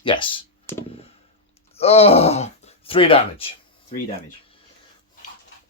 Yes. Oh, 3 damage. 3 damage.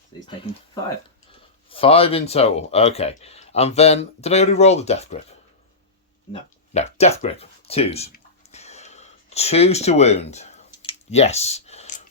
So he's taking 5. 5 in total. Okay. And then, did I already roll the Death Grip? No. No. Death Grip. 2s. 2s to wound. Yes.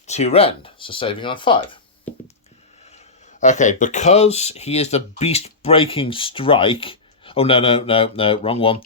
2 rend. So saving on 5. Okay, because he is the beast-breaking strike... Oh, no, wrong one.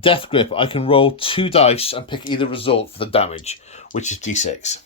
Death Grip, I can roll 2 dice and pick either result for the damage, which is d6.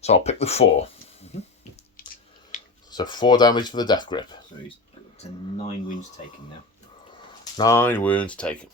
So I'll pick the 4. So 4 damage for the Death Grip. So he's to 9 wounds taken now. 9 wounds taken.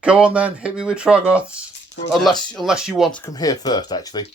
Go on then, hit me with Troggoths. Unless you want to come here first, actually.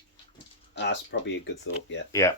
That's probably a good thought, yeah. Yeah.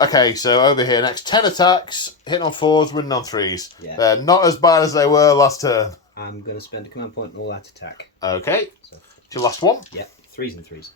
Okay, so over here next, 10 attacks, hitting on 4s, winning on 3s. Yeah. They're not as bad as they were last turn. I'm going to spend a command point on all that attack. Okay. So, It's your last one. yeah, 3s and 3s.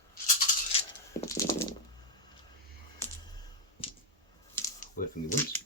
Work for me once.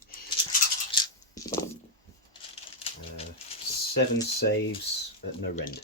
7 saves at no rend.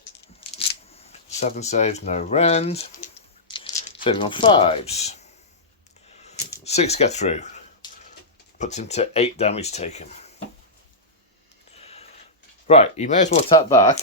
7 saves, no rend. Saving on 5s. 6 get through. Puts him to 8 damage taken. Right, he may as well attack back.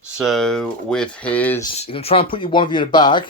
So with his... He's going to try and put one of you in a bag,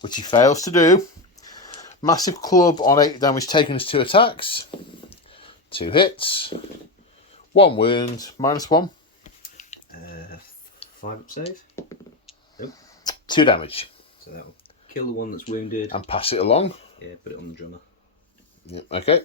which he fails to do. Massive club on 8 damage taken is 2 attacks. 2 hits. 1 wound, -1. 5 up save. Nope. 2 damage. So that will kill the one that's wounded. And pass it along. Yeah, put it on the drummer. Yeah, okay.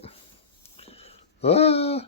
It's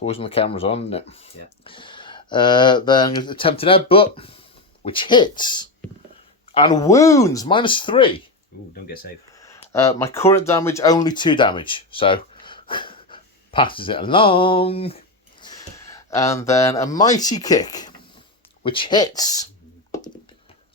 always when the camera's on, isn't it? Yeah. Then attempted headbutt, which hits. And wounds, -3. Ooh, don't get saved. My current damage, only 2 damage. So, passes it along. And then a mighty kick, which hits.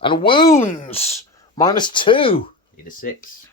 And wounds, -2. Need a 6.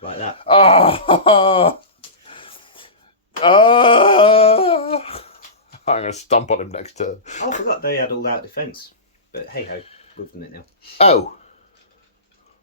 Like that. Oh! I'm going to stomp on him next turn. Oh, I forgot they had all that defence. But hey ho, we've done it now. Oh.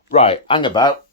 Right, hang about.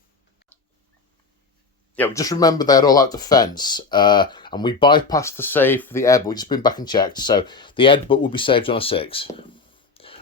Yeah, just remember they had all out defence. And we bypassed the save for the headbutt. We've just been back and checked. So the headbutt will be saved on a 6.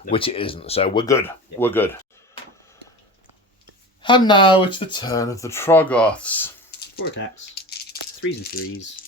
No. Which it isn't. So we're good. Yep. We're good. And now it's the turn of the Troggoths. 4 attacks. 3s and 3s.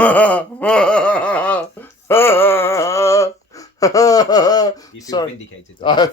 You feel Sorry. vindicated. I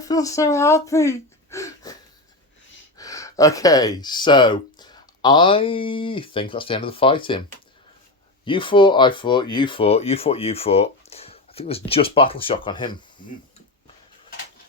feel so happy. Okay, so I think that's the end of the fighting. You fought, I fought, you fought, you fought, you fought. I think there's just battle shock on him.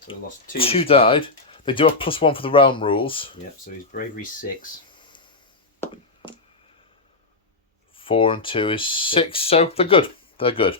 So I lost 2. 2 died. They do have +1 for the realm rules. Yep, so his bravery 6. 4 and 2 is 6, so they're good. They're good.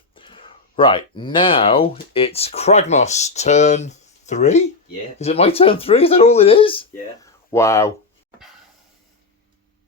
Right, now it's Kragnos' turn 3? Yeah. Is it my turn 3? Is that all it is? Yeah. Wow.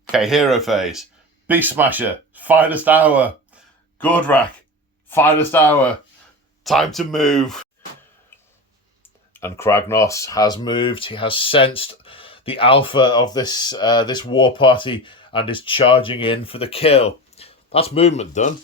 Okay, hero phase. Beast Smasher, finest hour. Gordrak, finest hour. Time to move. And Kragnos has moved. He has sensed the alpha of this war party and is charging in for the kill. That's movement done.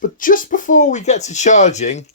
But just before we get to charging,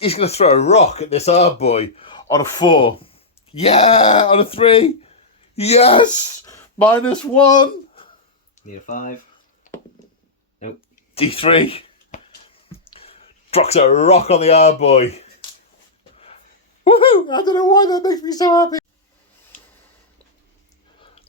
he's going to throw a rock at this hard boy on a 4. Yeah, on a 3. Yes! -1. Need a 5. Nope. D3. Drops a rock on the hard boy. Woohoo! I don't know why that makes me so happy.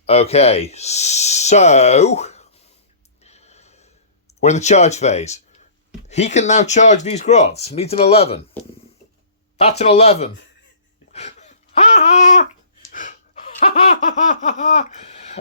Okay, so we're in the charge phase. He can now charge these grots. Needs an 11. That's an 11.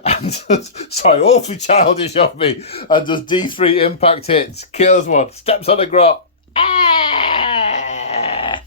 And sorry, awfully childish of me. And does D3 impact hits. Kills one. Steps on a grot. I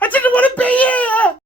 didn't want to be here.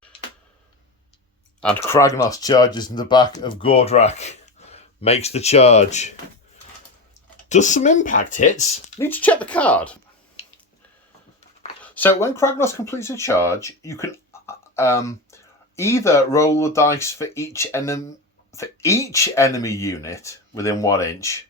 And Kragnos charges in the back of Gordrak. Makes the charge. Does some impact hits. Need to check the card. So when Kragnos completes a charge, you can either roll the dice for each enemy unit within 1 inch.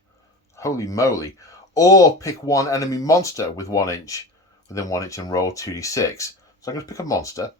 Holy moly. Or pick one enemy monster with 1 inch within 1 inch and roll 2d6. So I'm going to pick a monster.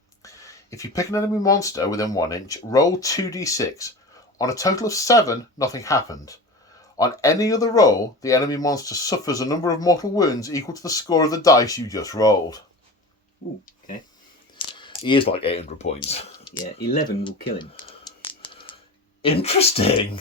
If you pick an enemy monster within 1 inch, roll 2d6. On a total of 7, nothing happened. On any other roll, the enemy monster suffers a number of mortal wounds equal to the score of the dice you just rolled. Ooh, okay. He is like 800 points. Yeah, 11 will kill him. Interesting.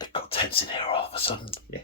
It got tense in here all of a sudden. Yeah.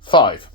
5.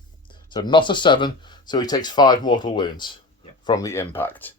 So not a 7, so he takes 5 mortal wounds from the impact.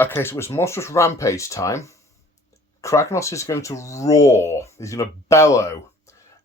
Okay, so it's monstrous rampage time. Kragnos is going to roar. He's going to bellow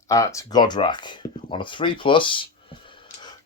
at Gordrak. On a 3+,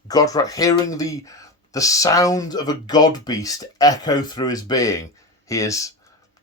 Gordrak, hearing the sound of a god beast echo through his being. He is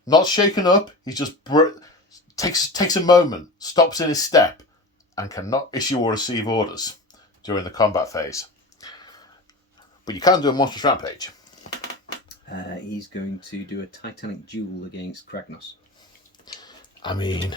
not shaken up. He just takes a moment, stops in his step, and cannot issue or receive orders during the combat phase. But you can do a monstrous rampage. He's going to do a titanic duel against Kragnos. I mean,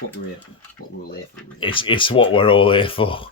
What we're all here for. Really. it's what we're all here for.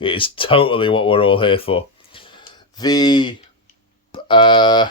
It is totally what we're all here for. The does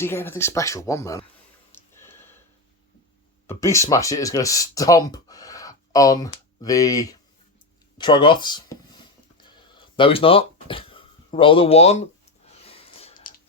he get anything special? One man. The Beast Smasher is going to stomp on the Trogoths. No, he's not. Roll the 1.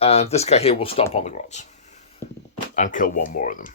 And this guy here will stomp on the grots. And kill one more of them.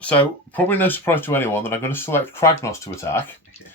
So, probably no surprise to anyone that I'm going to select Kragnos to attack. Okay.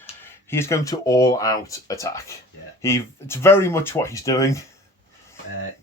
He's going to all-out attack. Yeah. It's very much what he's doing.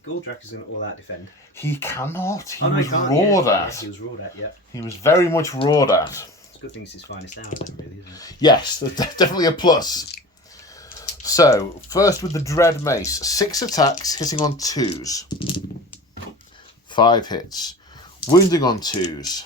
Gordrak is going to all-out defend. He cannot. He Oh, no, was he can't. roared Yeah, at. he was roared at, yeah. He was very much roared at. It's a good thing it's his finest hour then, really, isn't it? Yes, that's definitely a plus. So, first with the Dread Mace. 6 attacks, hitting on 2s. 5 hits. Wounding on 2s.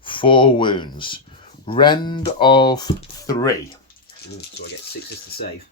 4 wounds. Rend of 3. Ooh, so I get 6s to save.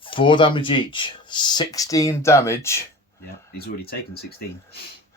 4 damage each. 16 damage. Yeah, he's already taken 16.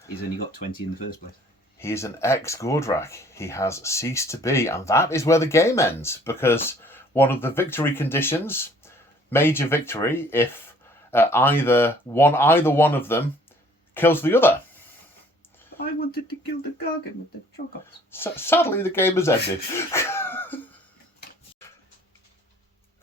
He's only got 20 in the first place. He is an ex-Gordrak. He has ceased to be. And that is where the game ends. Because one of the victory conditions major victory if either one of them kills the other. I wanted to kill the Gargan with the Trogoths. Sadly, the game has ended.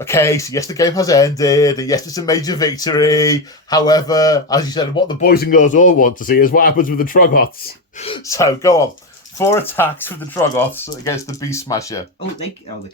Okay, so yes, the game has ended, and yes, it's a major victory. However, as you said, what the boys and girls all want to see is what happens with the Trogoths. So, go on. 4 attacks with the Trogoths against the Beast Smasher. They can't.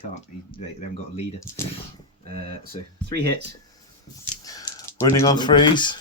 They haven't got a leader. So 3 hits. Wounding on 3s.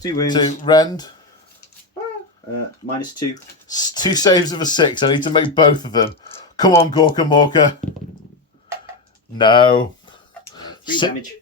2 wounds. 2 rend. -2. 2 saves of a 6. I need to make both of them. Come on, Gorka Morka. No. 3 damage.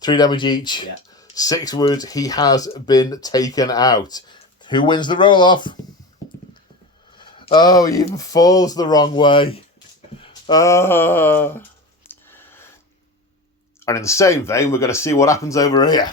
3 damage each. Yeah. 6 wounds. He has been taken out. Who wins the roll-off? Oh, he even falls the wrong way. And in the same vein, we're going to see what happens over here.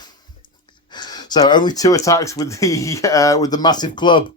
So only 2 attacks with the massive club.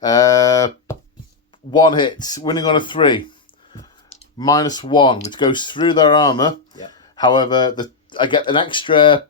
1 hit, winning on a 3. -1, which goes through their armor. Yep. However, I get an extra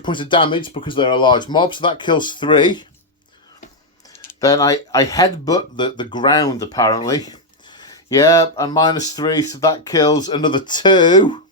point of damage because they're a large mob, so that kills 3. Then I headbutt the ground, apparently. Yeah, and -3, so that kills another 2.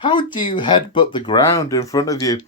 How do you headbutt the ground in front of you?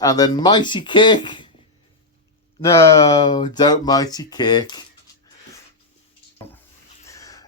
And then Mighty Kick. No, don't Mighty Kick.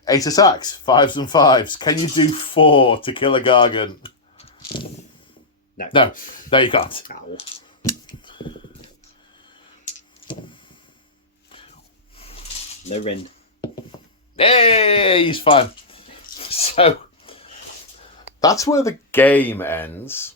8 attacks, 5s and 5s. Can you do 4 to kill a Gargant? No, you can't. Ow. No rend. Hey, he's fine. So, that's where the game ends.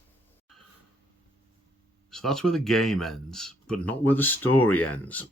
But not where the story ends.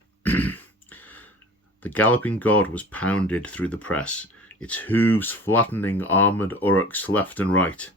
The galloping god was pounded through the press, its hooves flattening armoured Orruks left and right.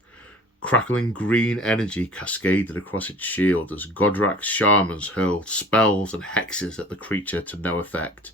Crackling green energy cascaded across its shield as Gordrak's shamans hurled spells and hexes at the creature to no effect.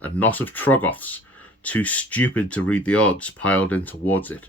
A knot of Trogoths, too stupid to read the odds, piled in towards it.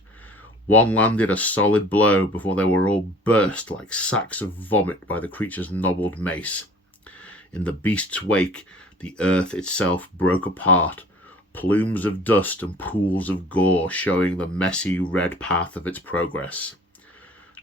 One landed a solid blow before they were all burst like sacks of vomit by the creature's nobbled mace. In the beast's wake, the earth itself broke apart, plumes of dust and pools of gore showing the messy red path of its progress.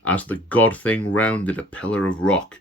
As the god thing rounded a pillar of rock,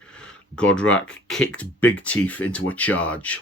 Gordrak kicked Big Teeth into a charge.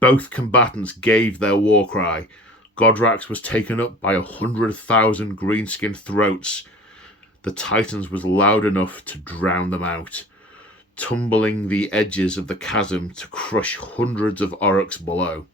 Both combatants gave their war cry. Gordrak's was taken up by 100,000 green-skinned throats. The Titan's was loud enough to drown them out, tumbling the edges of the chasm to crush hundreds of Orruks below.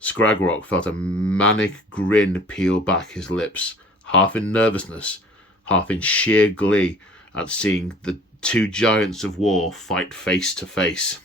Scragrok felt a manic grin peel back his lips, half in nervousness, half in sheer glee at seeing the 2 giants of war fight face to face.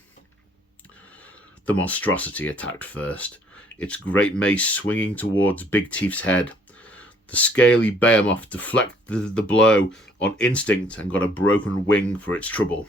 The monstrosity attacked first, its great mace swinging towards Big Teeth's head. The scaly Behemat deflected the blow on instinct and got a broken wing for its trouble.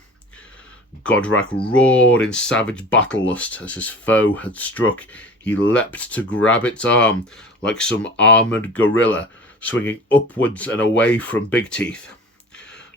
Gordrak roared in savage battlelust as his foe had struck. He leapt to grab its arm like some armoured gorilla, swinging upwards and away from Big Teeth.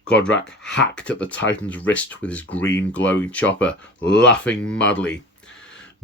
Gordrak hacked at the Titan's wrist with his green glowing chopper, laughing madly.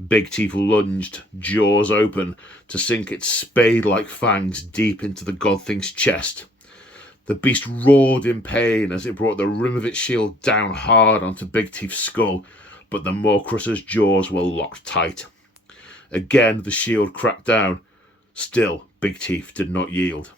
Big Teeth lunged, jaws open, to sink its spade-like fangs deep into the godthing's chest. The beast roared in pain as it brought the rim of its shield down hard onto Big Teeth's skull, but the Morcrus's jaws were locked tight. Again the shield cracked down. Still, Big Teeth did not yield.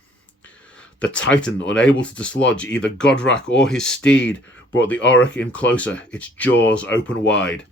The Titan, unable to dislodge either Gordrak or his steed, brought the Orruk in closer, its jaws open wide.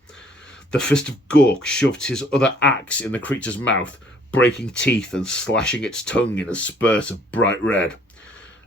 The fist of Gork shoved his other axe in the creature's mouth, breaking teeth and slashing its tongue in a spurt of bright red.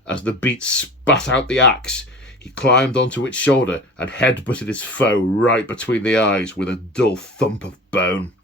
As the beast spat out the axe, he climbed onto its shoulder and headbutted his foe right between the eyes with a dull thump of bone.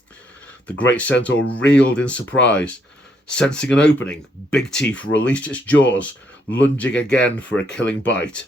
The great centaur reeled in surprise. Sensing an opening, Big Teeth released its jaws, lunging again for a killing bite.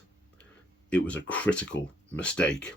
It was a critical mistake.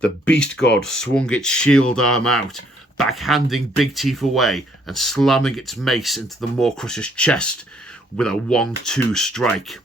The beast god swung its shield arm out, backhanding Big Teeth away and slamming its mace into the Maw-Crusher's chest with a 1-2 strike.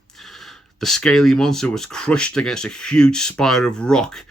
The scaly monster was crushed against a huge spire of rock,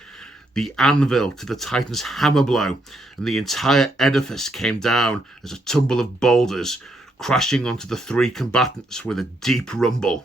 the anvil to the Titan's hammer blow, and the entire edifice came down as a tumble of boulders, crashing onto the three combatants with a deep rumble.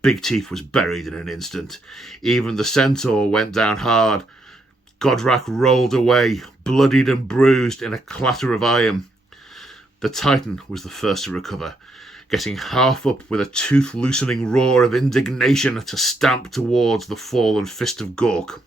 Big Teeth was buried in an instant. Even the centaur went down hard. Gordrak rolled away, bloodied and bruised in a clatter of iron. The Titan was the first to recover, getting half up with a tooth-loosening roar of indignation to stamp towards the fallen fist of Gork.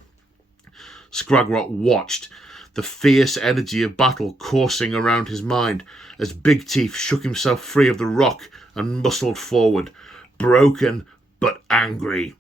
Skragrott watched, the fierce energy of battle coursing around his mind as Big Teeth shook himself free of the rock and muscled forward, broken but angry.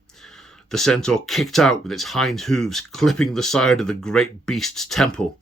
The centaur kicked out with its hind hooves, clipping the side of the great beast's temple.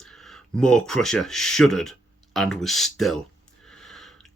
Maw-Crusher shuddered and was still.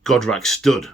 Gordrak stood,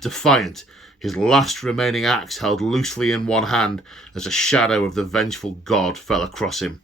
defiant, his last remaining axe held loosely in one hand as a shadow of the vengeful god fell across him.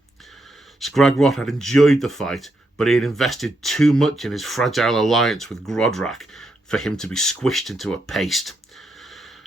Skragrott had enjoyed the fight, but he had invested too much in his fragile alliance with Gordrak for him to be squished into a paste.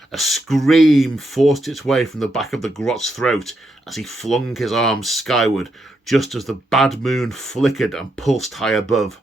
A scream forced its way from the back of the grot's throat as he flung his arms skyward, just as the bad moon flickered and pulsed high above.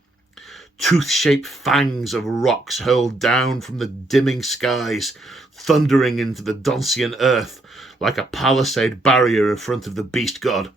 Tooth-shaped fangs of rocks hurled down from the dimming skies, thundering into the Donsian earth like a palisade barrier in front of the beast god.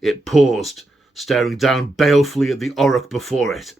It paused, staring down balefully at the Orruk before it.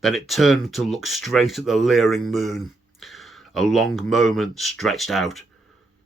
Then it turned to look straight at the leering moon. A long moment stretched out.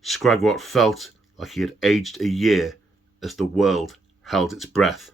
Skragrott felt like he had aged a year as the world held its breath.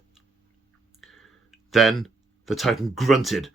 Then the Titan grunted,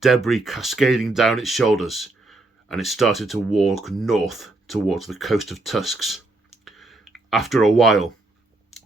debris cascading down its shoulders, and it started to walk north towards the coast of Tusks. After a while,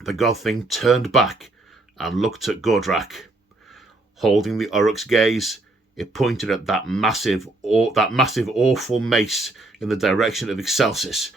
the god thing turned back and looked at Gordrak. Holding the Orruk's gaze, it pointed at that massive, awful mace in the direction of Excelsis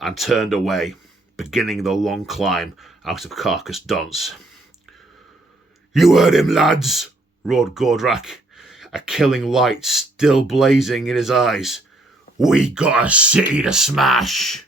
and turned away, beginning the long climb out of Carcass Dance. "You heard him, lads!" roared Gordrak, a killing light still blazing in his eyes. "We got a city to smash!"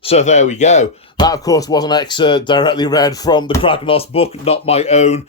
So there we go. That, of course, was an excerpt directly read from the Kragnos book, not my own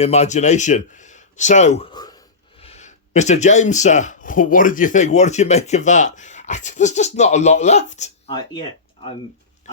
imagination. So, Mr. James, sir, what did you think? What did you make of that? There's just not a lot left. I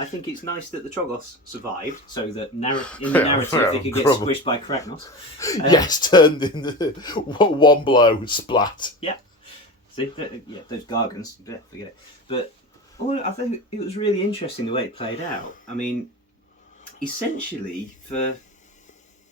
think it's nice that the Troglos survived, so that in the narrative they could get squished by Kragnos. Yes, turned into one blow, splat. Yeah. See, those Gargants, forget it. But I think it was really interesting the way it played out. I mean, essentially,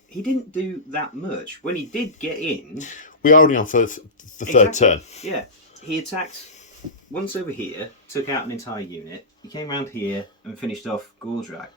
he didn't do that much. When he did get in... We are only on the third turn. Yeah. He attacked once over here, took out an entire unit. He came around here and finished off Gordrak.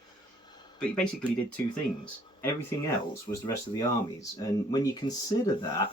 But he basically did two things. Everything else was the rest of the armies. And when you consider that,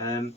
I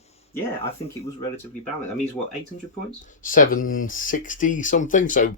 think it was relatively balanced. I mean, he's what, 800 points? 760 something, so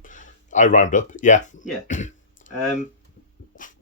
I round up, yeah. Yeah.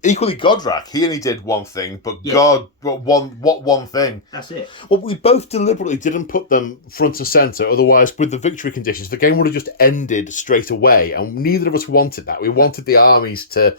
Equally, Gordrak, he only did one thing, but yeah. One thing? That's it. Well, we both deliberately didn't put them front and centre, otherwise, with the victory conditions, the game would have just ended straight away, and neither of us wanted that. We wanted the armies to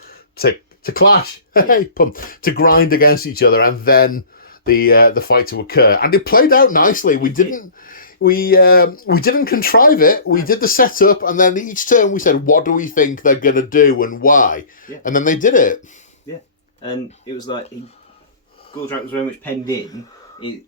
clash, to grind against each other, and then the fight to occur. And it played out nicely. We didn't contrive it. We did the setup, and then each turn we said, what do we think they're going to do and why? Yeah. And then they did it. Yeah. And it was like, Gordrak was very much penned in.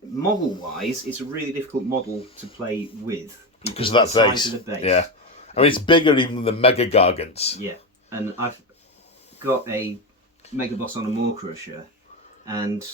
Model-wise, it's a really difficult model to play with. Because of that base. Yeah. I mean, it's bigger even than the Mega Gargants. Yeah. And I've got a Mega Boss on a Maw-Crusher, and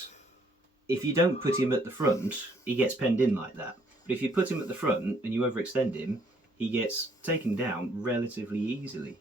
if you don't put him at the front, he gets penned in like that. But if you put him at the front and you overextend him, he gets taken down relatively easily.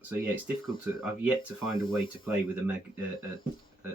So yeah, it's difficult to. I've yet to find a way to play with a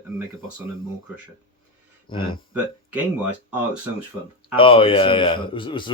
Mega Boss on a Maw-Crusher. But game-wise, it was so much fun. Absolutely It was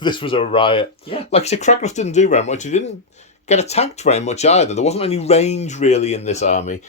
this was a riot. Yeah. Like I said, Kragnos didn't do very much. He didn't get attacked very much either. There wasn't any range really in this army.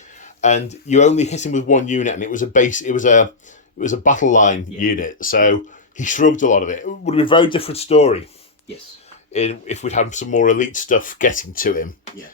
and you only hit him with one unit, and it was a battle line unit. So he shrugged a lot of it. It would have been a very different story. Yes. If we'd had some more elite stuff getting to him. Yeah.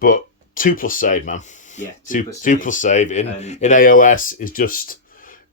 But 2+ save, man. Yeah. 2+ save in AOS is just,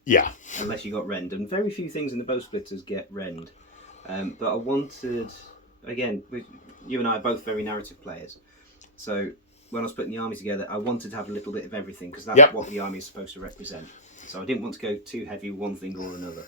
yeah. Unless you got rend, and very few things in the bow splitters get rend. But I wanted, again, you and I are both very narrative players. So when I was putting the army together, I wanted to have a little bit of everything because that's what the army is supposed to represent. So I didn't want to go too heavy one thing or another.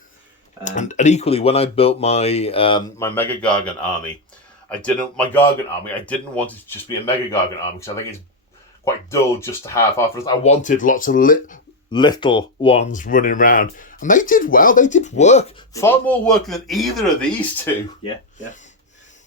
And equally, when I built my my Mega Gargant army, I didn't want it to just be a Mega Gargant army because I think it's quite dull just to have half. I wanted lots of little ones running around, and they did well. They did work, far more work than either of these two. Yeah.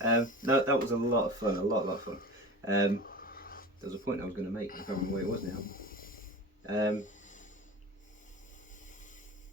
No, that was a lot of fun. A lot of fun. There was a point I was going to make. I can't remember where it was now.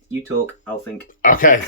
You talk, I'll think. Okay.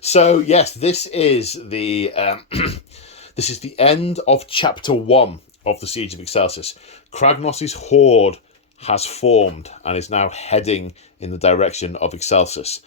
So yes, this is the this is the end of chapter 1 of the Siege of Excelsis. Kragnos' horde has formed and is now heading in the direction of Excelsis.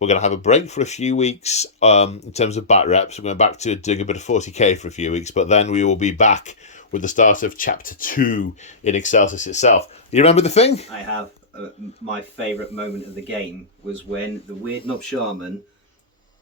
We're going to have a break for a few weeks in terms of bat reps. We're going back to doing a bit of 40k for a few weeks, but then we will be back with the start of chapter 2 in Excelsis itself. You remember the thing? I have. My favourite moment of the game was when the weird knob shaman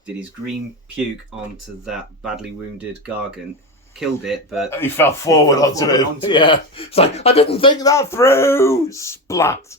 did his green puke onto that badly wounded Gargant, killed it, but he fell forward onto him. Yeah, it's like, I didn't think that through. Splat.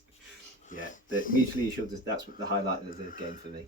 Yeah, the mutually assured. That's the highlight of the game for me.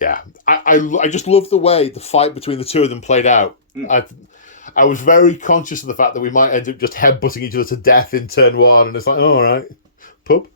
Yeah, I just love the way the fight between the two of them played out. I was very conscious of the fact that we might end up just headbutting each other to death in turn 1, and it's like, oh, all right, pub.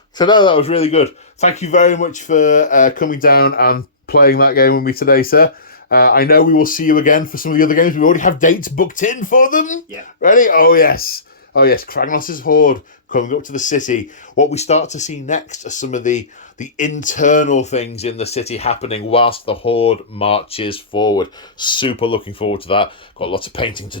So no, that was really good. Thank you very much for coming down and playing that game with me today, sir. I know we will see you again for some of the other games. We already have dates booked in for them. Yeah. Ready? Oh, yes. Kragnos' horde coming up to the city. What we start to see next are some of the internal things in the city happening whilst the horde marches forward. Super looking forward to that. Got lots of painting to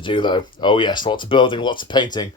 do, though. Oh, yes, lots of building, lots of painting.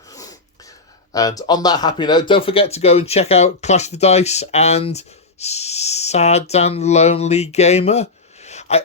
And on that happy note, don't forget to go and check out Clash of the Dice and Sad and Lonely Gamer.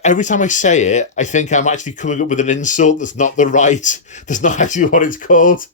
Every time I say it, I think I'm actually coming up with an insult that's not actually what it's called.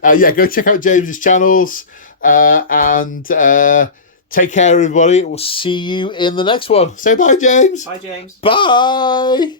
Go check out James's channels and take care, everybody. We'll see you in the next one. Say bye, James. Bye, James. Bye.